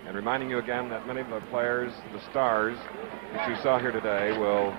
And reminding you again that many of the players, the stars that you saw here today, will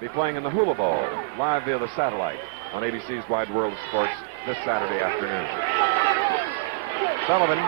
be playing in the Hula Bowl live via the satellite on ABC's Wide World of Sports this Saturday afternoon. Sullivan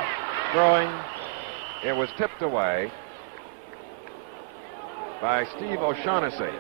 throwing. It was tipped away by Steve O'Shaughnessy.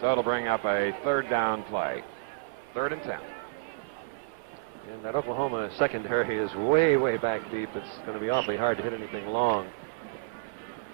So it'll bring up a third down play. 3rd and 10. And that Oklahoma secondary is way, way back deep. It's going to be awfully hard to hit anything long.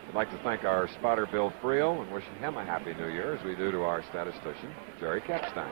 I'd like to thank our spotter, Bill Friel, and wishing him a happy new year, as we do to our statistician, Jerry Kapstein.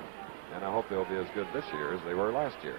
And I hope they'll be as good this year as they were last year.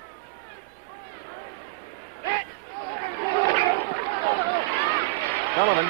Sullivan.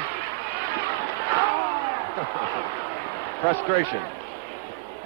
Frustration.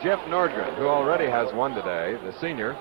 Jeff Nordgren, who already has one today, the senior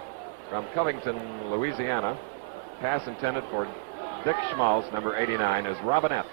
from Covington, Louisiana. Pass intended for Dick Schmaltz, number 89, as Robinette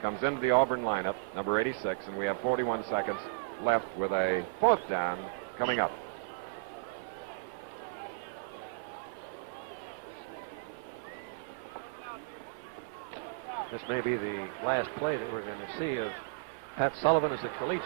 comes into the Auburn lineup, number 86, and we have 41 seconds left with a 4th down coming up. This may be the last play that we're going to see of Pat Sullivan as a collegian.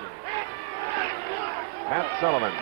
Pat Sullivan.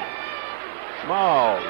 Smalls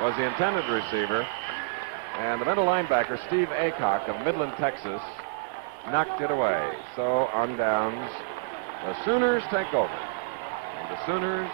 was the intended receiver, and the middle linebacker, Steve Aycock of Midland, Texas, knocked it away. So on downs, the Sooners take over. And the Sooners,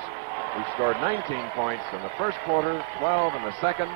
who scored 19 points in the first quarter, 12 in the second.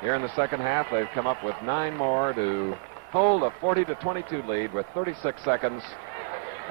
Here in the second half, they've come up with 9 more to hold a 40-22 lead with 36 seconds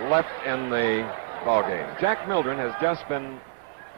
left in the ballgame. Jack Mildren has just been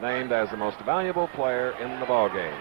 named as the most valuable player in the ballgame,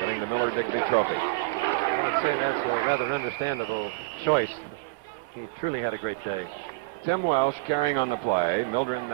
getting the Miller-Digby Trophy. I would say that's a rather understandable choice. He truly had a great day. Tim Welsh carrying on the play. Mildren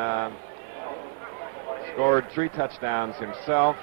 scored 3 touchdowns himself.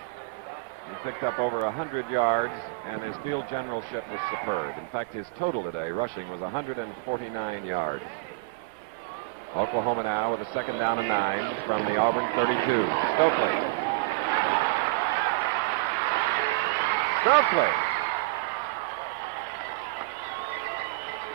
He picked up over 100 yards, and his field generalship was superb. In fact, his total today, rushing, was 149 yards. Oklahoma now with a 2nd down and 9 from the Auburn 32. Stokely.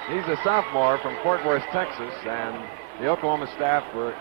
He's a sophomore from Fort Worth, Texas, and the Oklahoma staff were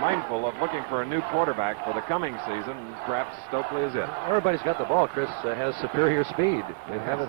mindful of looking for a new quarterback for the coming season. Perhaps Stokely is it. Everybody's got the ball. Chris has superior speed. They have it.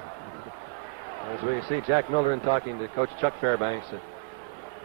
As we see Jack Mildren talking to Coach Chuck Fairbanks, a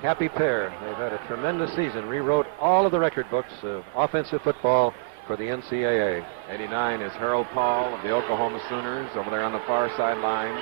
happy pair. They've had a tremendous season. Rewrote all of the record books of offensive football for the NCAA. 89 is Harold Paul of the Oklahoma Sooners over there on the far sideline,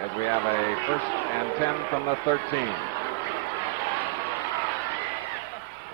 as we have a 1st and 10 from the 13.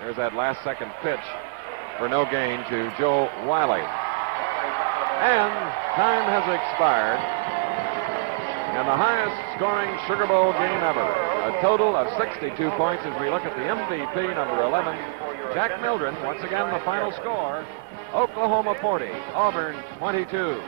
There's that last second pitch for no gain to Joe Wiley. And time has expired. And the highest scoring Sugar Bowl game ever. A total of 62 points as we look at the MVP, number 11, Jack Mildren. Once again, the final score, Oklahoma 40, Auburn 22.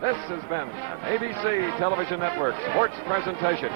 This has been an ABC Television Network sports presentation.